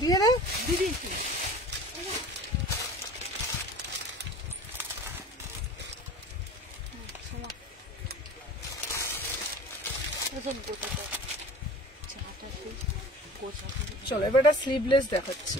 দিয়ে দে দিদি চলো এবার এটা স্লিভলেস দেখাচ্ছি।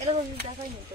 এরকম দেখাই নেই তো।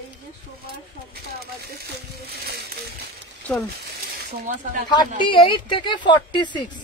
এই যে সবার সবটা আমাদের সরিয়ে রেখে চল সমাজ 38 থেকে 46,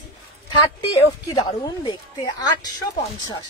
30 কি দারুণ দেখতে, 850,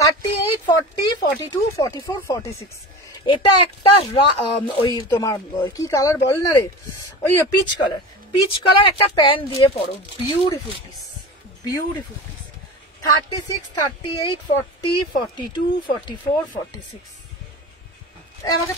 38, 40, 42, 44, 46 এটা একটা ওই তোমার কি কালার বল না রে, ওই পিচ কালার একটা প্যান্ট দিয়ে পরো, বিউটিফুল পিস, বিউটিফুল পিস। 36, 38, 40, 42, 44, 46 আমাকে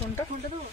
ফোনটা দেবো।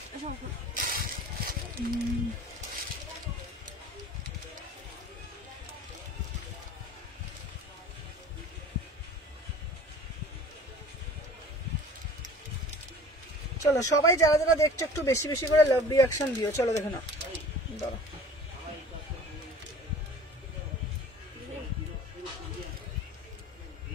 চলো সবাই যারা যারা দেখছো একটু বেশি বেশি করে লাভ রিঅ্যাকশন দিও। চলো দেখে না দাঁড়া।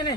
এনে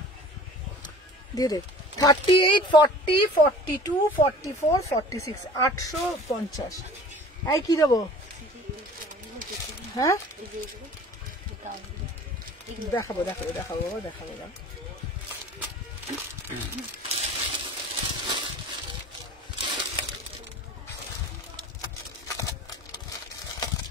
দিয়ে দে। 38, 40, 42, 44, 46 850। এই কি দেবো? হ্যাঁ দেখাবো দেখাবো দেখাবো দেখাবো।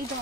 এইটা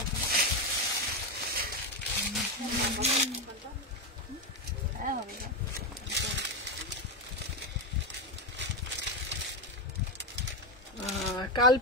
হ্যাঁ হবে না। কাল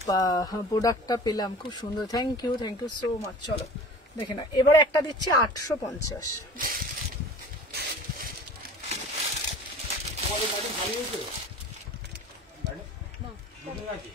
প্রোডাক্টটা পেলাম, খুব সুন্দর, থ্যাংক ইউ সো মাচ। চলো দেখে না এবার একটা দিচ্ছি 850। বুকিং আছে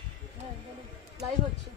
লাইভ হচ্ছে।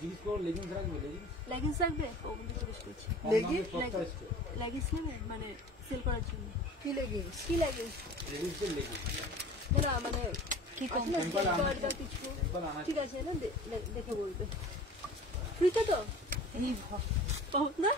জিনিস করো লেগিংস রাখবে লেগিংস লেগিংস রাখবে? ও বন্ধু জিজ্ঞেস করছি। লেগিংস সস্তা আসছে লেগিংস নেবে মানে সেল করার জন্য? কি লেগিংস? কি লেগিংস? লেগিংসের লেগিংস না মানে কি কম না সেল করার বা কিছু? ঠিক আছে না দেখে বলবে। ফ্রিতে তো? এই বহুত না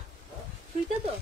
ফ্রিতে তো?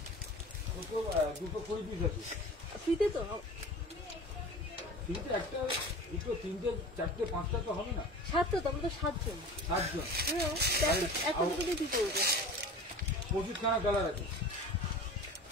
দুটো 20 পিস আছে ফ্রিতে তো? ফ্রিতে একটা দুটো তিনটে চারটে পাঁচটা তো হবে না 7টা তো? আমরা 7 জন। 7 জন হ্যাঁ একটা দুটো দিয়ে কি করবে? প্রচুর খানা কালার আছে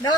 না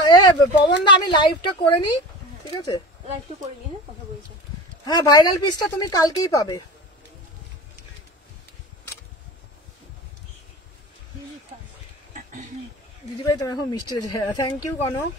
পবন দা আমি লাইভটা করে নি, ঠিক আছে? লাইভটা করে নি, হ্যাঁ কথা বলছি। হ্যাঁ ভাইরাল পিসটা তুমি কালকেই পাবে। দিদিভাই তুমি এখন মিষ্টি, থ্যাংক ইউ কনক।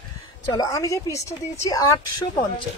চলো আমি যে পিসটা দিয়েছি 850,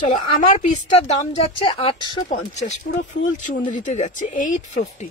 চলো আমার পিসটার দাম যাচ্ছে 850, পুরো ফুল চুনরিতে যাচ্ছে 850,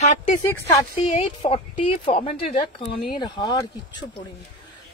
36, 38, 40 ফর্মেটে দেখ, কানের হার কিচ্ছু পড়িনি,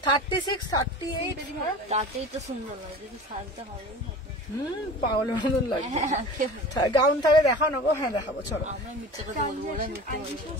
36, 38। তাতেই তো সুন্দর লাগে, যদি সাজতে হবে পাগলের মতন লাগবে। গাউন তাহলে দেখাও না গো? হ্যাঁ দেখাবো, চলো। আমরা মিথ্যে কথা বলবো না, মিথ্যে বলবো।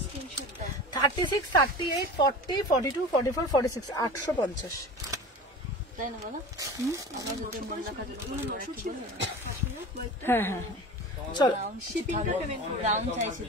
36, 38, 40, 42, 44, 46, 850। তাই না বলো? আমরা যদি মন রাখা যেত হ্যাঁ হ্যাঁ হ্যাঁ, চলো রাউন্ড চাইছি।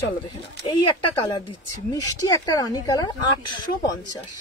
চলো দেখে নাও, এই একটা কালার দিচ্ছি, মিষ্টি একটা রানী কালার, 850,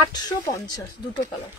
850 দুটো কালার।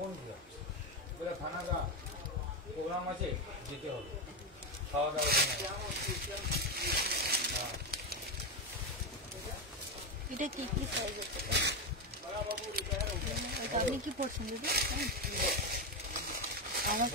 ফোন দিলাম বলে থানাটা প্রোগ্রাম আছে যেতে হবে, খাওয়া দাওয়া এটা কি কি সাইজ আছে? আপনি কি পড়ছেন দিদি? আমার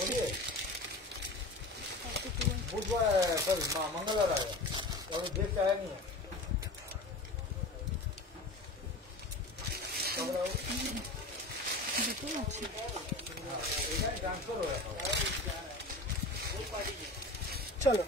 बुधवार सॉरी मंगलवार आया और देख के आया नहीं है ट्रांसफर हो रहा চলো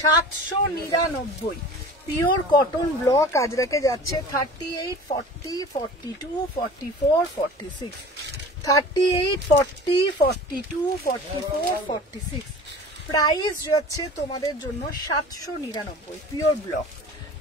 799 পিওর কটন ব্লক আজরাকে যাচ্ছে 38, 40, 42, 44, 46, 38, 40, 42, 44, 46। প্রাইস যাচ্ছে তোমাদের জন্য 799 পিওর ব্লক,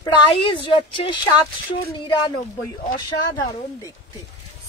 প্রাইস যাচ্ছে 799, অসাধারণ দেখতে,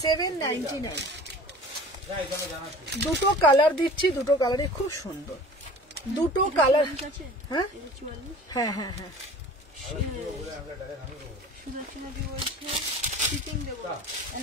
799। দুটো কালার দিচ্ছি, দুটো কালারই খুব সুন্দর, দুটো কালার। হ্যাঁ হ্যাঁ হ্যাঁ হ্যাঁ,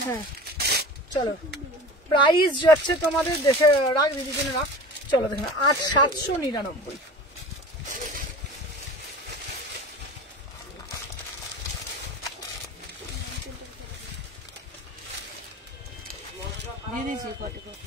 হ্যাঁ চলো প্রাইস যাচ্ছে তোমাদের, দেখে রাখ দিদির জন্য রাখ, চলো দেখে 799। দিয়ে দিয়েছি কত কত।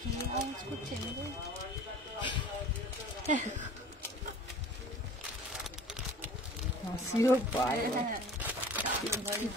কি আওয়াজ করছে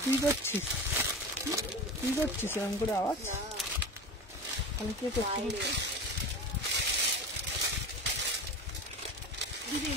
কি করছিস, কি করছিস এরকম করে আওয়াজ? আমি কি করছি? দিদি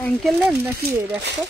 অ্যাঙ্কেল নেন নাকি দেখো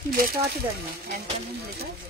কি লেখা আছে, দেখ না অ্যাঙ্কেল লেখা আছে।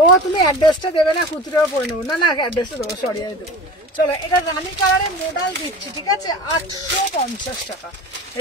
ও তুমি অ্যাড্রেসটা দেবে না, খুচরো করে নেবো। না না অ্যাড্রেসটা দেবো, সরি আমি দেবো। চলো এটা রানী কালারের মোডাল দিচ্ছি, ঠিক আছে 850 টাকা,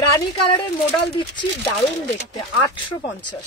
রানী কালারের মোডাল দিচ্ছি, দারুণ দেখতে, 850।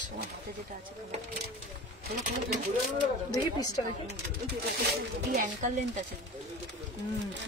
দেখি পিসটা দেখি। এই অ্যাঙ্কার লেন্থ আছে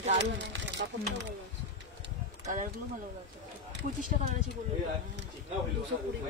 দারুণ, কালার গুলো ভালো লাগছে। 25টা কালার আছে বললো, 220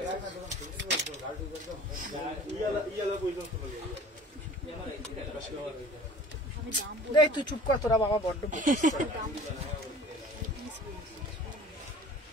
দেখ তুই চুপ কর, তোরা বাবা বড্ড বকিস।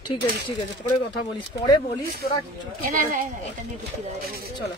ঠিক আছে ঠিক আছে, পরে কথা বলিস, পরে বলিস তোরা। এটা নিয়ে করতে হবে। চলো,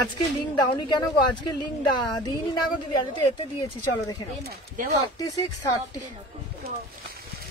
আজকে লিঙ্ক দাওনি কেন গো? আজকে লিঙ্ক দিইনি না গো দিদি, আজকে তো এতে দিয়েছি। চলো দেখে নাও। 36, 30,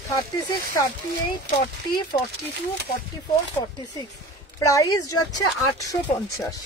36, 38, 40, 42, 44, 46, প্রাইস যাচ্ছে 850।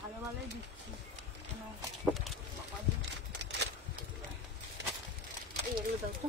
ভালো ভালোই দিচ্ছি। এই এগুলো দাও তো।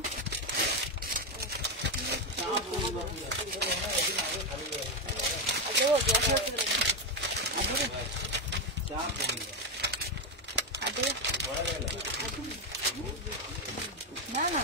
না না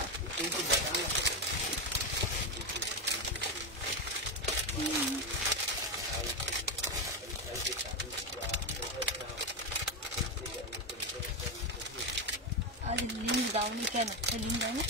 আজ লিঙ্ক দাওনি কেন? লিঙ্ক দাওনি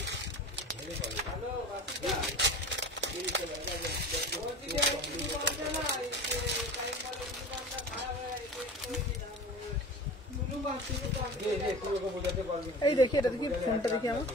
এই দেখি, এটা দেখি, ফোনটা দেখি আমার।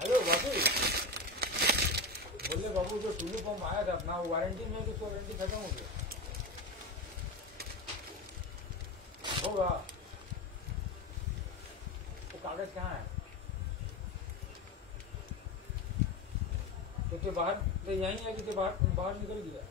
हेलो बाबू, बोले बाबू जो टुल्लू पंप आया था अपना, वारंटी में तो वारंटी खत्म हो गया होगा। तो कागज कहाँ है? तो बाहर तो यहीं है कि बाहर निकल गया?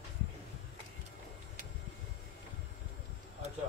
अच्छा,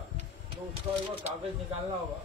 तो उसका एक बार कागज निकालना होगा।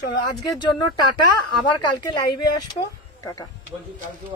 চলো আজকের জন্য টাটা, আবার কালকে লাইভে আসবো। টাটা। বলছি কালকে